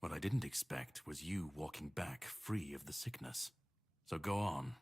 What I didn't expect was you walking back free of the sickness. So go on.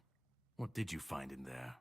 What did you find in there?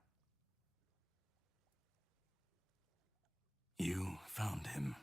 You found him.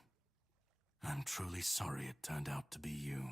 I'm truly sorry it turned out to be you.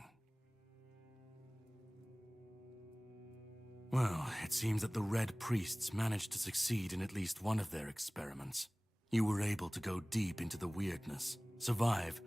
Well, it seems that the Red Priests managed to succeed in at least one of their experiments. You were able to go deep into the weirdness, survive,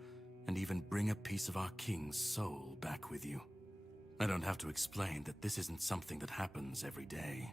and even bring a piece of our king's soul back with you. I don't have to explain that this isn't something that happens every day.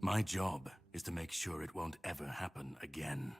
My job is to make sure it won't ever happen again.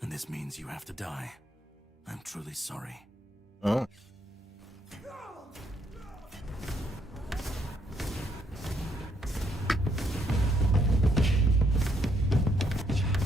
And this means you have to die. I'm truly sorry. Oh.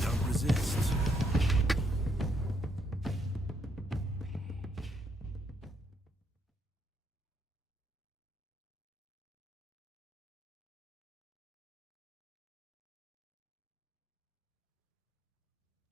Don't resist.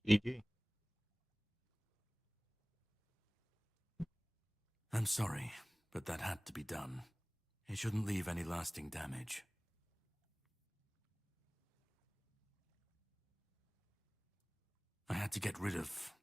GG. I'm sorry, but that had to be done. It shouldn't leave any lasting damage. I had to get rid of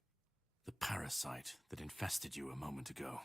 the parasite that infested you a moment ago.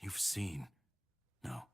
You've seen, no,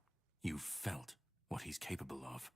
you've felt what he's capable of.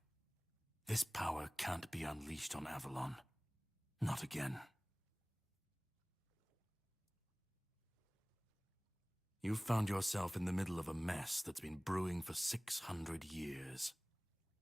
This power can't be unleashed on Avalon. Not again. You've found yourself in the middle of a mess that's been brewing for 600 years.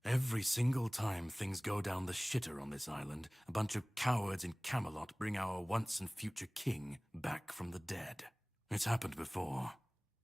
Every single time things go down the shitter on this island, a bunch of cowards in Camelot bring our once and future king back from the dead. It's happened before.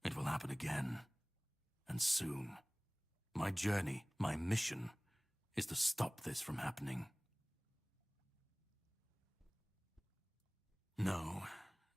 It will happen again. And soon. My journey, my mission, is to stop this from happening. No,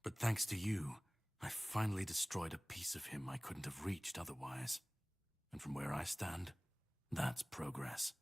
but thanks to you, I finally destroyed a piece of him I couldn't have reached otherwise. And from where I stand, that's progress.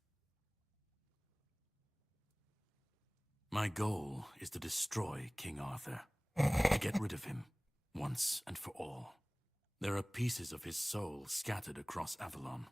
My goal is to destroy King Arthur, to get rid of him, once and for all. There are pieces of his soul scattered across Avalon.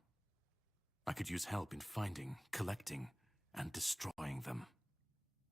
I could use help in finding, collecting, and destroying them.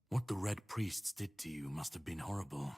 What the Red Priests did to you must have been horrible.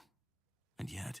And yet,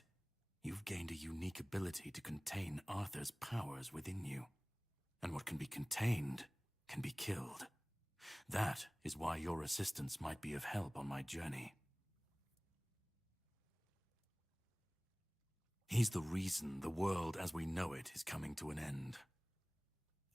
you've gained a unique ability to contain Arthur's powers within you. And what can be contained can be killed. That is why your assistance might be of help on my journey. He's the reason the world as we know it is coming to an end.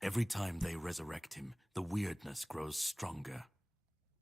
Every time they resurrect him, the weirdness grows stronger.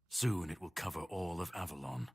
Soon it will cover all of Avalon,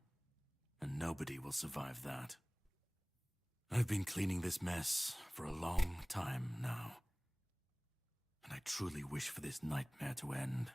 and nobody will survive that. I've been cleaning this mess for a long time now, and I truly wish for this nightmare to end.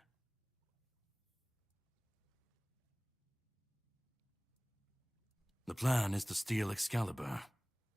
The plan is to steal Excalibur,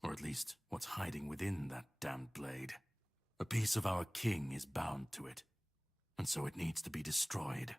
or at least what's hiding within that damned blade. A piece of our king is bound to it, and so it needs to be destroyed.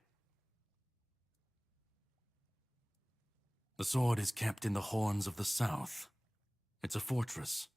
The sword is kept in the Horns of the South. It's a fortress,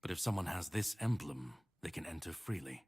but if someone has this emblem, they can enter freely.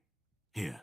Here,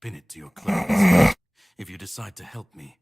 pin it to your clothes. If you decide to help me,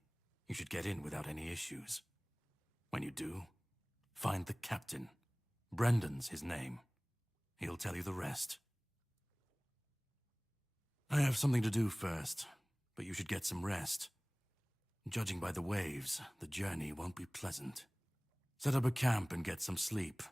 you should get in without any issues. When you do, find the captain. Brendan's his name. He'll tell you the rest. I have something to do first, but you should get some rest. Judging by the waves, the journey won't be pleasant. Set up a camp and get some sleep.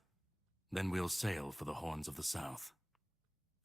Then we'll sail for the Horns of the South.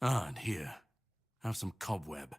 Ah, and here, have some cobweb.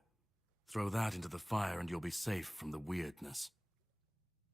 Throw that into the fire and you'll be safe from the weirdness.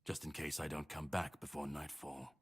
Just in case I don't come back before nightfall.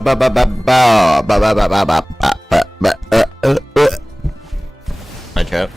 ba ba ba ba ba ba ba ba ba ba ba watch out.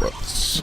Whoops.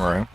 Right.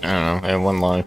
I don't know, I have one life.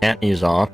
Can't ease off.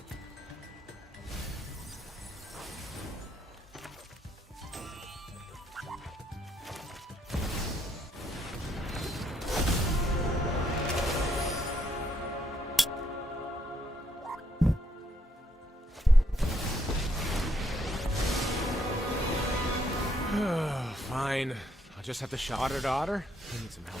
Fine. I'll just have to shot her daughter. I need some help.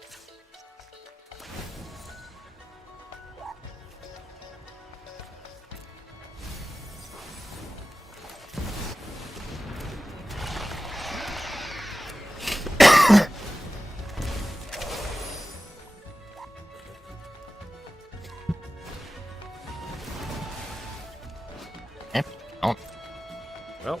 Well,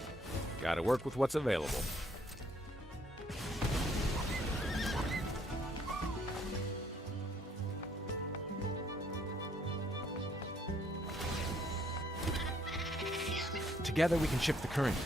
gotta work with what's available. Together we can shift the current.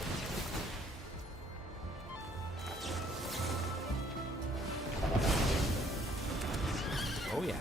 Oh yeah,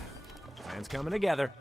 plan's coming together.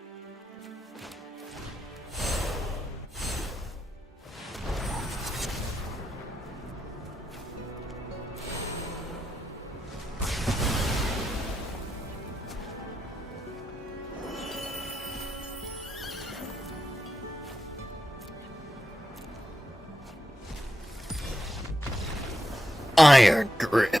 Iron grip.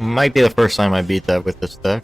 Might be the first time I beat that with this deck.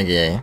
Okay.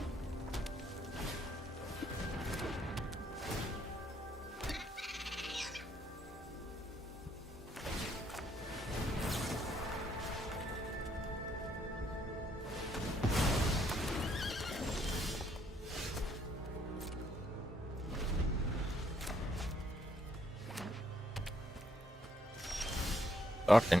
Fucking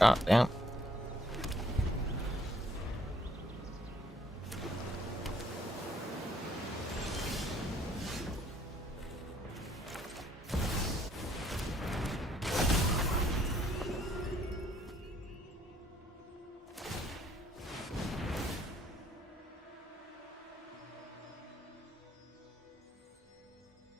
goddamn.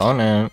Opponent.